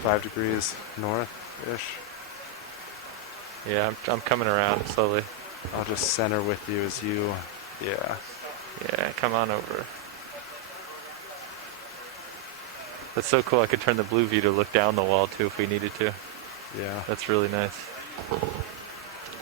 5 degrees north-ish. Yeah, I'm coming around slowly. I'll just center with you as you. Yeah. Yeah, come on over. That's so cool. I could turn the blue view to look down the wall too if we needed to. Yeah. That's really nice.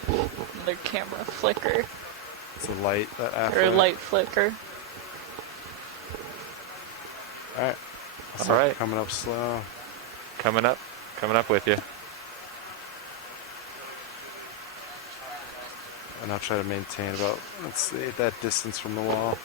Another camera flicker. It's a light that after. Or a light flicker. All right. All right. Coming up slow. Coming up with you. And I'll try to maintain about, let's see, that distance from the wall.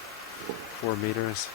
4 meters.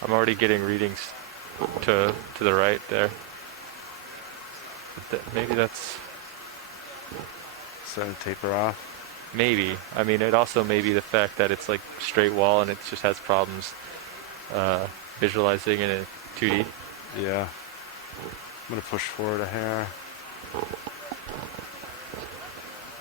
I'm already getting readings to the right there. Maybe that's Starting to taper off. maybe. I mean, it also may be the fact that it's like straight wall and it just has problems visualizing in a 2D. Yeah. I'm going to push forward a hair.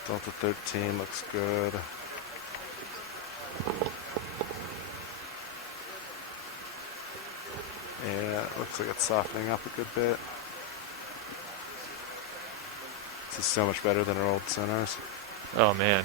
Delta 13 looks good. Yeah, it looks like it's softening up a good bit. This is so much better than our old centers. Oh man.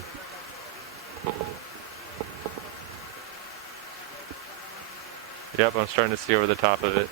Yep, I'm starting to see over the top of it.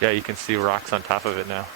Yeah, you can see rocks on top of it now.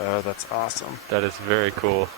Oh, that's awesome. That is very cool.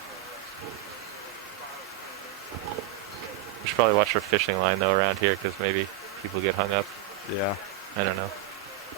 I'm Should probably watch for fishing line though around here because maybe people get hung up. Yeah. I don't know.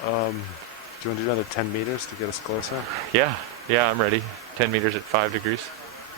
Do you want to do another 10 meters to get us closer? Yeah, I'm ready. 10 meters at 5 degrees.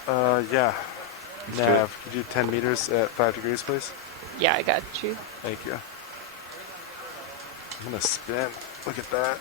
Yeah. Let's do Nav, could you do 10 meters at 5 degrees, please? Yeah, I got you. Thank you. I'm gonna spin. Look at that.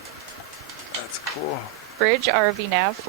That's cool. Bridge, RV nav.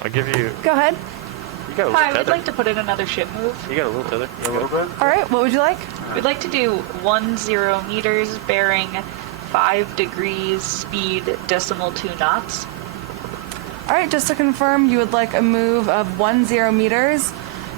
I'll give you. Go ahead. You got a little Hi, we'd tether. like to put in another ship move. You got a little tether. A little bit? All right, what would you like? We'd like to do 10 meters, bearing 5 degrees, speed 0.2 knots. All right, just to confirm, you would like a move of 10 meters,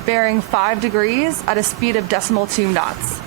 bearing 5 degrees at a speed of 0.2 knots.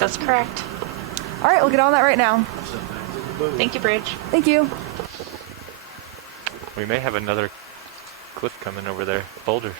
That's correct. All right, we'll get on that right now. Thank you, Bridge. Thank you. We may have another cliff coming over there. Boulder.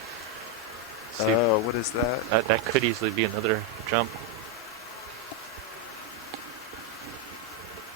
See, What is that? that could easily be another jump.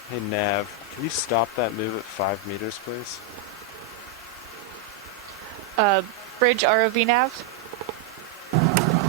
Hey, Nav, can you stop that move at 5 meters, please? Bridge, ROV nav.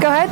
Go ahead.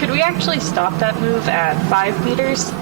Could we actually stop that move at 5 meters?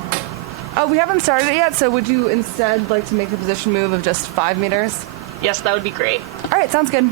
We haven't started it yet, so would you instead like to make the position move of just 5 meters? Yes, that would be great. All right, sounds good.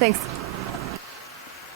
Thanks.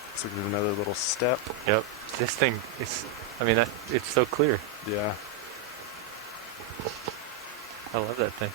Looks like there's another little step. Yep. This thing is. I mean, it's so clear. Yeah. I love that thing.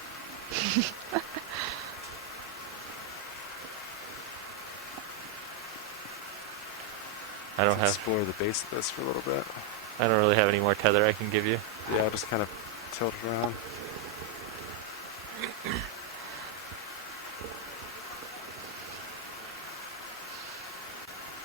I don't have. Explore the base of this for a little bit. I don't really have any more tether I can give you. Yeah, I'll just kind of tilt it around.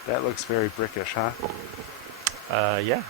That looks very brickish, huh? Yeah.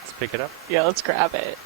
Let's pick it up. Yeah, let's grab it.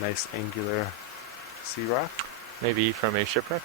Nice angular sea rock. Maybe from a shipwreck.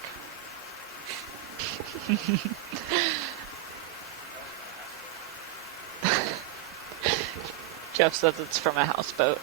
Jeff says it's from a houseboat.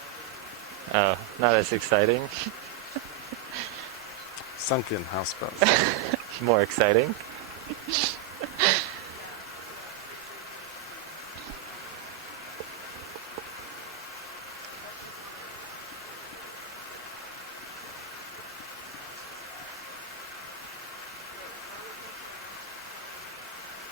Oh, not as exciting. Sunken houseboat. More exciting.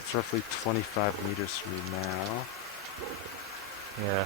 It's roughly 25 meters from you now. Yeah.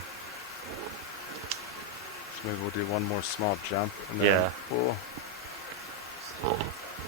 So maybe we'll do one more small jump and then Yeah. we'll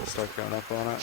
start going up on it.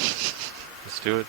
Let's do it.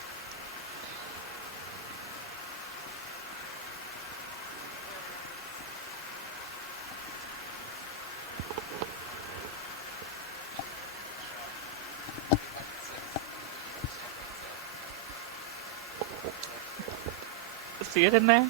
See it in there?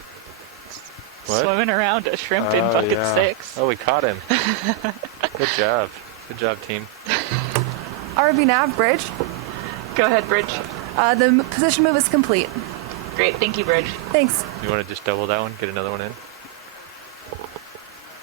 What? Swimming around a shrimp in bucket yeah. 6. Oh, we caught him. Good job. Good job, team. RV nav, bridge. Go ahead, Bridge. The position move is complete. Great, thank you, Bridge. Thanks. You want to just double that one? Get another one in?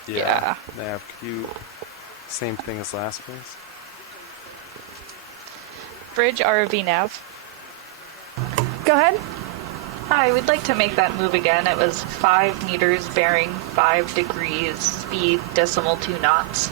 Yeah. Nav, could you same thing as last, please? Bridge, ROV nav. Go ahead. Hi, we'd like to make that move again. It was 5 meters, bearing 5 degrees, speed 0.2 knots.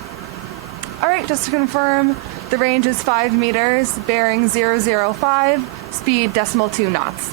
All right, just to confirm, the range is 5 meters, bearing 005, speed 0.2 knots.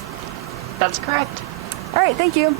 That's correct. All right, thank you.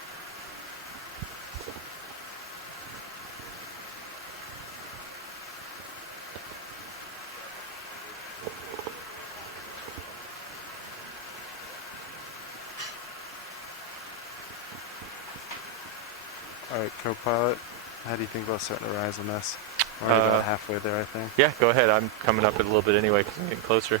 Alright, co-pilot, how do you think about starting to rise on this? We're already about halfway there, I think. Yeah, go ahead. I'm coming up a little bit anyway because I'm getting closer.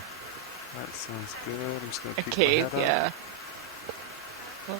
That sounds good. I'm just going to peek Okay, my head yeah. up.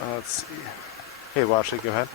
Let's see. Hey, Washley, go ahead.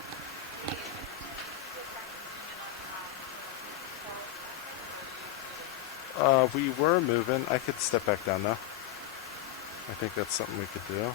We were moving. I could step back down though. I think that's something we could do.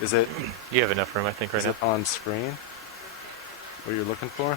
Is it? You have enough room, I think, right Is now. it on screen? What you're looking for?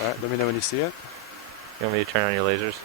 All right. Let me know when you see it. You want me to turn on your lasers?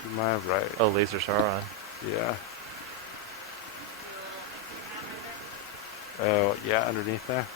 To my right. Oh, lasers are on. Yeah. Oh, yeah, underneath there.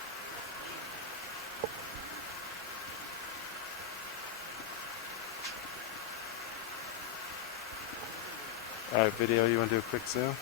Alright, video, you want to do a quick zoom?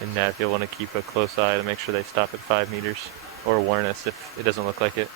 And Nav, you'll want to keep a close eye to make sure they stop at 5 meters. Or warn us if it doesn't look like it.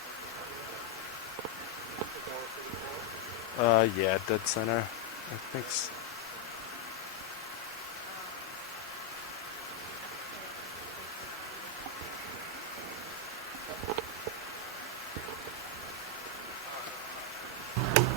Yeah, dead center. I think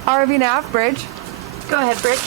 RV nav, bridge. Go ahead, Bridge.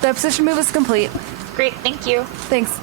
The position move is complete. Great, thank you. Thanks.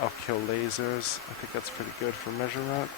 I'll kill lasers. I think that's pretty good for measurement.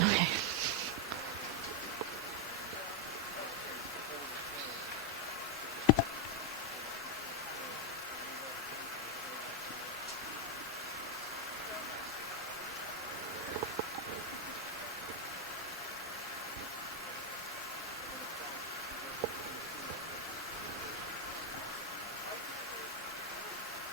Okay.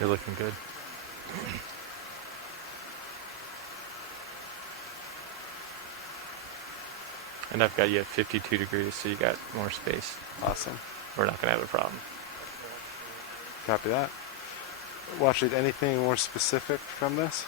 You're looking good. And I've got you at 52 degrees, so you got more space. Awesome. We're not going to have a problem. Copy that. Watch it. Anything more specific from this?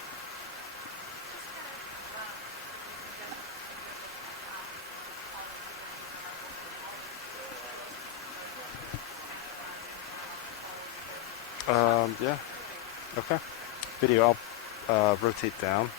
Yeah. Okay. Video, I'll rotate down.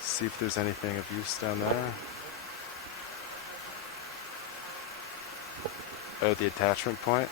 See if there's anything of use down there. Oh, the attachment point.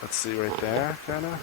Let's see right there, kinda.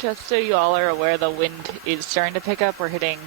Just so you all are aware, the wind is starting to pick up. We're hitting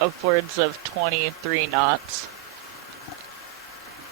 upwards of 23 knots.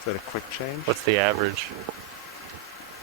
Is that a quick change? What's the average?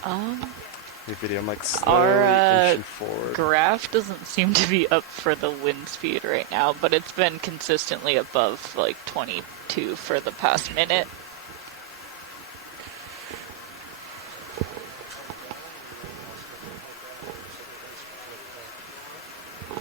The video, I'm like slowly Our inching forward. graph doesn't seem to be up for the wind speed right now, but it's been consistently above like 22 for the past minute.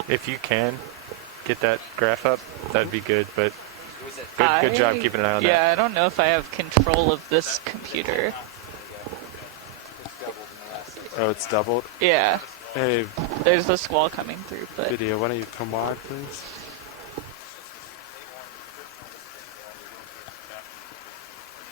If you can get that graph up, that'd be good, but good job keeping an eye on that. Yeah, I don't know if I have control of this computer. Oh, it's doubled? Yeah. Hey, There's a squall coming through, but video, why don't you come wide, please?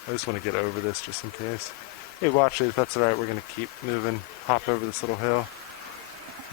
I just want to get over this just in case. Hey, watch it. If that's alright, we're going to keep moving. Hop over this little hill.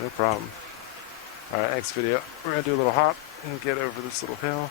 No problem. Alright, next video. We're going to do a little hop and get over this little hill.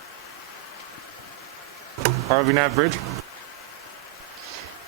RV nav bridge.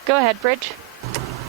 go ahead, Bridge.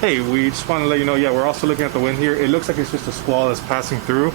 Hey, we just want to let you know, yeah, we're also looking at the wind here. It looks like it's just a squall that's passing through,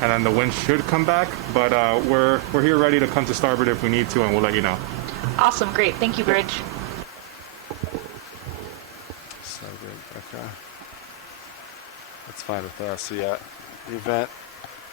and then the wind should come back, but we're here ready to come to starboard if we need to, and we'll let you know. Awesome, great. Thank you, Bridge. So good. Okay. That's fine with us. So yeah, the event,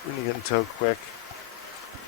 when you get in tow quick,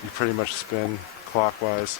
you pretty much spin clockwise.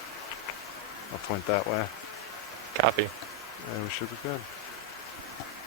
I'll point that way. Copy. And we should be good.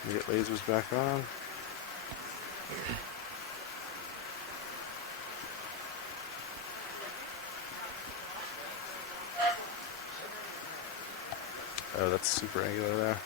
We get lasers back on. Oh, that's super angular there.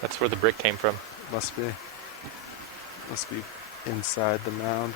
That's where the brick came from. Must be. Must be inside the mound.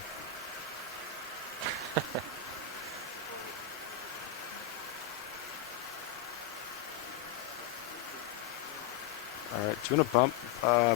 Alright, do you want to bump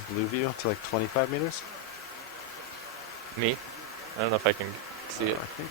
blue view to like 25 meters? Me? I don't know if I can see it. I think.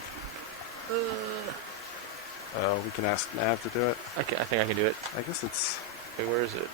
We can ask Nav to do it. I think I can do it. I guess it's. Wait, where is it?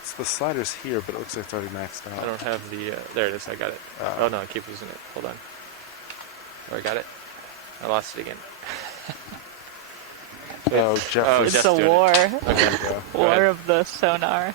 It's the slider's here, but it looks like it's already maxed out. I don't have the. There it is. I got it. Oh no, I keep losing it. Hold on. Oh, I got it. I lost it again. Oh, Jeff. It's a war. Okay, war of the sonar.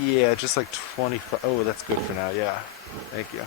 Yeah, just like 25. Oh, that's good for now. Yeah. Thank you.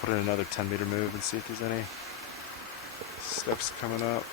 Put in another 10-meter move and see if there's any steps coming up.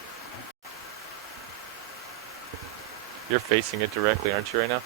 You're facing it directly, aren't you, right now?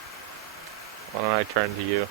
Why don't I turn to you?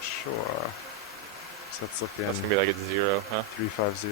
Sure. So that's looking. That's gonna be like it's 0, huh? 350.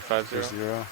350. 0.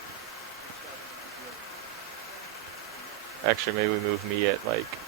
Actually, maybe we move me at like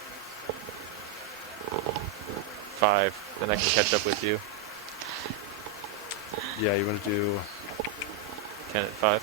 5, then I can catch up with you. Yeah, you want to do 10 at 5.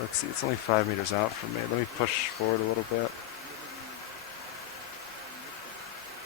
Let's see, it's only 5 meters out from me. Let me push forward a little bit.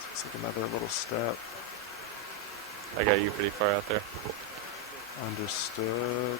Looks like another little step. I got you pretty far out there. Understood.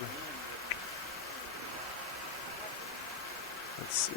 Let's see.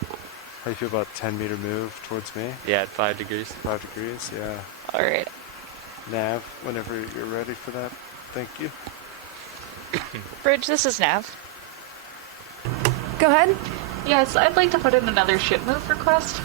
How do you feel about 10-meter move towards me? Yeah, at 5 degrees. 5 degrees, yeah. All right. Nav, whenever you're ready for that. Thank you. Bridge, this is Nav. Go ahead. Yes, I'd like to put in another ship move request.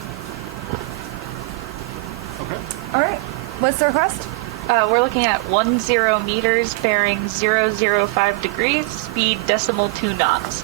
Okay. All right. What's the request? We're looking at 10 meters, bearing 005 degrees, speed 2 knots.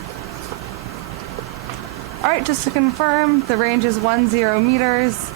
All right, just to confirm, the range is 10 meters,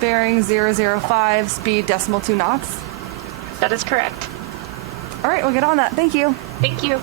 bearing 005, speed 2 knots. That is correct. All right, we'll get on that. Thank you. Thank you.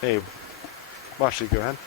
Hey, Washi, go ahead.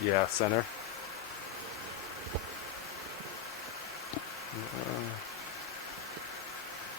Yeah, center.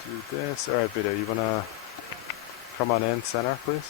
Do this. All right, Vito, you wanna come on in center, please?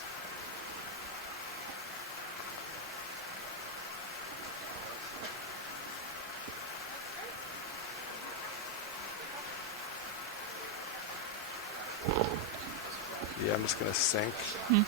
Yeah, I'm just gonna sync. Let's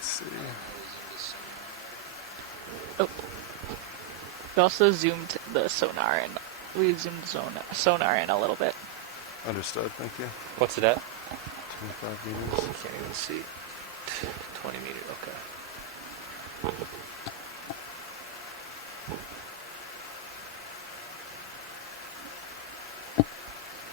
see. Oh. We also zoomed the sonar in. We zoomed sonar in a little bit. Understood, thank you. What's it at? 25 meters. Can't even see. 20 meters, okay.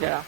Yeah.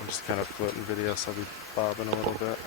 I'm just kind of floating video, so I'll be bobbing a little bit.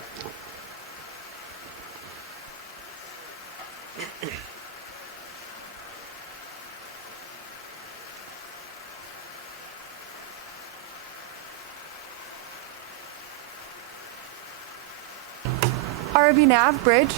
RB nav, bridge.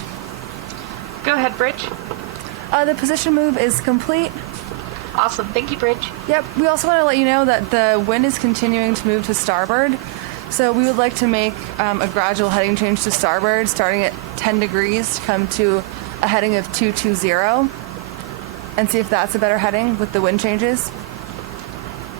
Go ahead, Bridge. The position move is complete. Awesome. Thank you, Bridge. Yep, we also want to let you know that the wind is continuing to move to starboard. So we would like to make a gradual heading change to starboard, starting at 10 degrees to come to a heading of 220, and see if that's a better heading with the wind changes.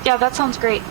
Yeah, that sounds great.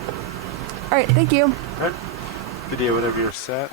All right, thank you. Good. Video whenever you're set.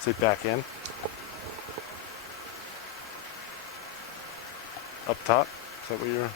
Sit back in. Up top? Is that what you're...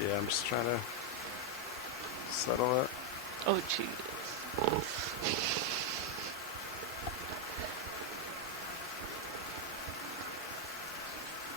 Yeah, I'm just trying to settle it. Oh, jeez.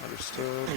Understood.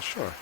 Sure.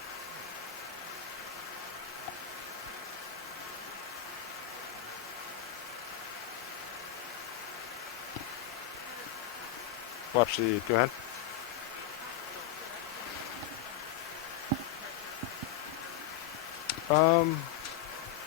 Watch the, go ahead.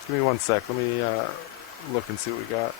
Give me 1 sec. Let me look and see what we got.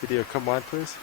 Video, come wide, please.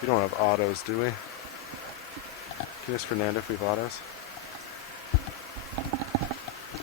We don't have autos, do we? Can you ask Fernando if we have autos?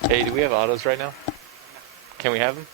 Hey, do we have autos right now? Can we have them?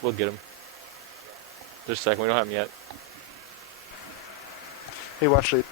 We'll get them. Just a second, we don't have them yet. Hey, watch it.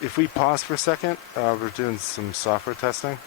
If we pause for a second, we're doing some software testing.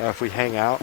If we hang out,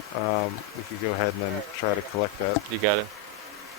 we could go ahead and then try to collect that. You got it.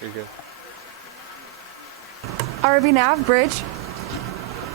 You're good. RB nav, bridge.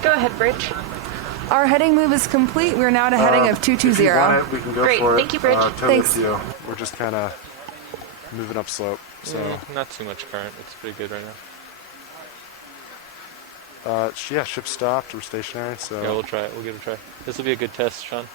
Go ahead, Bridge. Our heading move is complete. We're now at a heading of 220. If you want it, we can go Great, for it. thank you, Bridge. Totally Thanks. up to you. We're just kind of moving up slope. So Not too much current. It's pretty good right now. yeah, ship stopped. We're stationary. So Yeah, we'll try it. We'll give it a try. This will be a good test, Sean,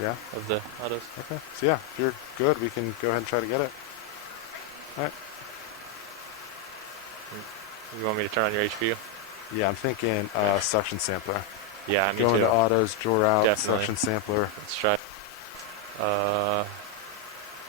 yeah. of the autos. Okay. So yeah, if you're good, we can go ahead and try to get it. All right. You want me to turn on your HVU? Yeah, I'm thinking suction sampler. Yeah, me Go too. into autos, drawer out, Definitely. suction sampler. Let's try.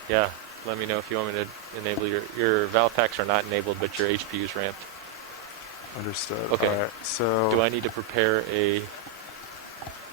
Yeah, let me know if you want me to enable your valve packs are not enabled, but your HPU is ramped. Understood. Okay. All right. So Do I need to prepare a?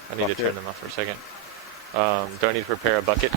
I need to turn Bucket. them off for a second. Do I need to prepare a bucket?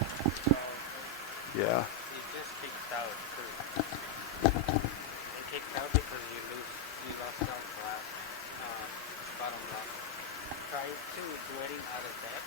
yeah. It just kicks out too. It kicks out because you lost out glass, bottom block. Try to sweating out of that.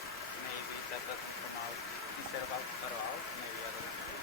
Maybe that doesn't come out instead of auto out. Maybe auto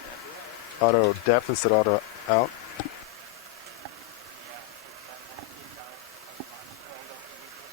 that. Auto depth instead of auto out. Yeah, if that one kicks out as much. Although it is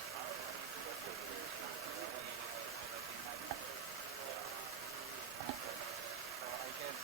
so I guess,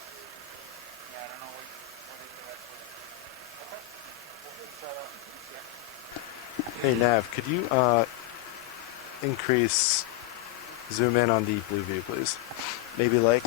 yeah, I don't know what is the best way. Okay. So, yeah. Hey Nav, could you increase zoom in on the blue view, please? Maybe like,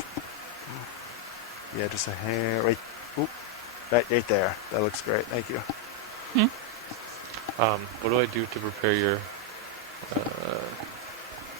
yeah, just a hair right. Oop, right there. That looks great. Thank you. What do I do to prepare your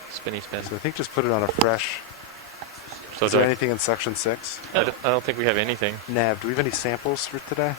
spinny spin? So I think just put it on a fresh. So Is there anything in section 6? I don't think we have anything. Nav, do we have any samples for today?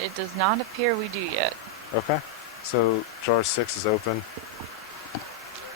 It does not appear we do yet. Okay. So jar 6 is open.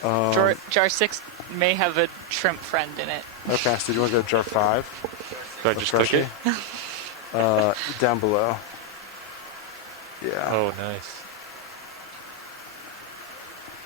Jar 6 may have a shrimp friend in it. Okay, so do you want to go to jar 5? Do I just click it? Down below. Yeah. Oh, nice.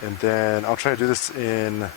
And then I'll try to do this in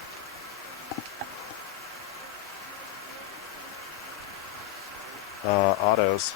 autos.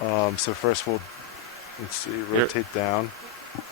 So first let's see, rotate down.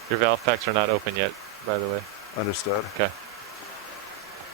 Your valve packs are not open yet, by the way. Understood. Okay.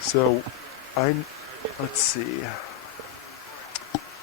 So let's see.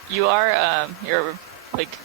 You are, you're like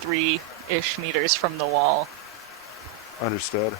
3-ish meters from the wall. Understood.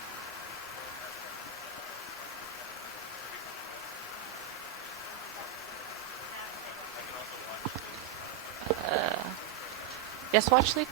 Yes, watch lead?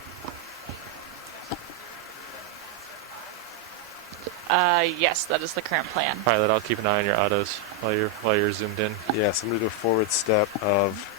Yes, that is the current plan. Pilot, I'll keep an eye on your autos while you're zoomed in. Yeah, so I'm going to do a forward step of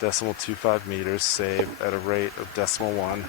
0.25 meters, save at a rate of 0.1.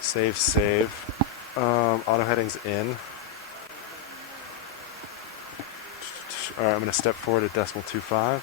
Save. Auto headings in. Alright, I'm going to step forward at 0.25.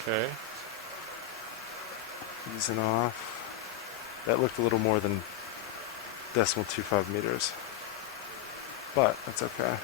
Okay. Easing off. That looked a little more than 0.25 meters. But that's okay.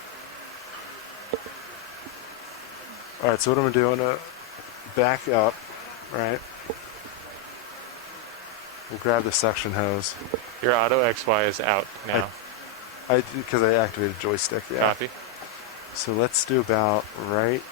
Alright, so what I'm going to do, I'm going to back up, right? We'll grab the suction hose. Your auto XY is out now. Because I activated joystick, yeah. Copy. So let's do about right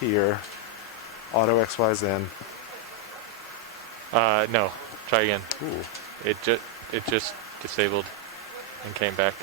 here. Auto XY's in. No. Try again. Ooh. It just disabled and came back.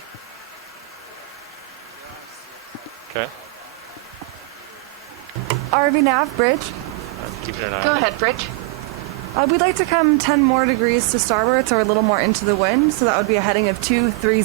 Okay. RV nav, bridge. I'm keeping an eye Go on it. ahead, Bridge. We'd like to come 10 more degrees to starboard, so we're a little more into the wind, so that would be a heading of 230.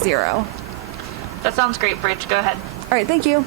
That sounds great, Bridge. Go ahead. All right, thank you.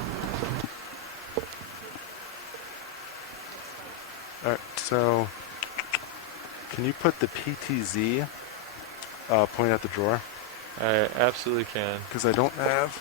All right, so can you put the PTZ point at the drawer? I absolutely can. Because I don't have.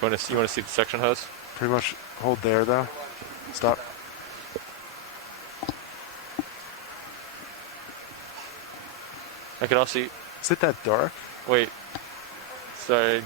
You want to see the suction hose? Pretty much hold there though. Stop. I can also. Is it that dark? Wait. Sorry.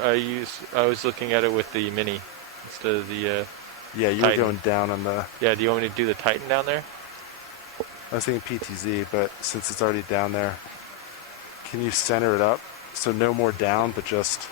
I was looking at it with the Mini instead of the. Yeah, you were Titan. going down on the. Yeah. Do you want me to do the Titan down there? I was thinking PTZ, but since it's already down there, can you center it up so no more down, but just,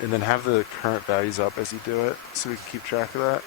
and then have the current values up as you do it, so we can keep track of that.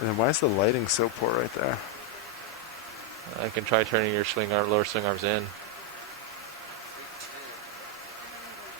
And then why is the lighting so poor right there? I can try turning your lower swing arms in.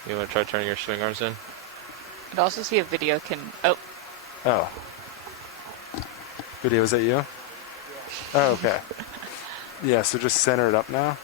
You want to try turning your swing arms in? You could also see a video can. Oh, Oh. Video, is that you? Oh, okay. Yeah, so just center it up now.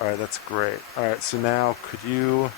Alright, that's great. Alright, so now could you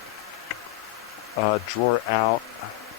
draw out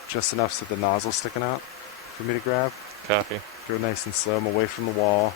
just enough so the nozzle's sticking out for me to grab? Copy. Go nice and slow. I'm away from the wall.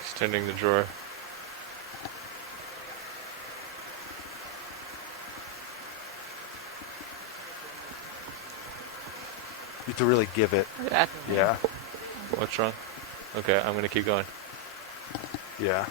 Extending the drawer. You have to really give it. Yeah. What's wrong? Okay, I'm gonna keep going. Yeah.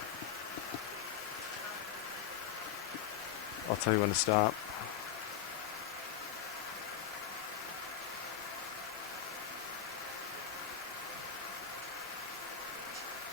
I'll tell you when to stop.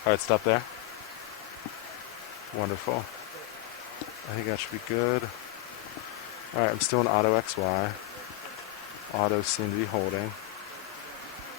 Alright, stop there. Wonderful. I think that should be good. Alright, I'm still in auto XY. Auto seem to be holding.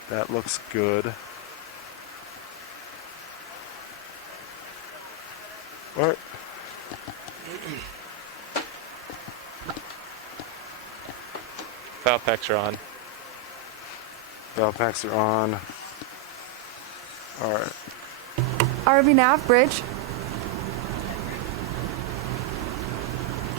That looks good. All right. Foul packs are on. Valve packs are on. All right. RV nav, bridge.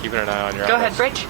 Keeping an eye on your Go autos. ahead, Bridge.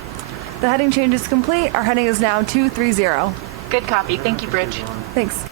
The heading change is complete. Our heading is now 230. Good copy. Thank you, Bridge. Thanks.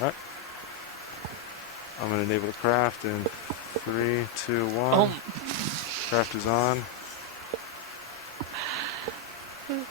All right. I'm going to enable the craft in 3, 2, 1. Oh, Craft is on.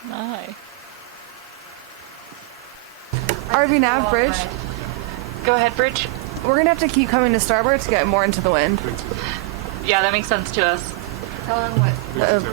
my. RV nav, bridge. Go ahead, Bridge. We're going to have to keep coming to starboard to get more into the wind. Yeah, that makes sense to us. Tell them what?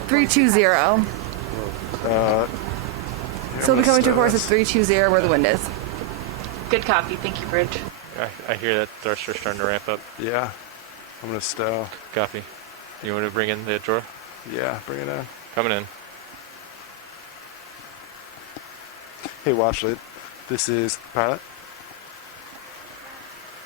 320. So we'll be coming to a course of 320 where the wind is. Good copy. Thank you, Bridge. I hear that thruster's starting to ramp up. Yeah. I'm going to stow. Copy. You want to bring in the drawer? Yeah, bring it in. Coming in. Hey, Watchlet. This is Pilot.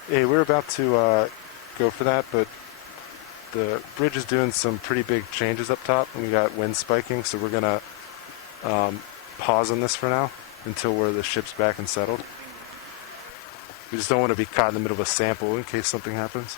Hey, we're about to go for that, but the bridge is doing some pretty big changes up top, and we got wind spiking, so we're going to pause on this for now until the ship's back and settled. We just don't want to be caught in the middle of a sample in case something happens.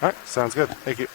All right, sounds good. Thank you.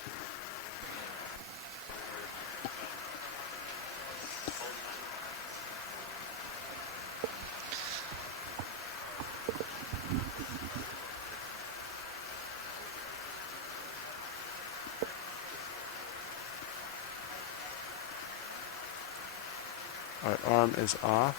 All right, arm is off.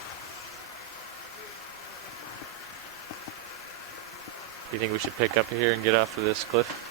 Do you think we should pick up here and get off of this cliff?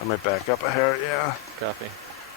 I might back up a hair, yeah. Copy.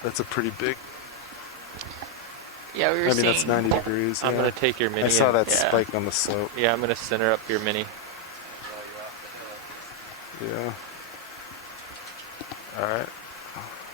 That's a pretty big... Yeah, we were I mean, seeing. that's 90 degrees. I'm yeah. going to take your mini. I saw and- that yeah. spike on the slope. Yeah, I'm going to center up your mini. Yeah. All right.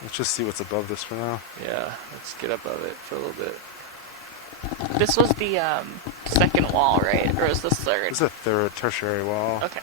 Let's just see what's above this for now. Yeah, let's get above it for a little bit. This was the second wall, right? Or was this third? This is a third tertiary wall. Okay.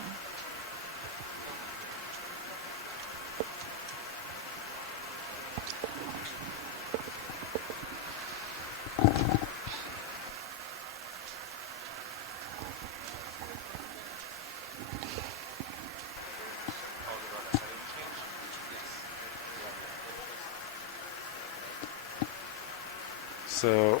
So,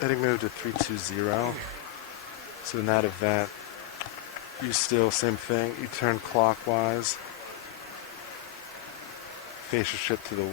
heading move to 320. So in that event, you still, same thing, you turn clockwise, face your ship to the,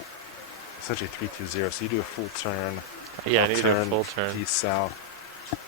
essentially 320, so you do a full turn. Yeah, I I'll need to do a full turn. East-south,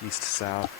east-south.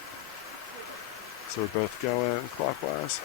So we're both going clockwise.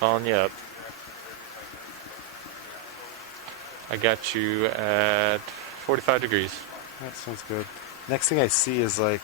Following you up. I got you at 45 degrees. That sounds good. Next thing I see is like,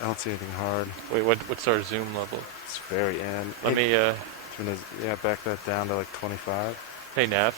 I don't see anything hard. Wait, what's our zoom level? It's very end. Let me, turn this, yeah, back that down to like 25. hey Nav.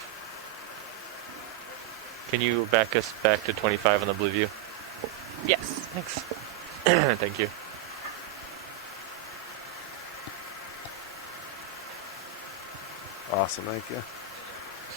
Can you back us back to 25 on the blue view? Yes. Thanks. Thank you. Awesome, thank you.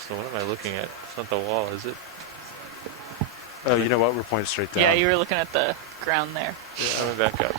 So what am I looking at? It's not the wall, is it? Oh, you know what? We're pointing straight down. Yeah, you were looking at the ground there. Yeah, I'm gonna back up.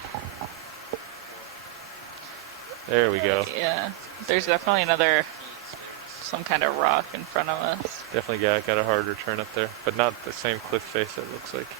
There we go. Yeah. There's definitely some kind of rock in front of us. Definitely got a harder turn up there, but not the same cliff face it looks like.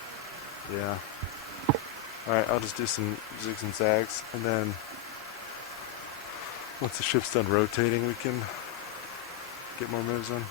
Yeah. Alright, I'll just do some zigs and zags, and then once the ship's done rotating, we can get more moves in.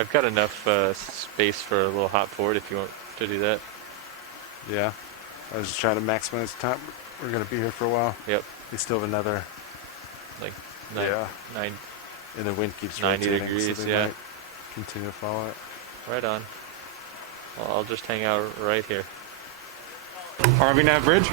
I've got enough space for a little hop forward if you want to do that. Yeah. I was just trying to maximize the time. We're going to be here for a while. Yep. We still have another. Like nine. And the wind keeps 90 rotating, degrees, so they yeah. might continue to follow it. Right on. Well, I'll just hang out right here. RV nav bridge.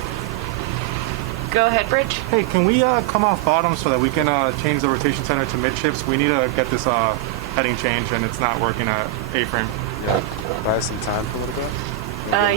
Go ahead, Bridge. Hey, can we come off bottom so that we can change the rotation center to midships? We need to get this heading change, and it's not working at A-frame. Yeah, buy some time for a little bit.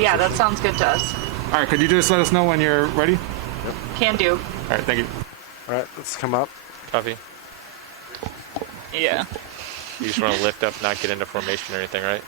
Yeah, that sounds good to us. All right, could you just let us know when you're ready? Yep. Can do. All right, thank you. All right, let's come up. Copy. Yeah. You just want to lift up, not get into formation or anything, right?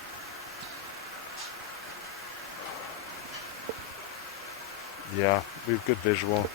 Yeah, we have good visual.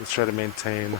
Let's try to maintain.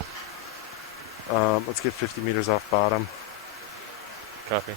Let's get 50 meters off bottom. Copy.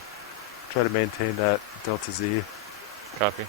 Try to maintain that delta Z. Copy.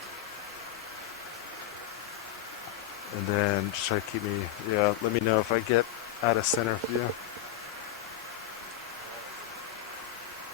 And then just try to keep me, let me know if I get out of center for you.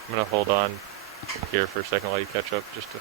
I'm going to hold on here for a second while you catch up. Just to.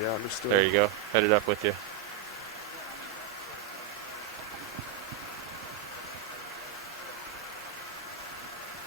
Yeah, understood. There you go. Headed up with you.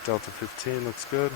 Delta 15 looks good.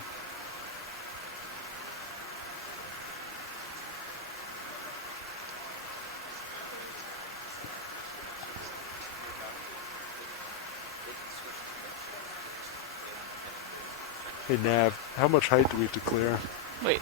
Hey Nav, how much height do we have to clear? Wait.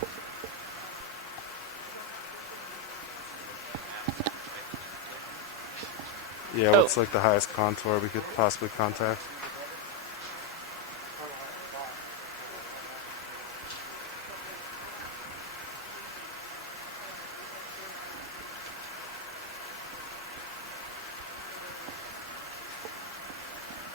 Yeah, what's like the highest contour we could possibly contact?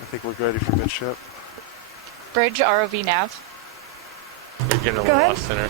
I think we're ready for midship. Bridge, ROV nav. You're getting a little lost center.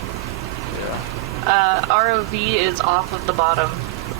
Yeah. ROV is off of the bottom.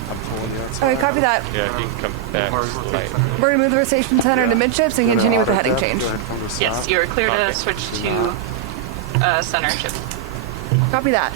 I'm pulling you outside. Alright, copy that. Yeah, you can come back slightly. We're going to move the rotation center to midships and continue with the heading change. Yes, you're clear to switch to center ship. Copy that.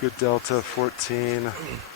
Good delta, 14.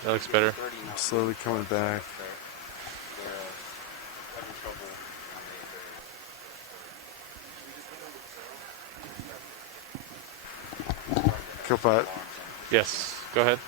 That looks better. I'm slowly coming back. Copilot. Yes, go ahead.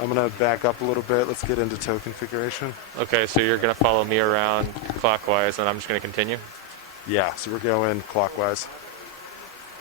I'm going to back up a little bit. Let's get into tow configuration. Okay, so you're going to follow me around clockwise, and I'm just going to continue? Yeah, so we're going clockwise.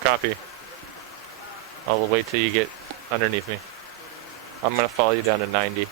Copy. I'll wait till you get underneath me. I'm going to follow you down to 90.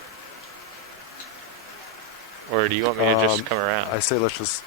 Or do you want me to just come around? I say let's just...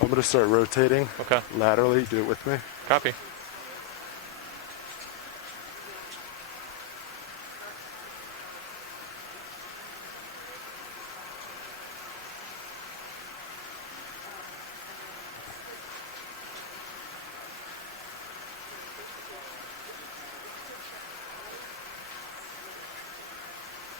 I'm going to start rotating. Okay. Laterally. Do it with me. Copy.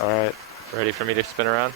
All right. Ready for me to spin around?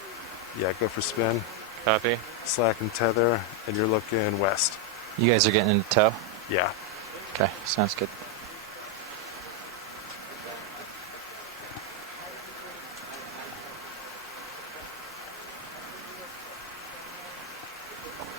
Yeah, go for spin. Copy. Slack and tether, and you're looking west. You guys are getting into tow? Yeah. Okay, sounds good.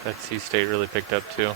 That sea state really picked up too.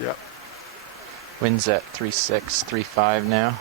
Yep. Wind's at 3.6, 3.5 now.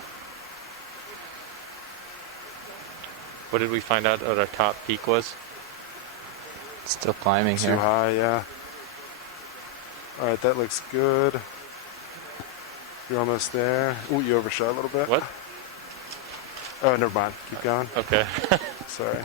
What did we find out what our top peak was? Still climbing Too here. high, yeah. All right, that looks good. You're almost there. Ooh, you overshot a little bit. What? Oh, never mind. Keep going. Okay. Sorry.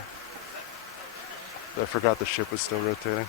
I forgot the ship was still rotating.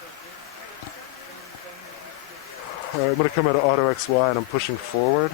Alright, I'm going to come out of auto XY and I'm pushing forward.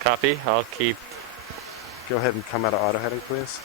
Copy. I'll keep. Go ahead and come out of auto heading, please.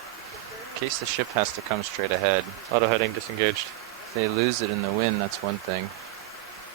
In case the ship has to come straight ahead. Auto heading disengaged. If they lose it in the wind, that's one thing.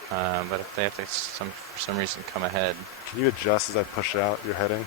But if they have to, for some reason, come ahead. Can you adjust as I push out your heading?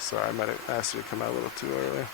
Sorry, I might have asked you to come out a little too early.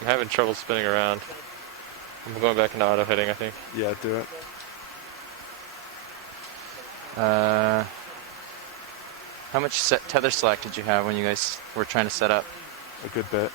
I'm having trouble spinning around. I'm going back into auto heading, I think. Yeah, do it. How much tether slack did you have when you guys were trying to set up? A good bit.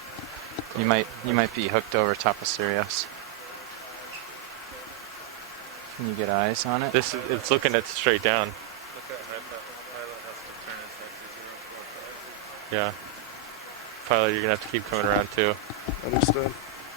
You might be hooked over top of Sirius. Can you get eyes on it? It's looking at straight down. Yeah. Pilot, you're gonna have to keep coming around too. Understood.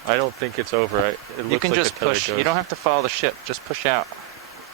I don't think it's over. It looks You can like just the tether push. goes. You don't have to follow the ship. Just push out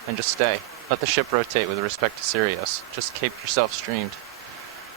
and just stay. Let the ship rotate with respect to Sirius. Just keep yourself streamed.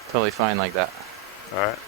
Totally fine like that. Alright.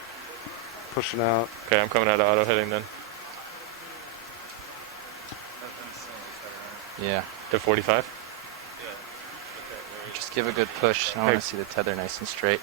Pushing out. Okay, I'm coming out of auto heading then. Yeah. To 45? Just give a good push. I want to see the tether nice and straight.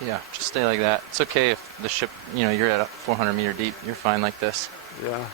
Yeah, just stay like that. It's okay if the ship, you're at 400 meter deep. You're fine like this. Yeah.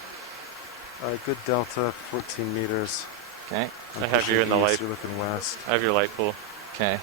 Alright, good delta, 14 meters. Okay. I have you in the light. You're looking west. I have your light pool. Okay.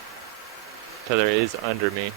Tether is under me,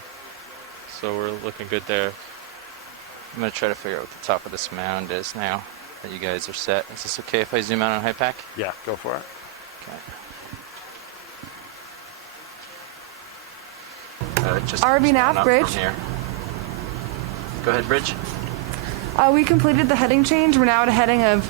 so we're looking good there. I'm going to try to figure out what the top of this mound is now that you guys are set. Is this okay if I zoom out on high pack? Yeah, go for it. Okay. Just RV nav, bridge. Go ahead, bridge. We completed the heading change. We're now at a heading of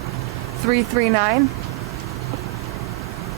339.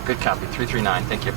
Good copy. 339. Thank you.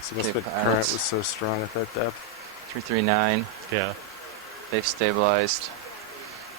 So the current was so strong at that depth. 339. Yeah. They've stabilized,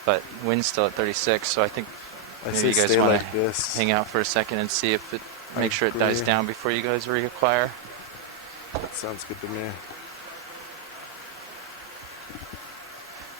but wind's still at 36. So I think maybe you guys stay want like to this. hang out for a second and see if make sure it dies down before you guys reacquire. That sounds good to me.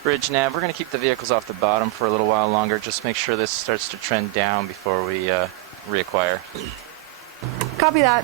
Bridge nav, we're going to keep the vehicles off the bottom for a little while longer. Just make sure this starts to trend down before we reacquire. Copy that.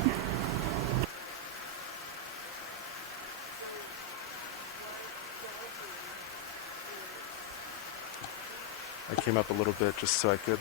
I came up a little bit just so I could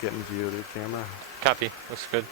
get in view of the camera. Copy. Looks good.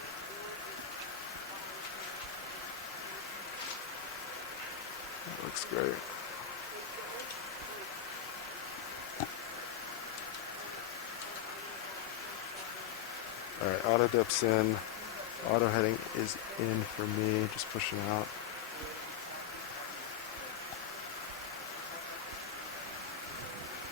That looks great. Alright, auto depth's in. Auto heading is in for me, just pushing out.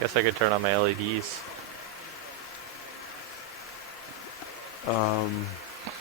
Guess I could turn on my LEDs.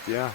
Yeah.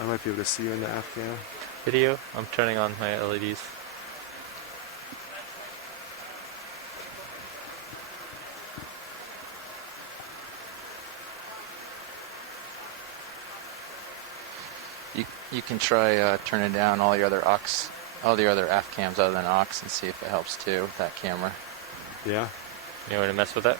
I might be able to see you in the Afghan. Video? I'm turning on my LEDs. You can try turning down all the other AF cams other than aux and see if it helps too with that camera. Yeah. You want to mess with that?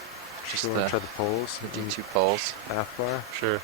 Just try the poles. The D2 poles. Half bar. Sure.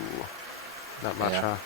Ooh. Not much, Yeah. huh?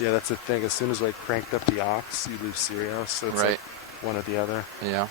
Yeah, that's the thing. As soon as I cranked up the aux, you lose Sirius, so it's like one or the other. Yeah.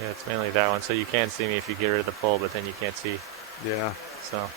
Yeah, it's mainly that one. So you can see me if you get rid of the pole, but then you can't see. Yeah. So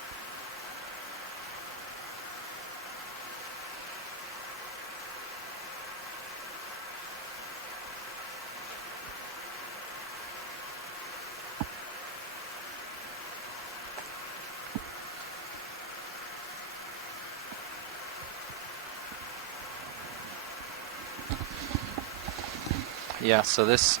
Yeah, so this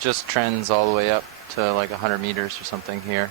just trends all the way up to like 100 meters or something here.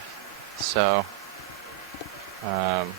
So, and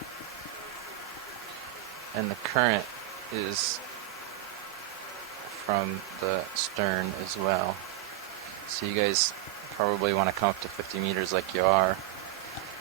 the current is from the stern as well. So you guys probably want to come up to 50 meters like you are,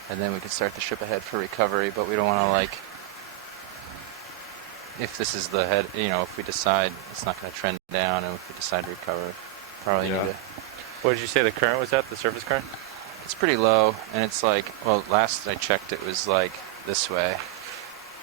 and then we can start the ship ahead for recovery, but we don't want to like, if this is the head, you know, if we decide it's not going to trend down and if we decide to recover, probably need to. What did you say the current was at, the surface current? It's pretty low, and it's like, well, last I checked it was like this way.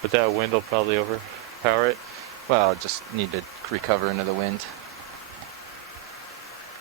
But that wind will probably overpower it? Well, just need to recover into the wind.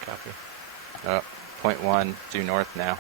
Copy. 0.1 due north now.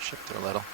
Shift it a little.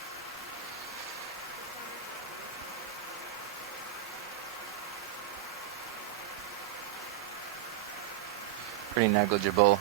Pretty negligible.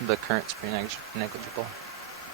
The current's pretty negligible.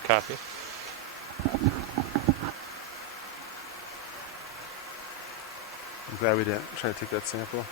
Copy. I'm glad we didn't try to take that sample.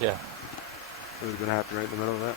Yeah. It would have been happening right in the middle of that.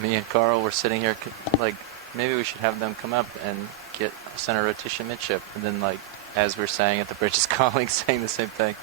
Me and Carl were sitting here like, maybe we should have them come up and get center rotation midship, and then like as we're saying it, the bridge is calling, saying the same thing.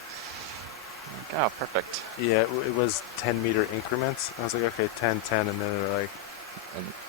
Like, oh, perfect. Yeah, it was 10-meter increments. I was like, okay, 10, 10, and then they're like,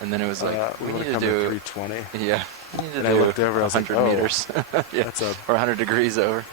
and then it was like, we need to come do 320. Yeah, we need to and do I looked over, I was 100 like, oh, meters. Yeah, that's a, or 100 degrees over.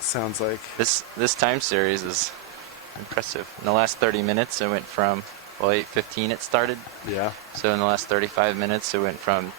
sounds like This time series is impressive. In the last 30 minutes, it went from, well, 8:15 it started. Yeah. So in the last 35 minutes, it went from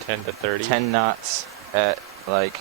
10 to 30. 10 knots at like,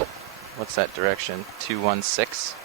what's that direction? 216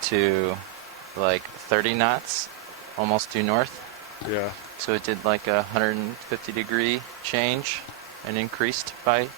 to like 30 knots, almost due north. Yeah. So it did like a 150-degree change and increased by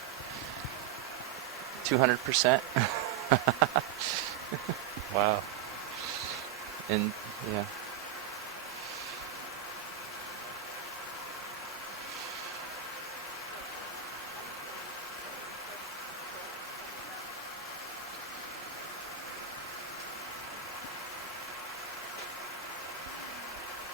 200%. Wow. And yeah.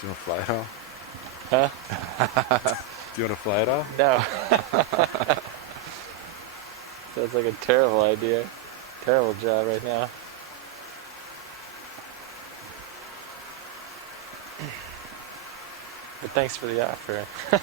Do you want to fly it off? Huh? Do you want to fly it off? No. Sounds like a terrible idea. Terrible job right now. But thanks for the offer. I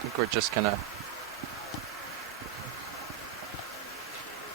think we're just gonna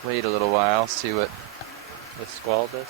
wait a little while, see what The squall does?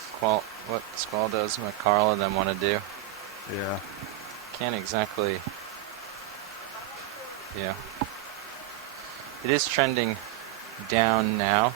what the squall does, what Carl and them want to do. Yeah. Can't exactly. Yeah. It is trending down now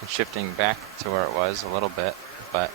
and shifting back to where it was a little bit, but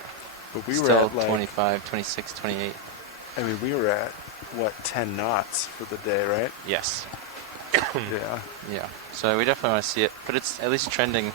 we were still at like 25, 26, 28. I mean, we were at what, 10 knots for the day, right? Yes. Yeah. Yeah. So we definitely want to see it, but it's at least trending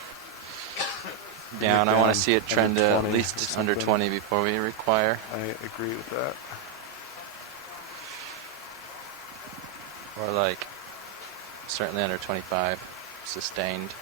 down. I want to see it trend under at 20 least or under something. 20 before we require. I agree with that. Or like certainly under 25 sustained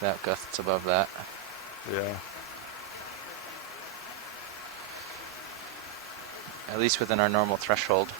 without gusts above that. Yeah. At least within our normal threshold.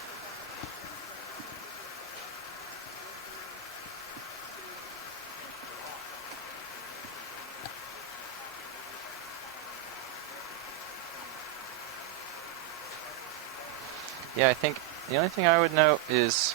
Yeah, I think the only thing I would note is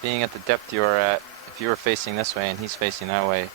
being at the depth you are at, if you were facing this way and he's facing that way,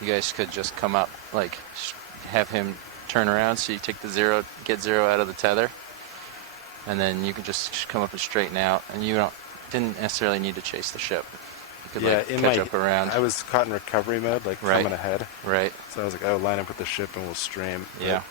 you guys could just come up, like have him turn around so you take the zero, get zero out of the tether, and then you can just come up and straighten out, and you didn't necessarily need to chase the ship. You could like catch up around. I was caught in recovery mode, like coming ahead. Right. So I was like, oh, line up with the ship and we'll stream. Yeah.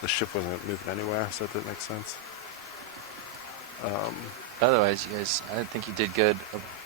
The ship wasn't moving anywhere, so that makes sense. Otherwise, you guys, I think you did good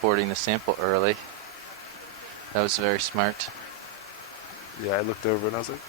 boarding the sample early. That was very smart. Yeah, I looked over and I was like,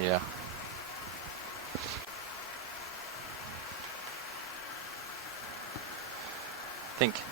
Yeah. I think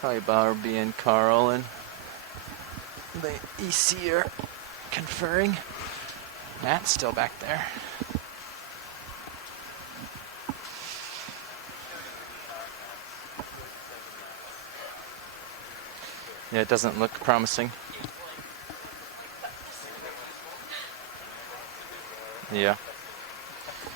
probably Barbie and Carl and the EC are conferring. Matt's still back there. Yeah, it doesn't look promising. Yeah.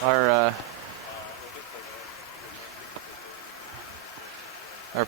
Our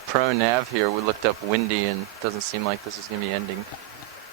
pro nav here, we looked up windy and it doesn't seem like this is going to be ending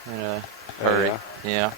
in a hurry. Yeah.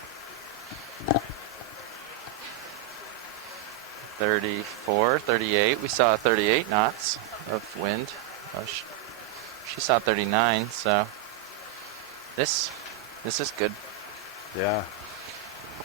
34, 38. We saw 38 knots of wind. She saw 39, so this is good. yeah.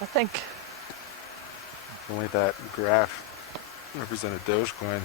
I think. If only that graph represented Dogecoin.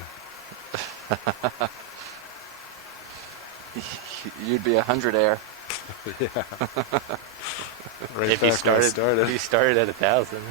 You'd be 100 air. Yeah. Right If back where I started. if you started at 1,000.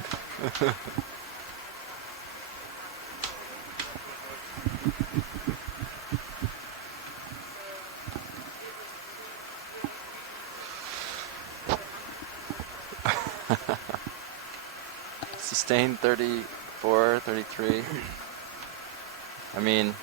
Sustained 34, 33. I mean,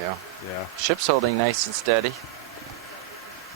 yeah. Yeah. Ship's holding nice and steady.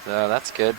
So that's good.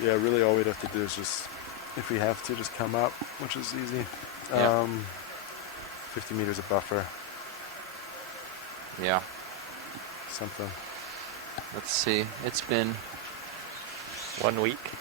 Yeah, really all we'd have to do is just, if we have to, just come up, which is easy. Yeah. 50 meters of buffer. Yeah. Something. Let's see. It's been 1 week.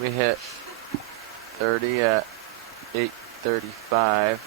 We hit 30 at 8:35,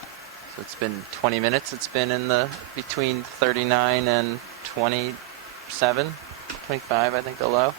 so it's been 20 minutes. It's been in the between 39 and 27, 25, I think the low.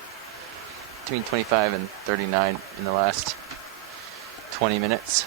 Between 25 and 39 in the last 20 minutes.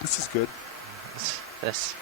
This is good. This.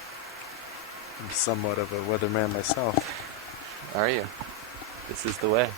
I'm somewhat of a weatherman myself. Are you? This is the way.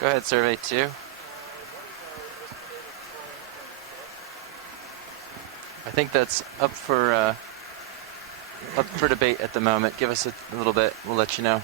Go ahead, survey 2. I think that's up for debate at the moment. Give us a little bit. We'll let you know.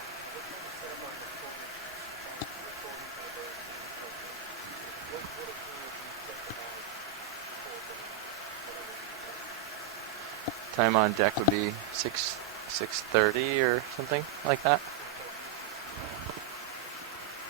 Time on deck would be 6:30 or something like that.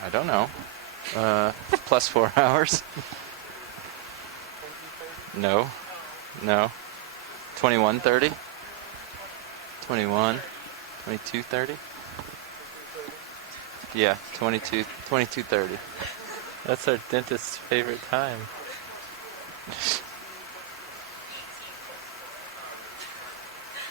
I don't know. Plus 4 hours. No. 21:30. 22:30. Yeah, 22:30. That's our dentist's favorite time.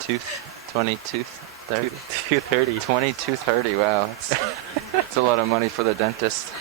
Tooth 22:30. 2:30. 22:30. Wow, that's a lot of money for the dentist.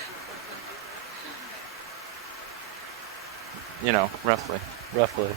You know, roughly. Roughly.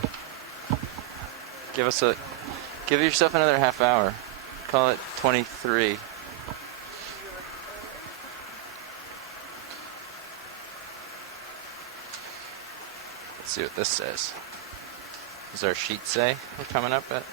Give yourself another half hour. Call it 23. Let's see what this says. Does our sheet say we're coming up at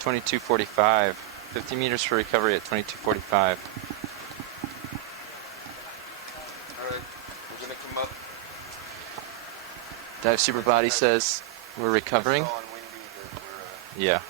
22:45? 50 meters for recovery at 22:45. Alright, we're gonna come up. Dive Super Body says we're recovering. Yeah.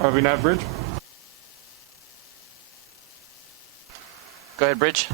Are we not bridge? Go ahead, Bridge.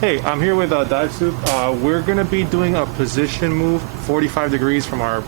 Hey, I'm here with Dive Soup. We're gonna be doing a position move 45 degrees from our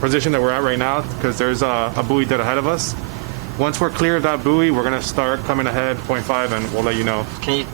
position that we're at right now, because there's a buoy dead ahead of us. Once we're clear of that buoy, we're gonna start coming ahead 0.5, and we'll let you know. Can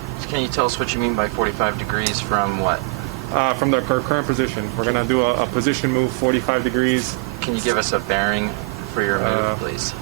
you tell us what you mean by 45 degrees from what? From our current position. We're gonna do a position move 45 degrees. Can you give us a bearing for your move, please?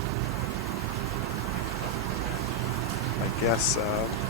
I guess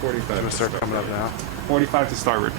45 gonna to start starboard. coming up now. 45 to starboard.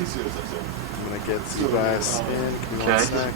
I'm gonna get you guys in. Give me one Okay. sec.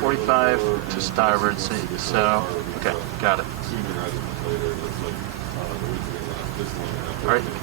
45 to starboard. So okay, got it.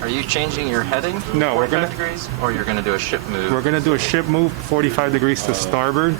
Are you changing your heading? No, we're 45 gonna- degrees, or you're gonna do a ship move. We're gonna do a ship move 45 degrees to starboard,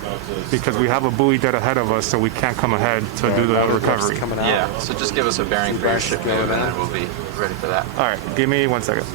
because we have a buoy dead ahead of us, so we can't come ahead to do the recovery. Coming out. Yeah. So just give us a bearing for your ship move, and then we'll be ready for that. All right, give me 1 second.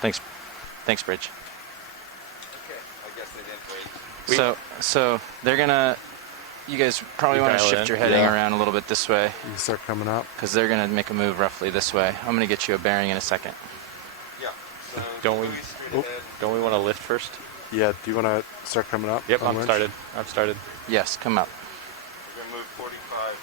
Thanks, Bridge. Okay, I guess they didn't wait. So they're gonna. You guys probably You want to dial shift in? your heading Yeah. around a little bit this way, You start coming up. because they're gonna make a move roughly this way. I'm gonna get you a bearing in a second. Yeah. So Don't we- buoy straight ahead. Don't we want to lift first? Yeah. Do you want to start coming up? Yep, on I'm winch? started. I've started. Yes, come up. We're gonna move 45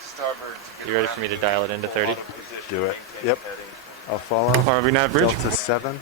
starboard. To get You ready around for me to the dial it into full 30? auto position, Do it. maintain Yep. heading. I'll follow. RV nav bridge. Delta 7.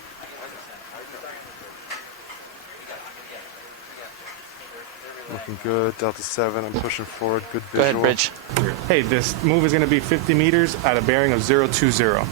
Looking good. Delta 7. I'm pushing forward. Good Go visual. ahead, Bridge. Hey, this move is gonna be 50 meters at a bearing of 020.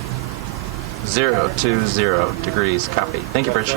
020 degrees. Copy. Thank you, Bridge.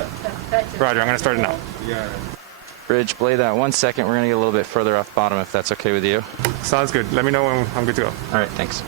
Roger, I'm gonna start it now. Bridge, belay that 1 second. We're gonna get a little bit further off bottom, if that's okay with you. Sounds good. Let me know when I'm good to go. All right, thanks.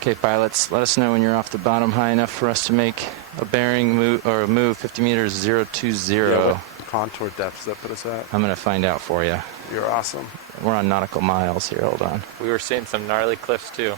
Okay, pilots, let us know when you're off the bottom high enough for us to make a bearing move, or a move 50 meters 020. Yeah, what contour depths that put us at? I'm gonna find out for you. You're awesome. We're on nautical miles here. Hold on. We were seeing some gnarly cliffs too.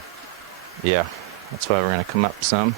Yeah, that's why we're gonna come up some.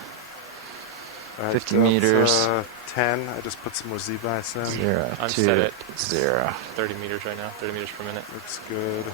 All right, 50 Delta meters. 10. I just put some more Z-bias in. 0, I'm 2, set at 0. 30 meters right now. 30 meters per minute. Looks good.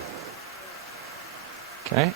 Okay.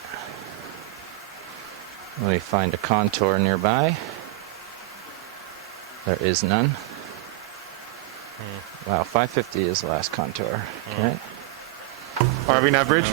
Let me find a contour nearby. There is none. Wow, 550 is the last contour. Okay. RV nav bridge.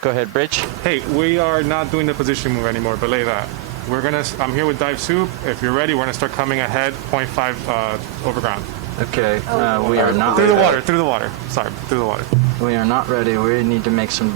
Go ahead, Bridge. Hey, we are not doing the position move anymore. Belay that. I'm here with Dive Soup. If you're ready, we're gonna start coming ahead 0.5 over ground. Okay, we are not Through the ready. water. Through the water. Sorry, through the water. We are not ready. We need to make some,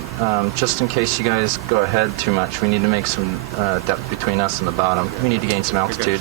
just in case you guys go ahead too much, we need to make some depth between us and the bottom. We need to gain some altitude.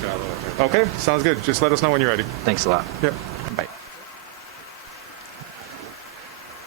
Okay, sounds good. Just let us know when you're ready. Thanks a lot. Yep. Bye.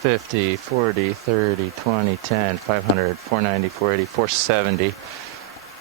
50, 40, 30, 20, 10, 500, 490, 480, 470.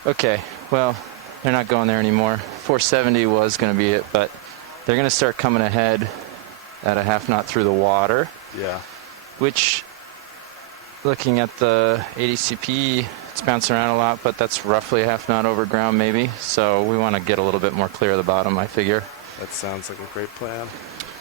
Okay, well, they're not going there anymore. 470 was going to be it, but they're going to start coming ahead at a half knot through the water, Yeah. which, looking at the ADCP, it's bouncing around a lot, but that's roughly a half knot over ground maybe. So we want to get a little bit more clear of the bottom, I figure. That sounds like a great plan.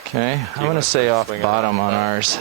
Okay, I'm going to say off bottom on ours.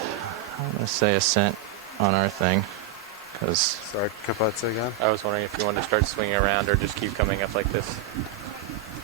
I'm going to say ascent on our thing, because... Sorry, Kapatze again? I was wondering if you wanted to start swinging around or just keep coming up like this.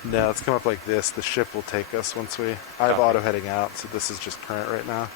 No, let's come up like this. The ship will take us once we... I have Copy. auto heading out, so this is just current right now.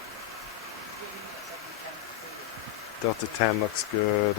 Delta 10 looks good.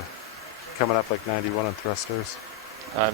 Coming up like 91 on thrusters. I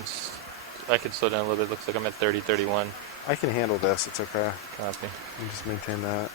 could slow down a little bit. Looks like I'm at 30, 31. I can handle this. It's okay. Copy. You just maintain that.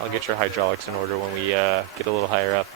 I'll get your hydraulics in order when we get a little higher up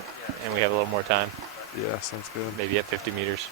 and we have a little more time. Yeah, sounds good. Maybe at 50 meters.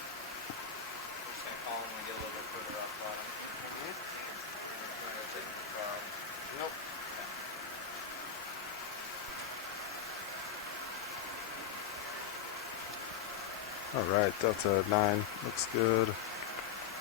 All right, Delta 9 looks good.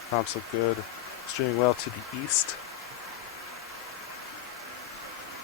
Comps look good. Steering well to the east.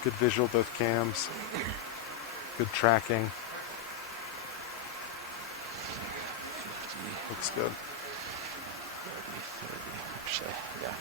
Good visual, both cams. Good tracking. Looks good. 30, actually, yeah.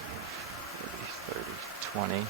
30, 20,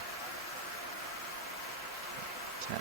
10,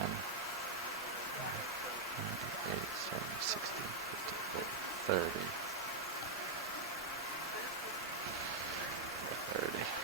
30. 30.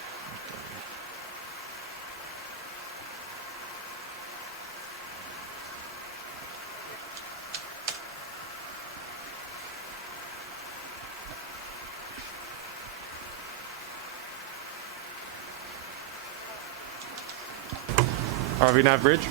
RV Nav Bridge.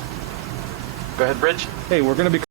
Go ahead, Bridge. Hey, we're gonna be